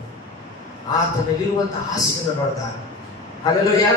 ಆತನಲ್ಲಿರುವಂತಹ ಆಸೆಯನ್ನು ನೋಡ್ದ. ಹಲ್ಲೆಲೂಯಾ,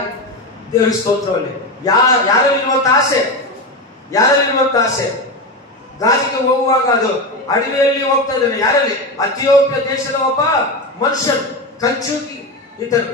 ದೇವರಿಗೆ ಸ್ತೋತ್ರವಲ್ಲಿ. ಯಾರಲ್ಲಿರುವಂತ ಆಸೆ? ಯಾರಲ್ಲಿರುವಂತ ಆಸೆ? ಗಾಜಿಗೆ ಹೋಗುವಾಗ ಅದು ಅಡವಿಯಲ್ಲಿ ಹೋಗ್ತಾ ಇದ್ದಾನೆ. ಯಾರಲ್ಲಿ? ಇಥಿಯೋಪಿಯಾ ದೇಶದ ಒಬ್ಬ ಮನುಷ್ಯನು, ಕಂಚುಕಿ ಈತನು,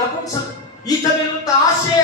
ನಪುಂಸಕ. ಈತನಿರುವಂತ ಆಸೆ,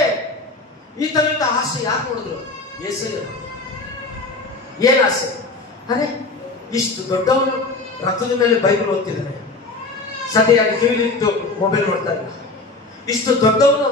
ಈತನಿರುವಂತ ಆಸೆ ಯಾರು ನೋಡಿದ್ರು? ಯೆಶಾಯ. ಏನ್ ಆಸೆ? ಅರೆ, ಇಷ್ಟು ದೊಡ್ಡವನು ರಥದ ಮೇಲೆ ಬೈಬಲ್ ಓದ್ತಿದ್ದಾನೆ, ಸದ್ಯಾಗಿ ಕಿವಿಲಿಟ್ಟು ಮೊಬೈಲ್ ನೋಡ್ತಾ ಇಲ್ಲ. ಇಷ್ಟು ದೊಡ್ಡವನು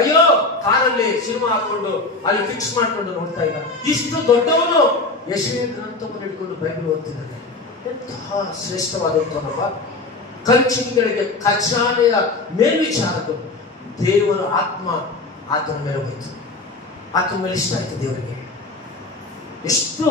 ಅಯ್ಯೋ ಕಾರಲ್ಲಿ ಸಿನಿಮಾ ಹಾಕೊಂಡು ಅಲ್ಲಿ ಫಿಕ್ಸ್ ಮಾಡ್ಕೊಂಡು ನೋಡ್ತಾ ಇಲ್ಲ. ಇಷ್ಟು ದೊಡ್ಡವನು ಯೆಶಾಯ ಗ್ರಂಥವನ್ನು ಹಿಡ್ಕೊಂಡು ಬೈಬಲ್ ಓದ್ತಿದ್ದಾನೆ. ಎಂತಹ ಶ್ರೇಷ್ಠವಾದಂತವನಪ್ಪ. ಕಂಚಿಗಳಿಗೆ ಖಜಾನೆಯ ಮೇಲ್ವಿಚಾರಕರು. ದೇವರ ಆತ್ಮ ಆತನ ಮೇಲೆ ಹೋಯ್ತು, ಆತನ ಮೇಲೆ ಇಷ್ಟ ಆಯ್ತು ದೇವರಿಗೆ. ಎಷ್ಟು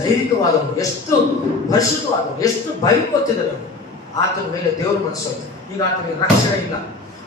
ದೈವಿಕವಾದವನು, ಎಷ್ಟು ಪರಿಶುದ್ಧವಾದವನು, ಎಷ್ಟು ಭಯಗೊತ್ತಿದ್ದನು. ಆತನ ಮೇಲೆ ದೇವರ ಮನಸ್ಸೋಯ್ತು. ಈಗ ಆತನಿಗೆ ರಕ್ಷಣೆ ಇಲ್ಲ,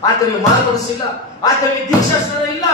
ಆತನಿಗೆ ಮಾರ್ಗದರ್ಶನ ಇಲ್ಲ, ಆತನಿಗೆ ದೀಕ್ಷಾಸ್ನಾನ ಇಲ್ಲ.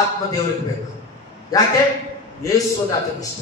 ಆತ್ಮ ದೇವರಿಗೆ ಬೇಕು. ಯಾಕೆ? ಯೇಸುವುದು ಆತನಿಗೆ ಇಷ್ಟ.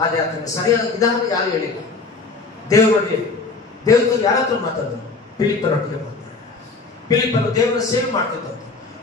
ಆದ್ರೆ ಆತನಿಗೆ ಸರಿಯಾದ ವಿಧಾನ ಯಾರು ಹೇಳಿಲ್ಲ. ದೇವರೊಟ್ಟಿಗೆ ಯಾರ ಹತ್ರ ಮಾತಾಡಿದ್ರು? ಫಿಲಿಪ್ಪನೊಟ್ಟಿಗೆ ಮಾತನಾಡಿ. ಫಿಲಿಪ್ಪನು ದೇವರ ಸೇವೆ ಮಾಡ್ತಿದ್ದ.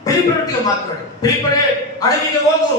ಫಿಲಿಪ್ಪನೊಟ್ಟಿಗೆ ಮಾತನಾಡಿ, ಫಿಲಿಪ್ಪನೇ ಅಡವಿಗೆ ಹೋಗು,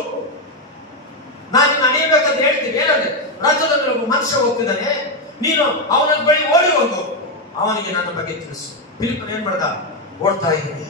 ನಾನು ಅನೇಬೇಕಾದ್ರೆ ಹೇಳ್ತೀನಿ. ಏನಂದ್ರೆ, ರಥದಲ್ಲಿ ಒಬ್ಬ ಮನುಷ್ಯ ಹೋಗ್ತಿದ್ದಾನೆ, ನೀನು ಅವನ ಬಳಿ ಓಡಿ ಹೋಗು, ಅವನಿಗೆ ನನ್ನ ಬಗ್ಗೆ ತಿಳಿಸು. ಫಿಲಿಪ್ಪನ್ ಏನ್ ಮಾಡ್ದ? ಓಡ್ತಾ ಇದ್ದೀನಿ.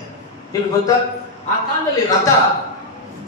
ನಿಮ್ಗೆ ಗೊತ್ತಾ, ಆ ಕಾಲದಲ್ಲಿ ರಥ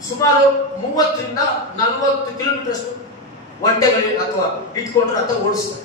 ಸುಮಾರು 30ರಿಂದ 40 ಕಿಲೋಮೀಟರ್ ಅಷ್ಟು ಒಂಟೆಗಳು ಅಥವಾ ಇಟ್ಕೊಂಡು ರಥ ಓಡಿಸ್ತಾರೆ.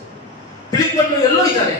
ಫಿಲಿಪ್ಪನ್ನು ಎಲ್ಲೋ ಇದ್ದಾನೆ,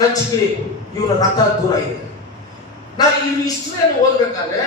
ಕಂಚಿಗೆ ಇವನ ರಥ ದೂರ ಇದೆ. ನಾನು ಈ ಹಿಸ್ಟ್ರಿಯನ್ನು ಓದ್ಬೇಕಾದ್ರೆ,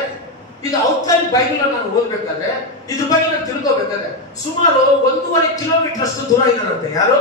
ಇದು ಔಟ್ಲೈನ್ ಬೈಬಲ್ ನಾನು ಓದ್ಬೇಕಾದ್ರೆ, ಇದ್ರ ಬಗ್ಗೆ ನಾನು ತಿಳ್ಕೋಬೇಕಾದ್ರೆ ಸುಮಾರು 1.5 ಕಿಲೋಮೀಟರ್ ಅಷ್ಟು ದೂರ ಇದ್ದಾರಂತೆ. ಯಾರು?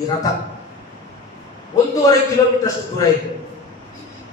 ಈ ರಥ 1.5 ಕಿಲೋಮೀಟರ್ ಅಷ್ಟು ದೂರ ಇದೆ.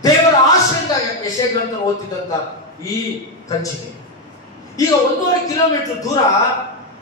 ದೇವರ ಆಶೆಯಿಂದ ಯೆಶಾಯ ಗ್ರಂಥ ಓದ್ತಿದ್ದಂತ ಈ ಕಂಚಿಗೆ ಈಗ 1.5 ಕಿಲೋಮೀಟರ್ ದೂರ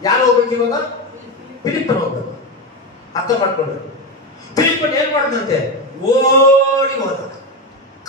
ಯಾರು ಹೋಗ್ಬೇಕು? ಇವಾಗ ಫಿಲಿಪ್ಪನ್ ಹೋಗ್ಬೇಕು. ಅರ್ಥ ಮಾಡ್ಕೊಂಡ್ರೆ, ಫಿಲಿಪ್ಪನ್ ಏನ್ ಮಾಡಿದಂತೆ? ಓಡಿ ಹೋದ,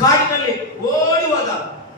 ಕಾಡಿನಲ್ಲಿ ಓಡಿ ಹೋದ.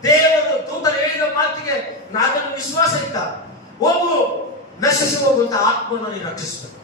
ದೇವರು ದೂತರು ಹೇಳಿದ ಮಾತಿಗೆ ನಾನು ವಿಶ್ವಾಸ ಇತ್ತ. ಹೋಗು, ನಶಿಸಿ ಹೋಗುವಂತ ಆತ್ಮವನ್ನು ನೀನು ರಕ್ಷಿಸಬೇಕು.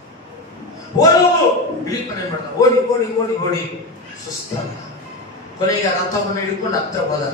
ಓಡು. ಫಿಲಿಪ್ಪನ್ ಏನ್ ಮಾಡ್ದ? ಓಡಿ ಓಡಿ ಓಡಿ ಓಡಿ ಸುಸ್ತಾದ. ಕೊನೆಗೆ ರಥವನ್ನು ಹಿಡ್ಕೊಂಡು ಹತ್ರ ಹೋದ.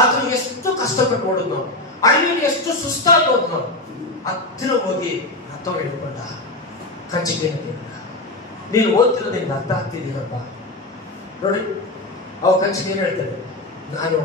ಆತನು ಎಷ್ಟು ಕಷ್ಟಪಟ್ಟು ಓಡುದು ನಾವು, ಅಡವಿಯಲ್ಲಿ ಎಷ್ಟು ಸುಸ್ತಾಗಿ ಹೋದ್ ನಾವು. ಹತ್ತಿರ ಹೋಗಿ ರಥವನ್ನು ಹಿಡ್ಕೊಂಡ. ಕಂಚಿಗೆ ನೀನು ಓದ್ತಿರೋದು ನಿಮ್ಗೆ ಅರ್ಥ ಆಗ್ತಿದ್ದೀನಪ್ಪ. ನೋಡಿ, ಅವ ಕಂಚಿಗೆ ಏನ್ ಹೇಳ್ತಾರೆ? ನಾನು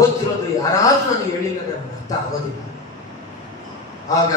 ಓದ್ತಿರೋದು ಯಾರಾದ್ರೂ ನನಗೆ ಹೇಳಿಲ್ಲ, ನನಗೆ ಅರ್ಥ ಆಗೋದಿಲ್ಲ. ಆಗ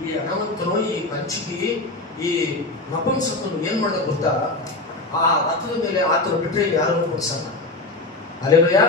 ಈ ಹಣವಂತನು, ಈ ಕಂಚಿಗೆ, ಈ ನಪುಂಸಕನು ಏನ್ ಮಾಡೋದು ಗೊತ್ತಾ? ಆ ರಥದ ಮೇಲೆ ಆತನ ಬಿಟ್ಟರೆ ಯಾರು ಮುಗಿಸಲ್ಲ. ಅಲ್ಲೆಲೂಯಾ,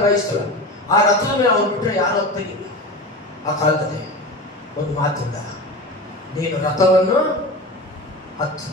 ಕ್ರೈಸ್ತರು ಆ ರಥದ ಮೇಲೆ ಅವನು ಬಿಟ್ಟರೆ ಯಾರು ತೆಗಿಲ್ಲ. ಆ ಕಾಲದಲ್ಲಿ ಒಂದು ಮಾತಿಂದ, ನೀನು ರಥವನ್ನು 10.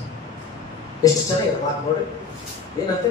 ಎಷ್ಟು ಚೆನ್ನಾಗಿದೆ ಮಾತು ನೋಡಿ. ಏನಂತೆ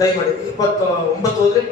ದಯಮಾಡಿ 29 ಹೋದ್ರೆ,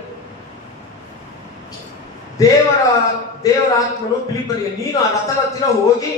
ದೇವರ ಆತ್ಮನು ಫಿಲಿಪ್ಪನಿಗೆ ನೀನು ಆ ರಥದ ಹತ್ತಿರ ಹೋಗಿ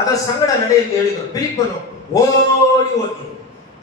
ಅದರ ಸಂಗಡ ನಡೆ ಎಂದು ಹೇಳಿದರು. ಫಿಲಿಪ್ಪನು ಓಡಿ ಹೋಗಿ,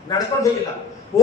ನಡ್ಕೊಂಡು ಹೋಗಿಲ್ಲ,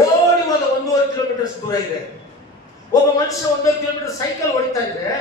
ಓಡಿ ಹೋದ 1.5 ಕಿಲೋಮೀಟರ್ ದೂರ ಇದೆ. ಒಬ್ಬ ಮನುಷ್ಯ 1.5 ಕಿಲೋಮೀಟರ್ ಸೈಕಲ್ ಹೊಡಿತಾ ಇದ್ರೆ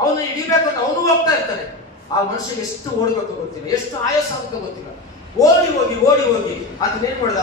ಅವನು ಹಿಡಿಬೇಕಂತ ಅವನು ಹೋಗ್ತಾ ಇರ್ತಾನೆ. ಆ ಮನುಷ್ಯ ಎಷ್ಟು ಓಡಬೇಕು ಗೊತ್ತಿಲ್ಲ, ಎಷ್ಟು ಆಯಾಸ ಅಂತ ಗೊತ್ತಿಲ್ಲ. ಓಡಿ ಹೋಗಿ ಅದನ್ನೇನ್ ಮಾಡ್ದ,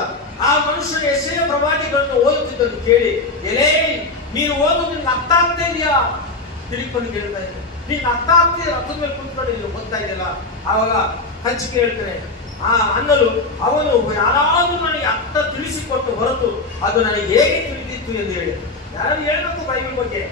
ಆ ಮನುಷ್ಯನ ಯೆಶಾಯ ಪ್ರವಾದಿಗಳನ್ನು ಓದುತ್ತಿದ್ದನ್ನು ಕೇಳಿ, ಎಲೇ ನೀನು ಓದು, ನಿನ್ಗೆ ಅರ್ಥ ಆಗ್ತಾ ಇದೆಯಾ? ಫಿಲಿಪ್ಪನಿಗೆ ಹೇಳ್ತಾ ಇದ್ದೆ, ನೀನ್ ಅರ್ಥ ಆಗ್ತಿದೆ, ರಥದ ಮೇಲೆ ಕುಂತ್ಕೊಂಡು ನೀವು ಓದ್ತಾ ಇದೆಯಲ್ಲ. ಆವಾಗ ಹಂಚಿಕೆ ಹೇಳ್ತಾನೆ ಅನ್ನಲು ಅವನು ಯಾರಾದ್ರೂ ನನಗೆ ಅರ್ಥ ತಿಳಿಸಿಕೊಟ್ಟು ಹೊರತು ಅದು ನನಗೆ ಹೇಗೆ ತಿಳಿದಿತ್ತು ಎಂದು ಹೇಳಿ. ಯಾರು ಹೇಳ್ಬೇಕು ಬೈಬಲ್ ಬಗ್ಗೆ,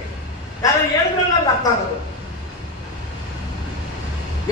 ಯಾರು ಹೇಳಿದ್ರಲ್ಲ ಅದು ಅರ್ಥ ಆಗೋದು.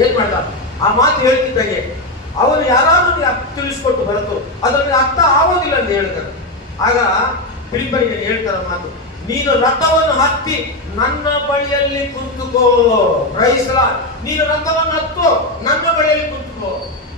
ಏನ್ ಮಾಡ್ದ, ಆ ಮಾತು ಹೇಳ್ತಿದ್ದಾಗೆ ಅವನು ಯಾರಾದ್ರೂ ತಿಳಿಸ್ಕೊಟ್ಟು ಹೊರತು ಅದರಲ್ಲಿ ಅರ್ಥ ಆಗೋದಿಲ್ಲ ಅಂತ ಹೇಳ್ತಾರೆ. ಆಗ ಫಿಲಿಪ್ಪನಿಗೆ ಹೇಳ್ತಾರ ಮಾತು, ನೀನು ರಥವನ್ನು ಹತ್ತಿ ನನ್ನ ಬಳಿಯಲ್ಲಿ ಕುಂತುಕೋ. Price the lord. ನೀನು ರಥವನ್ನು ಹತ್ತು ನನ್ನ ಬಳಿಯಲ್ಲಿ ಕುಂತುಕೋ.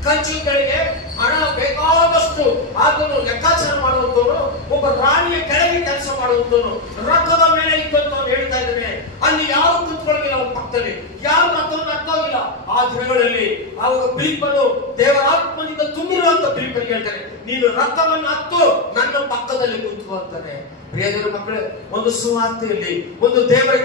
ಕಂಚಿಗಳಿಗೆ ಹಣ ಬೇಕಾದಷ್ಟು ಅದನ್ನು ಲೆಕ್ಕಾಚಾರ ಮಾಡುವಂತವನು, ಒಬ್ಬ ರಾಣಿಯ ಕೆಳಗೆ ಕೆಲಸ ಮಾಡುವಂತವನು, ರಥದ ಮೇಲೆ ಇದ್ದಂತವನು ಹೇಳ್ತಾ ಇದ್ದಾನೆ. ಅಲ್ಲಿ ಯಾರು ಕುಂತ್ಕೊಳ್ಳಿಲ್ಲ, ಅವನ ಪಕ್ಕದಲ್ಲಿ ಯಾರು ರಥವನ್ನು ಹತ್ತೋಗಿಲ್ಲ. ಆ ದಿನಗಳಲ್ಲಿ ಆವಾಗ ಫಿಲಿಪ್ಪನು ದೇವರಾತ್ಮನಿಂದ ತುಂಬಿರುವಂತ ಫಿಲಿಪ್ಪನಿಗೆ ಹೇಳ್ತಾನೆ, ನೀನು ರಥವನ್ನು ಹತ್ತು ನನ್ನ ಪಕ್ಕದಲ್ಲಿ ಕುಂತ್ಕೋ ಅಂತಾನೆ. ಪ್ರಿಯ ದೇವರ ಮಕ್ಕಳೇ, ಒಂದು ಸುವಾರ್ತೆಯಲ್ಲಿ, ಒಂದು ದೇವರ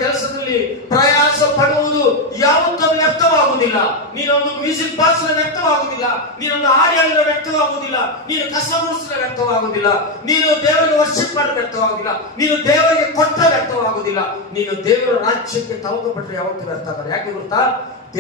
ಕೆಲಸದಲ್ಲಿ ಪ್ರಯಾಸ ಪಡುವುದು ಯಾವತ್ತೂ ವ್ಯಕ್ತವಾಗುವುದಿಲ್ಲ. ನೀನೊಂದು ಮ್ಯೂಸಿಕ್ ಬಾಕ್ಸ್ ವ್ಯಕ್ತವಾಗುವುದಿಲ್ಲ, ನೀನೊಂದು ಹಾಡಿನ ವ್ಯಕ್ತವಾಗುವುದಿಲ್ಲ, ನೀನು ಕಸ ಗುಡಿಸಿದ ವ್ಯಕ್ತವಾಗುವುದಿಲ್ಲ, ನೀನು ದೇವರಿಗೆ ವರ್ಷಿಪ್ ಮಾಡಿ ವ್ಯಕ್ತವಾಗುವುದಿಲ್ಲ, ನೀನು ದೇವರಿಗೆ ಕೊಟ್ಟ ವ್ಯಕ್ತವಾಗುವುದಿಲ್ಲ. ನೀನು ದೇವರ ರಾಜ್ಯಕ್ಕೆ ತವಕಪಟ್ಟರೆ ಯಾವತ್ತೂ ವ್ಯರ್ಥ ಆಗಲ್ಲ. ಯಾಕೆ ಗೊತ್ತಾ?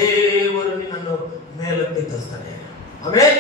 ದೇವರು ನಿನ್ನನ್ನು ಮೇಲಕ್ಕೆ ತರ್ತಾನೆ. ಆಮೇಲೆ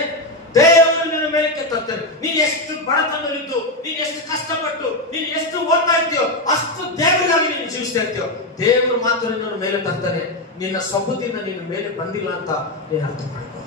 ದೇವರು ನಿನ್ನ ಮೇಲಕ್ಕೆ ತರ್ತಾನೆ. ನೀನು ಎಷ್ಟು ಬಡತನದಲ್ಲಿದ್ದು, ನೀನು ಎಷ್ಟು ಕಷ್ಟಪಟ್ಟು, ನೀನು ಎಷ್ಟು ಓಡ್ತಾ ಇರ್ತೀಯೋ ಅಷ್ಟು ದೇವರಿಗಾಗಿ ನೀನು ಜೀವಿಸ್ತಾ ಇರ್ತೀಯೋ, ದೇವರು ಮಾತ್ರ ನಿನ್ನನ್ನು ಮೇಲೆ ತರ್ತಾನೆ. ನಿನ್ನ ಸ್ವಬುದ್ಧಿಯಿಂದ ನೀನು ಮೇಲೆ ಬಂದಿಲ್ಲ ಅಂತ ನೀನು ಅರ್ಥ ಮಾಡ್ಕೋ.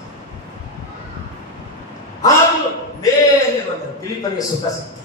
ಆದ್ರೂ ಮೇಲೆ ಬಂದ ಫಿಲಿಪ್ಪನಿಗೆ ಸುಖ ಸಿಕ್ತು.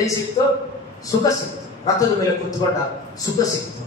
ಏನ್ ಸಿಕ್ತು? ಸುಖ ಸಿಕ್ತು. ರಥದ ಮೇಲೆ ಕುತ್ಕೊಂಡ, ಸುಖ ಸಿಕ್ತು.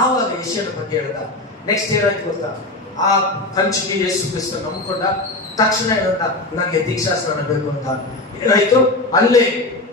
ಆವಾಗ ಯೆಶಾಯನ ಬಗ್ಗೆ ಹೇಳ್ದ. ನೆಕ್ಸ್ಟ್ ಏನಾಯ್ತು ಗೊತ್ತಾ? ಆ ಕಂಚಿಗೆ ಯೇಸು ಕ್ರಿಸ್ತ ನಂಬ್ಕೊಂಡ ತಕ್ಷಣ ಏನಂತ, ನನಗೆ ದೀಕ್ಷಾ ಸ್ನಾನ ಬೇಕು ಅಂತ. ಏನಾಯ್ತು? ಅಲ್ಲೇ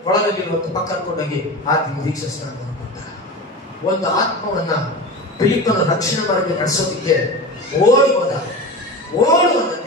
ಒಳಗಲ್ಲಿರುವಂತ ಪಕ್ಕ ಕರ್ಕೊಂಡೋಗಿ ಆತನಿಗೆ ದೀಕ್ಷಾ ಸ್ನಾನ ಕೊಟ್ಟ. ಒಂದು ಆತ್ಮವನ್ನ ಫಿಲಿಪ್ಪನ ರಕ್ಷಣೆ ಮಾಡಿ ನಡೆಸೋದಿಕ್ಕೆ ಓಡಿ ಹೋದ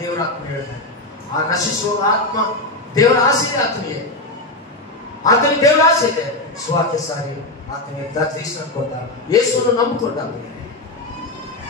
ದೇವರ ಆತ್ಮ ಹೇಳ್ತಾನೆ. ಆ ನಶಿಸುವ ಆತ್ಮ ದೇವರ ಆಸೆ ಇದೆ ಆತನಿಗೆ ದೇವರ ಆಸೆ ಇದೆ. ಸ್ವಾರ್ಥ ಸಾರಿ ಆತನಿಗೆ ದೀಕ್ಷಾ ಕೊಟ್ಟ, ಯೇಸುವನ್ನು ನಂಬಿಕೊಂಡ.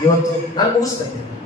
ಇವತ್ತು ನಾನು ಮುಗಿಸ್ತಾ ಇದ್ದೇನೆ.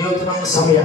ಇವತ್ತು ನಮ್ಮ ಸಮಯ,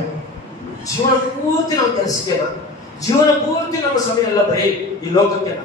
ಜೀವನ ಪೂರ್ತಿ ನಮ್ಮ ಕೆಲಸಕ್ಕೆನ, ಜೀವನ ಪೂರ್ತಿ ನಮ್ಮ ಸಮಯ ಎಲ್ಲ ಬರೀ ಈ ಲೋಕಕ್ಕೆನ.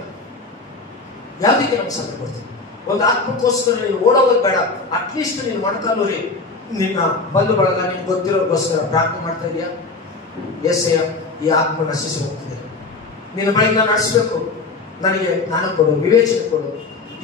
ಯಾವ್ದಕ್ಕೆ ನಮ್ಮ ಸಮಯ ಕೊಡ್ತೀವಿ? ಒಂದು ಆತ್ಮಕ್ಕೋಸ್ಕರ ನೀನು ಓಡೋಗೋದು ಬೇಡ. ಅಟ್ಲೀಸ್ಟ್ ನೀನು ಮೊಣಕಾಲೂರಿ ನಿನ್ನ ಬಂಧು ಬಳಗ ನಿಮ್ಗೆ ಗೊತ್ತಿರೋದಕ್ಕೋಸ್ಕರ ಪ್ರಾರ್ಥನೆ ಮಾಡ್ತಾ ಇದೆಯಾ? ಯೆಶಾಯ, ಈ ಆತ್ಮ ನಶಿಸಿ ಹೋಗ್ತಿದೆ, ನಿನ್ನ ಬಳಿಗೆ ನಾನು ನಡೆಸಬೇಕು, ನನಗೆ ಜ್ಞಾನ ಕೊಡು, ವಿವೇಚನೆ ಕೊಡು,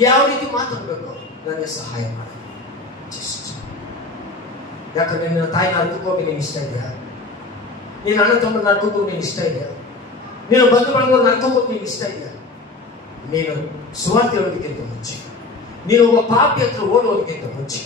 ಯಾವ ರೀತಿ ಮಾತಾಡ್ಬೇಕು ನನಗೆ ಸಹಾಯ ಮಾಡು. ಯಾಕಂದ್ರೆ ನಿನ್ನ ತಾಯಿ ನರ್ಕೋಗಿ ನೀನು ಇಷ್ಟ ಇದೆಯಾ? ನೀನು ಅಣ್ಣ ತಮ್ಮ ನರ್ಕೋಗಿ ನೀನು ಇಷ್ಟ ಇದೆಯಾ? ನೀನು ಬಂಧು ಬಳಗ ನರ್ಕೋಗಿ ನೀನು ಇಷ್ಟ ಇದೆಯಾ? ನೀನು ಸುವಾರ್ತೆ ಹೇಳೋದಕ್ಕಿಂತ ಮುಂಚೆ, ನೀನು ಒಬ್ಬ ಪಾಪಿ ಹತ್ರ ಓಡುವುದಕ್ಕಿಂತ ಮುಂಚೆ,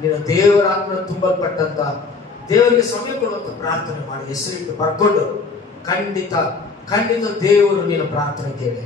ನೀನು ದೇವರ ಆತ್ಮ ತುಂಬಲ್ಪಟ್ಟಂತ, ದೇವರಿಗೆ ಸಮಯ ಕೊಡುವಂತ ಪ್ರಾರ್ಥನೆ ಮಾಡಿ ಹೆಸರಿಟ್ಟು ಬರ್ಕೊಂಡು ಖಂಡಿತ ದೇವರು ನಿನ್ನ ಪ್ರಾರ್ಥನೆ ಕೇಳಿ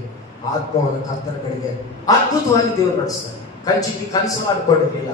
ಆತ್ಮವನ್ನು ಕರ್ತನ ಕಡೆಗೆ ಅದ್ಭುತವಾಗಿ ದೇವರು ನಡೆಸ್ತಾರೆ. ಕಂಚಿಗೆ ಕನಸು ಅನ್ಕೊಂಡಿರ್ಲಿಲ್ಲ,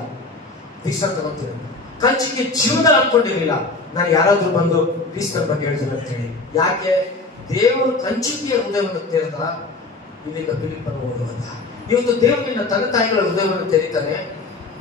ದೀಕ್ಷಾ ತಗೊಂತೀರ. ಕಂಚಿಗೆ ಜೀವನದಲ್ಲಿ ಅನ್ಕೊಂಡಿರ್ಲಿಲ್ಲ ನಾನು ಯಾರಾದ್ರೂ ಬಂದು ಕ್ರಿಸ್ತನ ಬಗ್ಗೆ ಹೇಳ್ತೀನಿ ಅಂತ ಹೇಳಿ. ಯಾಕೆ? ದೇವರು ಕಂಚಿಕೆಯ ಹೃದಯವನ್ನು ತೆರೆದ, ಇಲ್ಲಿಂದ ಫಿಲಿಪ್ಪನ ಓಡುವಂತ. ಇವತ್ತು ದೇವರು ನಿನ್ನ ತಂದೆ ತಾಯಿಗಳ ಹೃದಯವನ್ನು ತೆರೀತಾನೆ,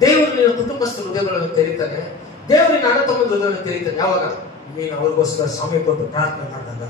ದೇವರು ನಿನ್ನ ಕುಟುಂಬಸ್ಥರ ಹೃದಯಗಳನ್ನು ತೆರೀತಾನೆ, ದೇವರು ನಿನ್ನ ಅಣ್ಣ ತಮ್ಮದ ಹೃದಯವನ್ನು ತೆರೀತಾನೆ. ಯಾವಾಗ? ನೀನು ಅವ್ರಿಗೋಸ್ಕರ ಸಮಯ ಕೊಟ್ಟು ಪ್ರಾರ್ಥನೆ ಮಾಡಿದಾಗ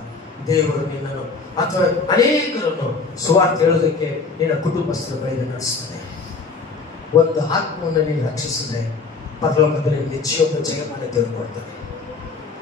ದೇವರು ನಿನ್ನನ್ನು ಅಥವಾ ಅನೇಕರನ್ನು ಸುವಾರ್ತೆ ಹೇಳೋದಕ್ಕೆ ನಿನ್ನ ಕುಟುಂಬಸ್ಥರ ಬಳಿಗೆ ನಡೆಸ್ತಾನೆ. ಒಂದು ಆತ್ಮವನ್ನು ನೀನು ರಕ್ಷಿಸಿದ್ರೆ ಪರಲೋಕದಲ್ಲಿ ನಿತ್ಯೊಬ್ಬ ಜಯಮಾನ ದೇವರು ಕೊಡ್ತಾನೆ.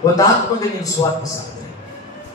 ಒಂದು ಆತ್ಮಗೆ ನೀನು ಸುವಾರ್ತೆ ಸಾಕಿದ್ರೆ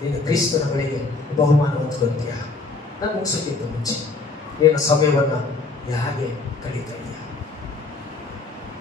ನೀನು ಕ್ರಿಸ್ತನ ಬಳಿಗೆ ಬಹುಮಾನ ಹೊಂದ್ಕೊಳ್ತೀಯ. ನಾನು ಮುಗಿಸೋಕ್ಕಿಂತ ಮುಂಚೆ ನಿನ್ನ ಸಮಯವನ್ನ ಹೇಗೆ ಕಳೀತಾ ಇದೆಯಾ?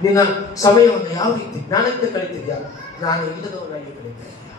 ನಿನ್ನ ಸಮಯವನ್ನು ಯಾವ ರೀತಿ ಜ್ಞಾನಕ್ಕೆ ಕಳೀತಿದ್ಯಾ? ಜ್ಞಾನ ಇಲ್ಲದವನಾಗಿ ಕಳೀತಾ ಇದೆಯಾ?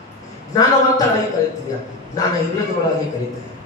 ಜ್ಞಾನವಂತರಾಗಿ ಕಳೀತಿದ್ಯಾ? ಜ್ಞಾನ ಇಲ್ಲದವರಾಗಿ ಕಳೀತಾ ಇದೆಯಾ?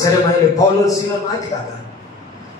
ಸೆರೆಮನೆಯಲ್ಲಿ ಪೌಲನ ಶೀಲವನ್ನು ಹಾಕಿದಾಗ,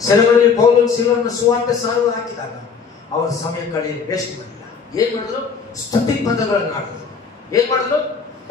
ಸೆರೆಮನೆಯಲ್ಲಿ ಪೌಲನ ಶೀಲವನ್ನು ಸುವಾರ್ತೆ ಸಾರುವ ಹಾಕಿದಾಗ ಅವರ ಸಮಯ ಕಳೆಯ ವೇಸ್ಟ್ ಮಾಡಿಲ್ಲ. ಏನ್ ಮಾಡಿದ್ರು? ಸ್ತುತಿ ಪದಗಳನ್ನು ಆಡಿದ್ರು. ಏನ್ ಮಾಡಿದ್ರು?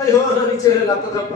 ಅಯ್ಯೋ ನನ್ನ ಚೇರಲ್ಲಿ ಹಾಕದಪ್ಪ,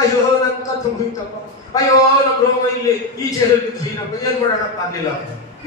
ಅಯ್ಯೋ ನನ್ನ ಕತ್ತು ಮುಗಿತಪ್ಪ, ಅಯ್ಯೋ ನಮ್ಮ ರೋಮ ಇಲ್ಲಿ ಈ ಚೇರಲ್ಲಿ ಬಿದ್ದೀನಪ್ಪ, ಏನ್ ಮಾಡೋಣಪ್ಪ ಅನ್ನಲಿಲ್ಲ.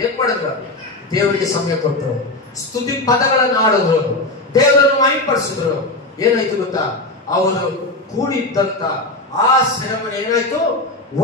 ಏನ್ ಮಾಡಿದ್ರ? ದೇವರಿಗೆ ಸಮಯ ಕೊಟ್ಟರು, ಸ್ತುತಿ ಪದಗಳನ್ನು ಆಡಿದ್ರು, ದೇವರನ್ನು ಮಹಿಮೆಪಡಿಸಿದ್ರು. ಏನಾಯ್ತು ಗೊತ್ತಾ? ಅವರು ಕೂಡಿದ್ದಂತ ಆ ಸೆರೆಮನೆ ಏನಾಯ್ತು?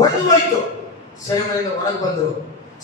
ಒಡೆದೋಯ್ತು. ಸೆರೆಮನೆಯಿಂದ ಹೊರಗೆ ಬಂದ್ರು.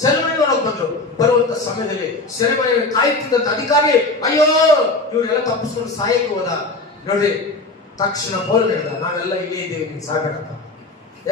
ಸೆರೆಮನೆ ಹೊರಗೆ ಬಂದ್ರು. ಬರುವಂತ ಸಮಯದಲ್ಲಿ ಸೆರೆಮನೆಯನ್ನು ಕಾಯುತ್ತಿದ್ದಂತ ಅಧಿಕಾರಿ, ಅಯ್ಯೋ ಇವರೆಲ್ಲ ತಪ್ಪಿಸ್ಕೊಂಡು ಸಾಯಕ್ಕೆ ಹೋದ. ನೋಡ್ರಿ, ತಕ್ಷಣ ಪೌಲ ಹೇಳಿದ, ನಾವೆಲ್ಲ ಇಲ್ಲೇ ಇದ್ದೀವಿ, ನೀನ್ ಸಾಗಣಪ್ಪ,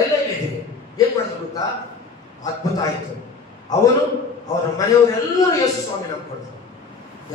ಎಲ್ಲ ಇಲ್ಲೇ ಇದ್ದೀವಿ. ಏನ್ ಮಾಡಿದ್ರು ಗೊತ್ತಾ? ಅದ್ಭುತ ಆಯ್ತು. ಅವನು ಅವರ ಮನೆಯವರೆಲ್ಲರೂ ಯೇಸು ಸ್ವಾಮಿ ನಂಬಿಕೊಂಡ್ರು.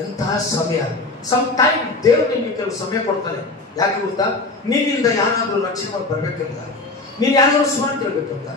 ಎಂತಹ ಸಮಯ! ಸಮ್ ಟೈಮ್ ದೇವರು ನಿಮ್ಗೆ ಕೆಲವು ಸಮಯ ಕೊಡ್ತಾನೆ. ಯಾಕೆ ಗೊತ್ತಾ? ನಿನ್ನಿಂದ ಯಾರಾದ್ರೂ ರಕ್ಷಣೆ ಬರ್ಬೇಕಂತ, ನೀನ್ ಯಾರಾದ್ರೂ ಸುಮಾರು ತಿಳ್ಬೇಕಂತ,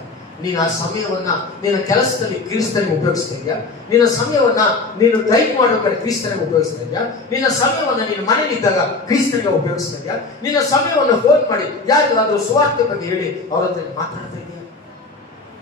ನೀನು ಆ ಸಮಯವನ್ನ ನಿನ್ನ ಕೆಲಸದಲ್ಲಿ ಕ್ರಿಸ್ತನಿಗೆ ಉಪಯೋಗಿಸ್ತಾ ಇದೆಯಾ? ನಿನ್ನ ಸಮಯವನ್ನ ನೀನು ಡ್ರೈವ್ ಮಾಡ್ಬೇಕಾದ್ರೆ ಕ್ರಿಸ್ತನಿಗೆ ಉಪಯೋಗಿಸ್ತಾ ಇದೆಯಾ? ನಿನ್ನ ಸಮಯವನ್ನ ನೀನು ಮನೆಯಲ್ಲಿದ್ದಾಗ ಕ್ರಿಸ್ತನಿಗೆ ಉಪಯೋಗಿಸ್ತಾ ಇದೆಯಾ? ನಿನ್ನ ಸಮಯವನ್ನ ಫೋನ್ ಮಾಡಿ ಯಾರಿಗಾದ್ರೂ ಸುವಾರ್ತೆ ಬಗ್ಗೆ ಹೇಳಿ ಅವ್ರ ಹತ್ರ ಮಾತಾಡ್ತಾ ಇದೆಯಾ?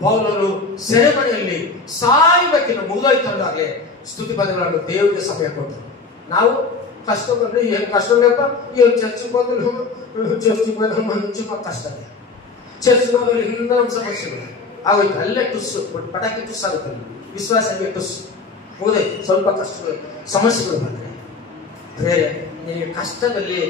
ಪೌಲರು ಸೆರೆಮನೆಯಲ್ಲಿ ಸಾಯ್ಬೇಕಿನ್ನು ಮುಗಿದೋಯ್ತಂದಾಗಲೇ ಸ್ತುತಿ ಪದಗಳನ್ನು ದೇವರಿಗೆ ಸಮಯ ಕೊಟ್ಟರು. ನಾವು ಕಷ್ಟ ಬಂದ್ರೆ ಏನ್ ಕಷ್ಟಪ್ಪ, ಏನ್ ಚರ್ಚಿಗೆ ಬಂದ್ರೆ ಚರ್ಚಿಗೆ ಬಂದ್ರೆ ಮಂಚು ಕಷ್ಟ, ಚರ್ಚಿಗೆ ಹೋದ್ರೆ ಹಿಂದೆ ನಮ್ಮ ಸಮಸ್ಯೆಗಳು ಆಗೋಯ್ತು. ಅಲ್ಲೇ ಟುಸ್ಸು, ಪಟಾಕಿ ಟುಸ್ ಆಗುತ್ತೆ, ವಿಶ್ವಾಸ ಟುಸ್ ಮುಗಿದೋಯ್ತು. ಸ್ವಲ್ಪ ಕಷ್ಟಗಳು ಸಮಸ್ಯೆಗಳು ಬಂದ್ರೆ ಬೇರೆ ನಿನಗೆ ಕಷ್ಟದಲ್ಲಿ,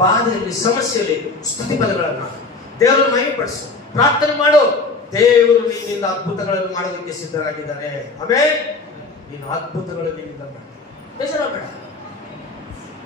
ಬಾಧೆಯಲ್ಲಿ, ಸಮಸ್ಯೆಯಲ್ಲಿ ಸ್ತುತಿ ಪದಗಳನ್ನು ದೇವರನ್ನು ಮಹಿಮೆಪಡಿಸು, ಪ್ರಾರ್ಥನೆ ಮಾಡು. ದೇವರು ನಿನ್ನಿಂದ ಅದ್ಭುತಗಳನ್ನು ಮಾಡೋದಕ್ಕೆ ಸಿದ್ಧರಾಗಿದ್ದಾನೆ. ಆಮೇಲೆ ನೀನು ಅದ್ಭುತಗಳು ನಿನ್ನಿಂದ ಮಾಡ್ತೀನಿ. ಬೇಜಾರಾಗಬೇಡ.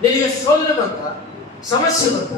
ನಿನಗೆ ಸೋದನೆ ಬಂತ, ಸಮಸ್ಯೆ ಬಂತ,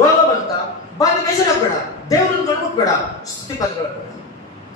ರೋಗ ಬಂತ, ಬಾಧೆ, ಬೇಜಾರಾಗಬೇಡ. ದೇವರನ್ನು ಕಂಡುಬಿಟ್ಬೇಡ, ಸ್ತುತಿ ಪದಗಳು ಬೇಡ.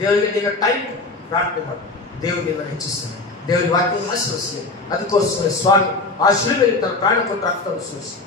ದೇವರಿಗೆ ನಿನ್ನ ಟೈಮ್ ಪ್ರಾರ್ಥನೆ ಮಾಡು, ದೇವರಿಗೆ ನಿನ್ನ ಹೆಚ್ಚಿಸ್ತಾನೆ. ದೇವರಿಗೆ ವಾಕ್ಯವನ್ನು ಆಶ್ರಯಿಸಿ. ಅದಕ್ಕೋಸ್ಕರ ಸ್ವಾಮಿ ಆ ಶಿಲುಬೆಯಲ್ಲಿ ತನ್ನ ಪ್ರಾಣ ಕೊಟ್ಟು ರಕ್ತವನ್ನು ಸುರಿಸಿ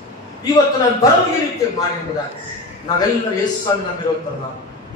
ಇವತ್ತು ನಾನು ಬರೋ ಈ ರೀತಿ ಮಾಡಿ ಎಂಬುದಾಗಿ ನಾವೆಲ್ಲರೂ ಯೇಸು ಸ್ವಾಮಿ ನಂಬಿರುವಂತಲ್ಲ,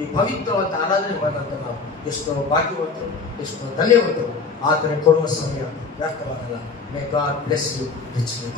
ಈ ಪವಿತ್ರವಾದ ಆರಾಧನೆ ಬಂದಂತ ನಾವು ಎಷ್ಟೋ ಭಾಗ್ಯವಂತರು, ಎಷ್ಟೋ ಧನ್ಯವಂತರು. ಆತನ ಕೊಡುವ ಸಮಯ ವ್ಯರ್ಥವಾಗಲ್ಲ. May God bless you.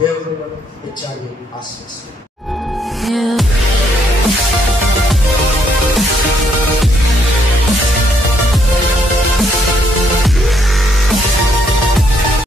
ದೇವರು ಹೆಚ್ಚಾಗಿ ಆಶ್ರಯಿಸಿ.